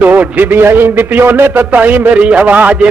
2 جبیاں دتیوں نے تو تائیں میری آواز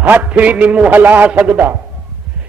ہاتھ بھی نہیں منہ ہلا سکتا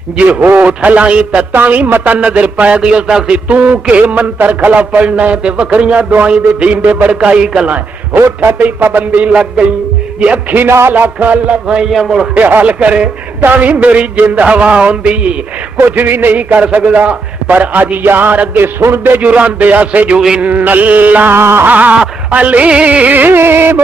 جی ہوٹ ہلائی تو تائیں متا نظر پائے گئی اس تک تو کہ منتر کھلا پڑنا ہے تے وکریاں دعائیں دے ڈھینڈے بڑکائی کلا ہے ہوٹھا تے پابندی لگ گئی جی اکھی نال آکھاں اللہ سائیاں مڑ خیال کرے تاوی میری جند ہوا ہوندی کچھ بھی نہیں کر سکدا پر اج یار اگے سن دے جو راندے اسے جو ان اللہ علیم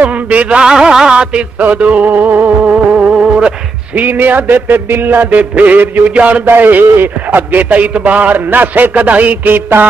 بذات الصدور سینیاں دے تے دلاں دے پھیر جو جاندا ہے اگے تا اعتبار نہ سے کدائی کیتا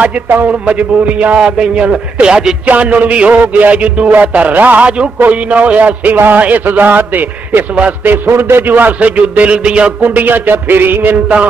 اج تا ہن مجبوریاں آ گئیاں تے اج چانن بھی ہو گیا جو دعا تا راہ جو کوئی نہ ہویا سوا اس ذات دے اس واسطے سن دے جو اسے جو دل دیاں کنڈیاں چ پھری منتا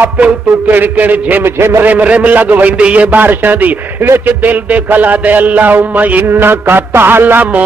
آپے تو کڑ کڑ جھم جھم رم رم لگ ویندی ہے بارشاں دی وچ دل دے کھلا دے اللہم انک تعلم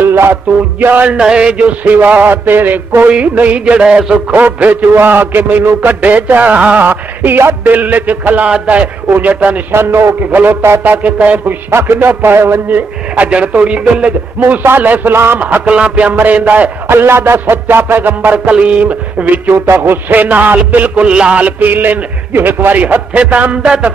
اللہ تو جاننا ہے جو سوا تیرے کوئی نہیں جڑا اس کھوپے چوا کے مینوں کڈے چاہ یا دل وچ کھلا دے او ٹینشن ہو کے کھلوتا تاکہ کہیں کو شک نہ پائے ونجے اجن توڑی دل وچ موسی علیہ السلام حقلاں پیا مریندا ہے اللہ دا سچا پیغمبر کلیم وچوں تا غصے نال بالکل لال پی لین جو ایک واری ہتھے تے اندر تے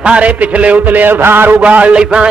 سارے پچھلے اتلے ہزار اگاڑ لیساں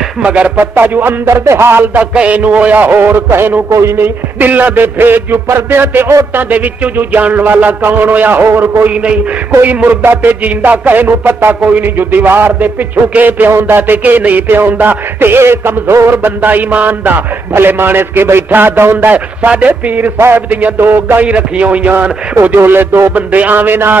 مگر پتہ جو اندر دے حال دا کہیں نو ہویا اور کہیں نو کوئی نہیں دلاں دے بھیج جو پردیاں تے عورتاں دے وچوں جو جانن والا کون ہویا اور کوئی نہیں کوئی مردہ تے جیندا کہیں نو پتہ کوئی نہیں جو دیوار دے پچھو کے پیوندا تے کہ نہیں پیوندا تے اے کمزور بندہ ایمان دا بھلے مانس کے بیٹھا دوندا ہے ساڈے پیر صاحب دیاں دو گائیں رکھیاں ہویاں او جولے دو بندے آویں نہ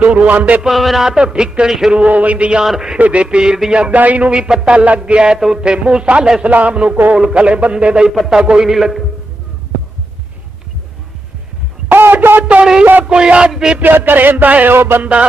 دوروں آندے پویں نہ تے ٹھکن شروع ہو ویندیاں اے دے پیر دیاں گائیں نو بھی پتہ لگ گیا ہے تے اوتھے موسی علیہ السلام نو کول کھلے بندے دا ہی پتہ کوئی نہیں لگا جو توڑی یا کوئی آج بھی پیا کریندا ہے او بندہ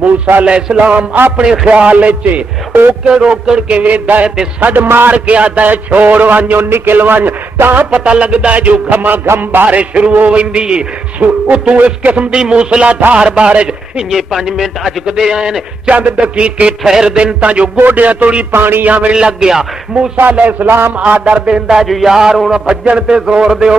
موسیٰ علیہ السلام اپنے خیال چے اوکڑ اوکڑ کے ویدا ہے تے سڈ مار کے آتا ہے چھوڑ وانجو نکل وانج تاں پتہ لگدا ہے جو گھما گھم بارش شروع ہو ویندی اتوں اس قسم دی موسلا دھار بارش انجے 5 منٹ اجکدے آئے نے چند دقیقے ٹھہر دن تاں جو گوڈیاں توڑی پانی آویں لگ گیا موسیٰ علیہ السلام آدر دیندا جو یار ہن بھجن تے زور دیو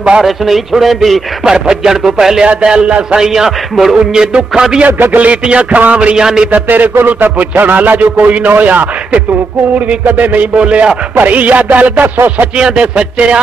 بارش نہیں چھڑیندی پر بھجن تو پہلے آدا اللہ سائیاں مڑ انجے دکھاں دیاں گگلیٹیاں کھواں نہیں تو تیرے کو پوچھنے والا جو کوئی نہ ہویا تے تو کوڑ بھی کدے نہیں بولیا پر یہ گل دسو سچیاں دے سچیا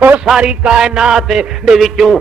او ساری کائنات دے وچوں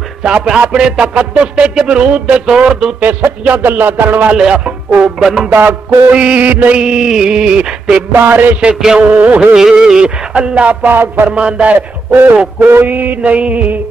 اپنے تقدس تے جبروت دے زور دوتے سچیاں گلاں کرن والے او بندہ کوئی نہیں تے بارش کیوں ہے اللہ پاک فرماندا ہے او کوئی نہیں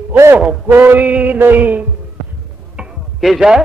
کیسا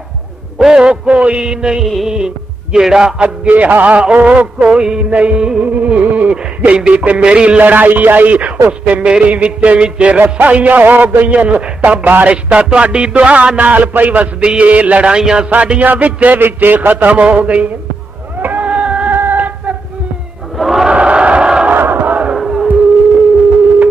او کوئی نہیں جیڑا اگے ہاں او کوئی نہیں جیندی تے میری لڑائی آئی اس تے میری وچے وچے رسائیاں ہو گئیاں تا بارش تا تہاڈی دعا نال پئی وسدی اے لڑائیاں ساڈیاں وچے وچے ختم ہو گئیاں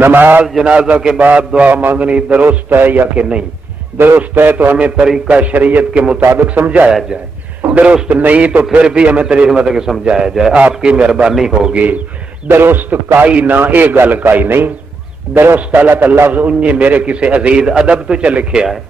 نماز جنازہ کے بعد دعا مانگنی درست ہے یا کہ نہیں درست ہے تو ہمیں طریقہ شریعت کے مطابق سمجھایا جائے درست نہیں تو پھر بھی ہمیں طریقے مطابق سمجھایا جائے آپ کی مہربانی ہوگی درست کائی نہ اے گل کائی نہیں درست اللہ تعالی لفظ انجی میرے کسی عزیز ادب تو چ لکھیا ہے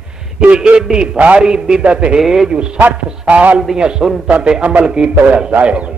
یہ ایڈی بھاری بدعت ہے جو 60 سال دیاں سنتاں تے عمل کیتا ہوا ضائع ہو گیا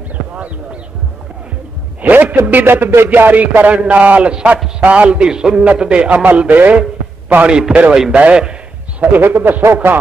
ایک بدعت دے جاری کرن نال 60 سال دی سنت دے عمل دے پانی پھر ویندا ہے ایک دسو کھاں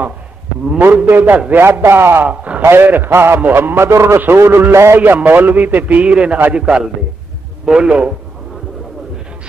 مردے دا زیادہ خیر خواہ محمد الرسول اللہ یا مولوی تے پیر ان اج کل دے بولو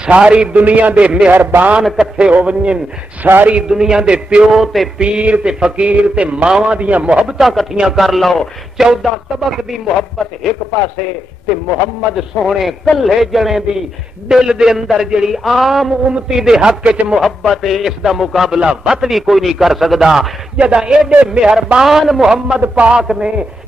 ساری دنیا دے مہربان کٹھے ہو ونجن ساری دنیا دے پیو تے پیر تے فقیر تے ماواں دیاں محبتاں کٹھیاں کر لو 14 طبق دی محبت ایک پاسے تے محمد سونے کلے جنے دی دل دے اندر جڑی عام امتی دے حق وچ محبت ہے اس دا مقابلہ وت بھی کوئی نہیں کر سکدا جدا ایڈے مہربان محمد پاک نے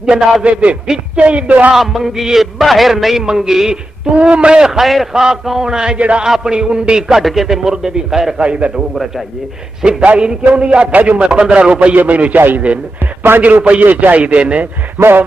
جنازے دے وچ ہی دعا منگی باہر نہیں منگی تو میں خیر خواہ کون ہے جڑا اپنی انڈی کٹ کے تے مردے دی خیر خواہی دا ڈھونگرا چاہیے سیدھا ہی کیوں نہیں آتا جو میں 15 روپیے مینوں چاہیے دین 5 روپیے چاہیے دین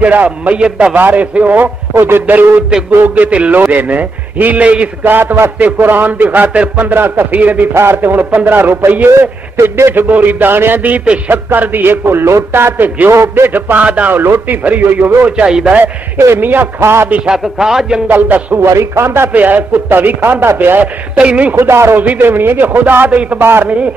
جڑا میت دا وارث ہے او دے درود تے گوگے تے لو دین ہیلے اسکات واسطے قرآن دی خاطر 15 کثیر دی تھار تے ہن 15 روپیے تے 1.5 بوری دانیاں دی تے شکر دی ایک لوٹا تے گھیو 1.5 پا دا لوٹی بھری ہوئی ہوے او چاہیدا ہے اے میاں کھا بے شک کھا جنگل دا سور ہی کھاندا پیا ہے کتا بھی کھاندا پیا ہے تینوں خدا روزی دیونی ہے کہ خدا دے اعتبار نہیں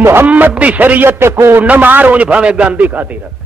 محمد دی شریعت تے کو نہ مار اونج بھاویں گاندھی کھاتی رکھ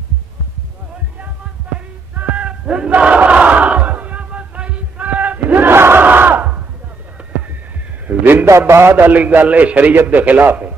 زندہ باد علی گل شریعت دے خلاف ہے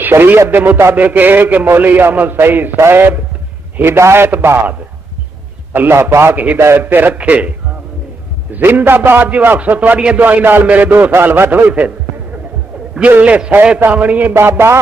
شریعت دے مطابق ہے کہ مولوی احمد سعید صاحب ہدایت باد اللہ پاک ہدایت تے رکھے زندہ باد جو اکثر تواڈیاں دعائیں نال میرے 2 سال وٹ ہوئی تھے جلے سیت آونی بابا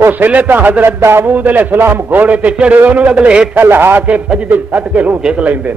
اس لیے تو حضرت داؤد علیہ السلام گھوڑے تے چڑھے انہوں اگلے ہیٹھا لہا کے سجدے سٹ کے روح چک لیندے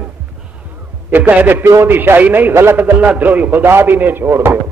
یہ کہے دے پیو دی شاہی نہیں غلط گلاں دروئی خدا دی نے چھوڑ دیو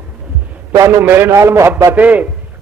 تانوں میرے نال محبت ہے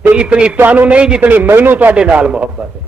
تے اتنی تانوں نہیں جتنی مینوں تواڈے نال محبت ہے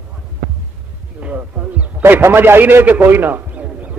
کوئی سمجھ آئی نہیں کہ کوئی نہ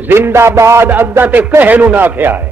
زندہ باد اگاں تے کہے نوں نہ کھیا ہے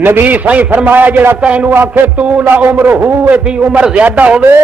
نبی سائیں فرمایا جڑا کہے نوں آکھے طول عمر ہوے دی عمر زیادہ ہوے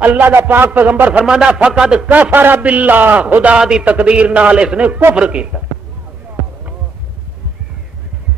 اللہ دا پاک پیغمبر فرماندا فقط کفر باللہ خدا دی تقدیر نال اس نے کفر کیتا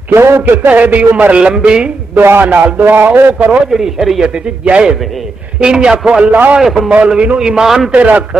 کیوں کہ کہے دی عمر لمبی دعا نال دعا او کرو جڑی شریعت وچ جائز ہے ان آکھو اللہ اس مولوی نو ایمان تے رکھ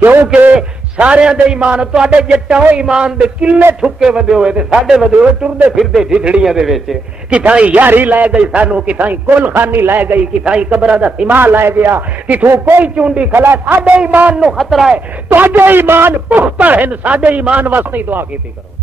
کیونکہ سارے دے ایمان تے جٹا ہو ایمان دے کلے ٹھکے ودے ہوئے تے ساڈے ودے ہوئے ٹردے پھردے ڈھڑیاں دے وچ کتھائی یاری لے گئی سانو کتھائی کول خانی لے گئی کتھائی قبر دا سما لے گیا کتھوں کوئی چونڈی کھلا ساڈے ایمان نو خطرہ ہے تواڈے ایمان پختہ ہیں ساڈے ایمان واسطے دعا کیتی کرو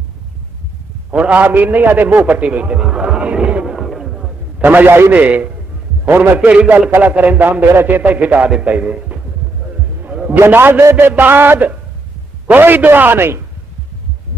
ہن آمین نہیں آدے منہ پٹی بیٹھے نہیں سمجھ آئی نے ہن میں کیڑی گل کھلا کریں دام میرا چیتا ہی پھٹا دیتا ہی دے جنازے دے بعد کوئی دعا نہیں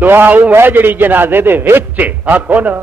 دعا وہ ہے جڑی جنازے دے وچ آکھو نا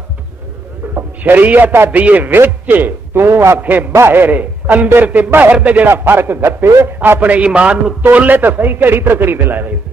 شریعت دیے وچ تو آکھے باہر اندر تے باہر دے جڑا فرق گھتے اپنے ایمان نو تولے تے صحیح کیڑی ترکڑی تے لائے سی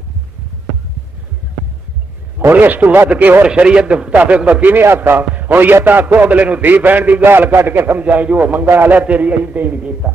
ہن اس تو ود کے اور شریعت دے مطابق بکی نہیں آکھا ہن یا تا کو اگلے نو دھی بہن دی گال کٹ کے سمجھائی جو منگن والے تیری ائی تے نہیں کیتا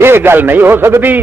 یہ گل نہیں ہو سکتی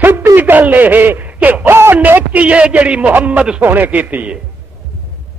سیدھی گل یہ ہے کہ او نیکی ہے جڑی محمد سونے کیتی ہے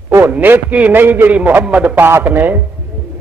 او نیکی نہیں جڑی محمد پاک نے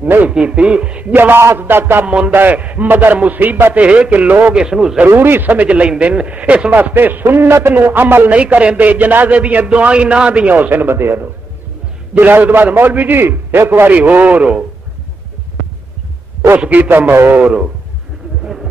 نہیں کیتی جواز دا کام ہوندا ہے مگر مصیبت ہے کہ لوگ اس نو ضروری سمجھ لیندے اس واسطے سنت نو عمل نہیں کریندے جنازے دی دعائیں نہ دیاں حسین بدے دو جنازے تو بعد مولوی جی ایک واری ہور اس کیتا مہور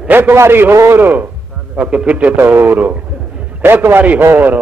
ایک واری ہور پھٹے تو ایک واری ہور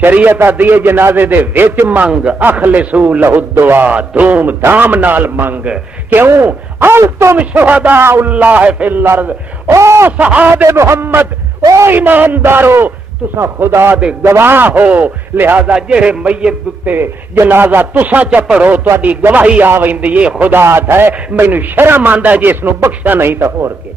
شریعت دیے جنازے دے وچ منگ اخلصو لہ الدعاء دھوم دھام نال منگ کیوں انتم شہداء اللہ فی الارض او صحابہ محمد او ایماندارو تساں خدا دے گواہ ہو لہذا جہے میت دتے جنازہ تساں چ پڑھو تہاڈی گواہی آ ویندی اے خدا ہے مینوں شرم آندا جس نو بخشا نہیں تے ہور کے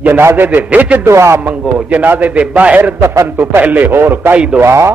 جنازے دے وچ دعا منگو جنازے دے باہر دفن تو پہلے ہور کئی دعا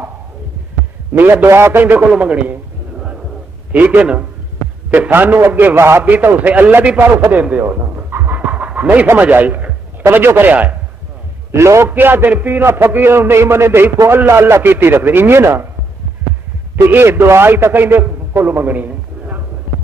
میاں دعا کہیں کولوں منگنی ہے ٹھیک ہے نا تے سانو اگے وہابی تو اسے اللہ دی پاروف دیندے ہو نا نہیں سمجھ آئی توجہ کریا ہے لوگ کیا دن پینا فقیر نہیں منے دے کو اللہ اللہ کیتی رکھ دے انہی نا تے اے دعا ہی تا کہیں کولوں منگنی ہے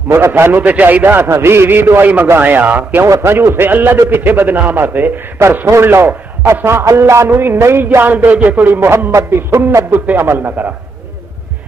سانو تو چاہیے اصا بھی دعائی منگایا کیوں اصا جو اسے اللہ دے پیچھے بدنام آتے پر سن لو اصا اللہ نو نہیں جانتے جے تھوڑی محمد دی سنت دے عمل نہ کرا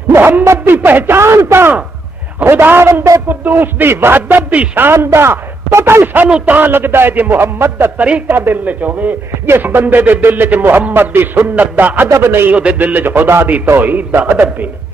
محمد دی پہچان تا خدا بندے قدوس دی وحدت دی شان دا پتہ ہی سانو تا لگتا ہے جے محمد دا طریقہ دل وچ ہوے جس بندے دے دل وچ محمد دی سنت دا ادب نہیں او دے دل وچ خدا دی توحید دا ادب بھی نہیں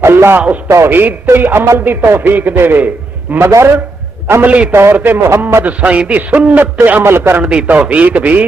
اللہ اس توحید تے عمل دی توفیق دے وے مگر عملی طور تے محمد سائیں دی سنت تے عمل کرن دی توفیق بھی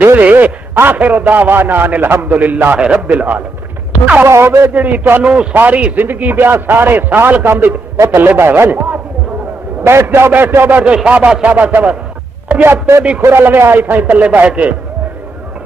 دے وے آخر دعوانا ان الحمدللہ رب العالمین ہوے جڑی تانوں ساری زندگی دیا سارے سال کام دی او تلے بہ ون بیٹھ جاؤ شاباش شاباش شاباش جی تے دی کھرا لوے آئی تھا تلے بہ کے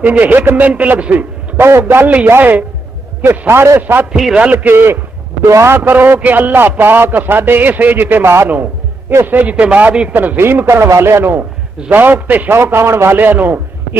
انج ایک منٹ لگ سی او گل ہی آئے کہ سارے ساتھی رل کے دعا کرو کہ اللہ پاک ساڈے اس اجتماع نو، اس اجتماع دی تنظیم کرن والے نو، ذوق تے شوق آون والے نو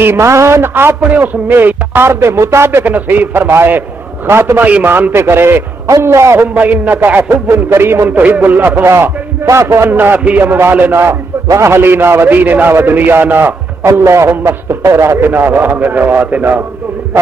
ایمان اپنے اس معیار دے مطابق نصیب فرمائے، خاتمہ ایمان تے کرے۔ اللہم انک عفو کریم تحب العفو فاعف عنا فی اموالنا واہلینا ودیننا ودنیانا، اللہم استر عوراتنا واحمل رواتنا،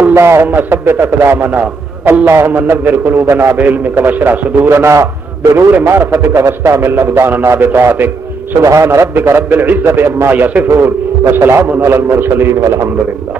اللہم ثبت اقدامنا، اللہم نور قلوبنا بعلمک واشرح صدورنا بنور معرفتک واستعمل ابداننا بطاعتک، سبحان ربک رب العزة عما یصفون وسلام علی المرسلین والحمد للہ۔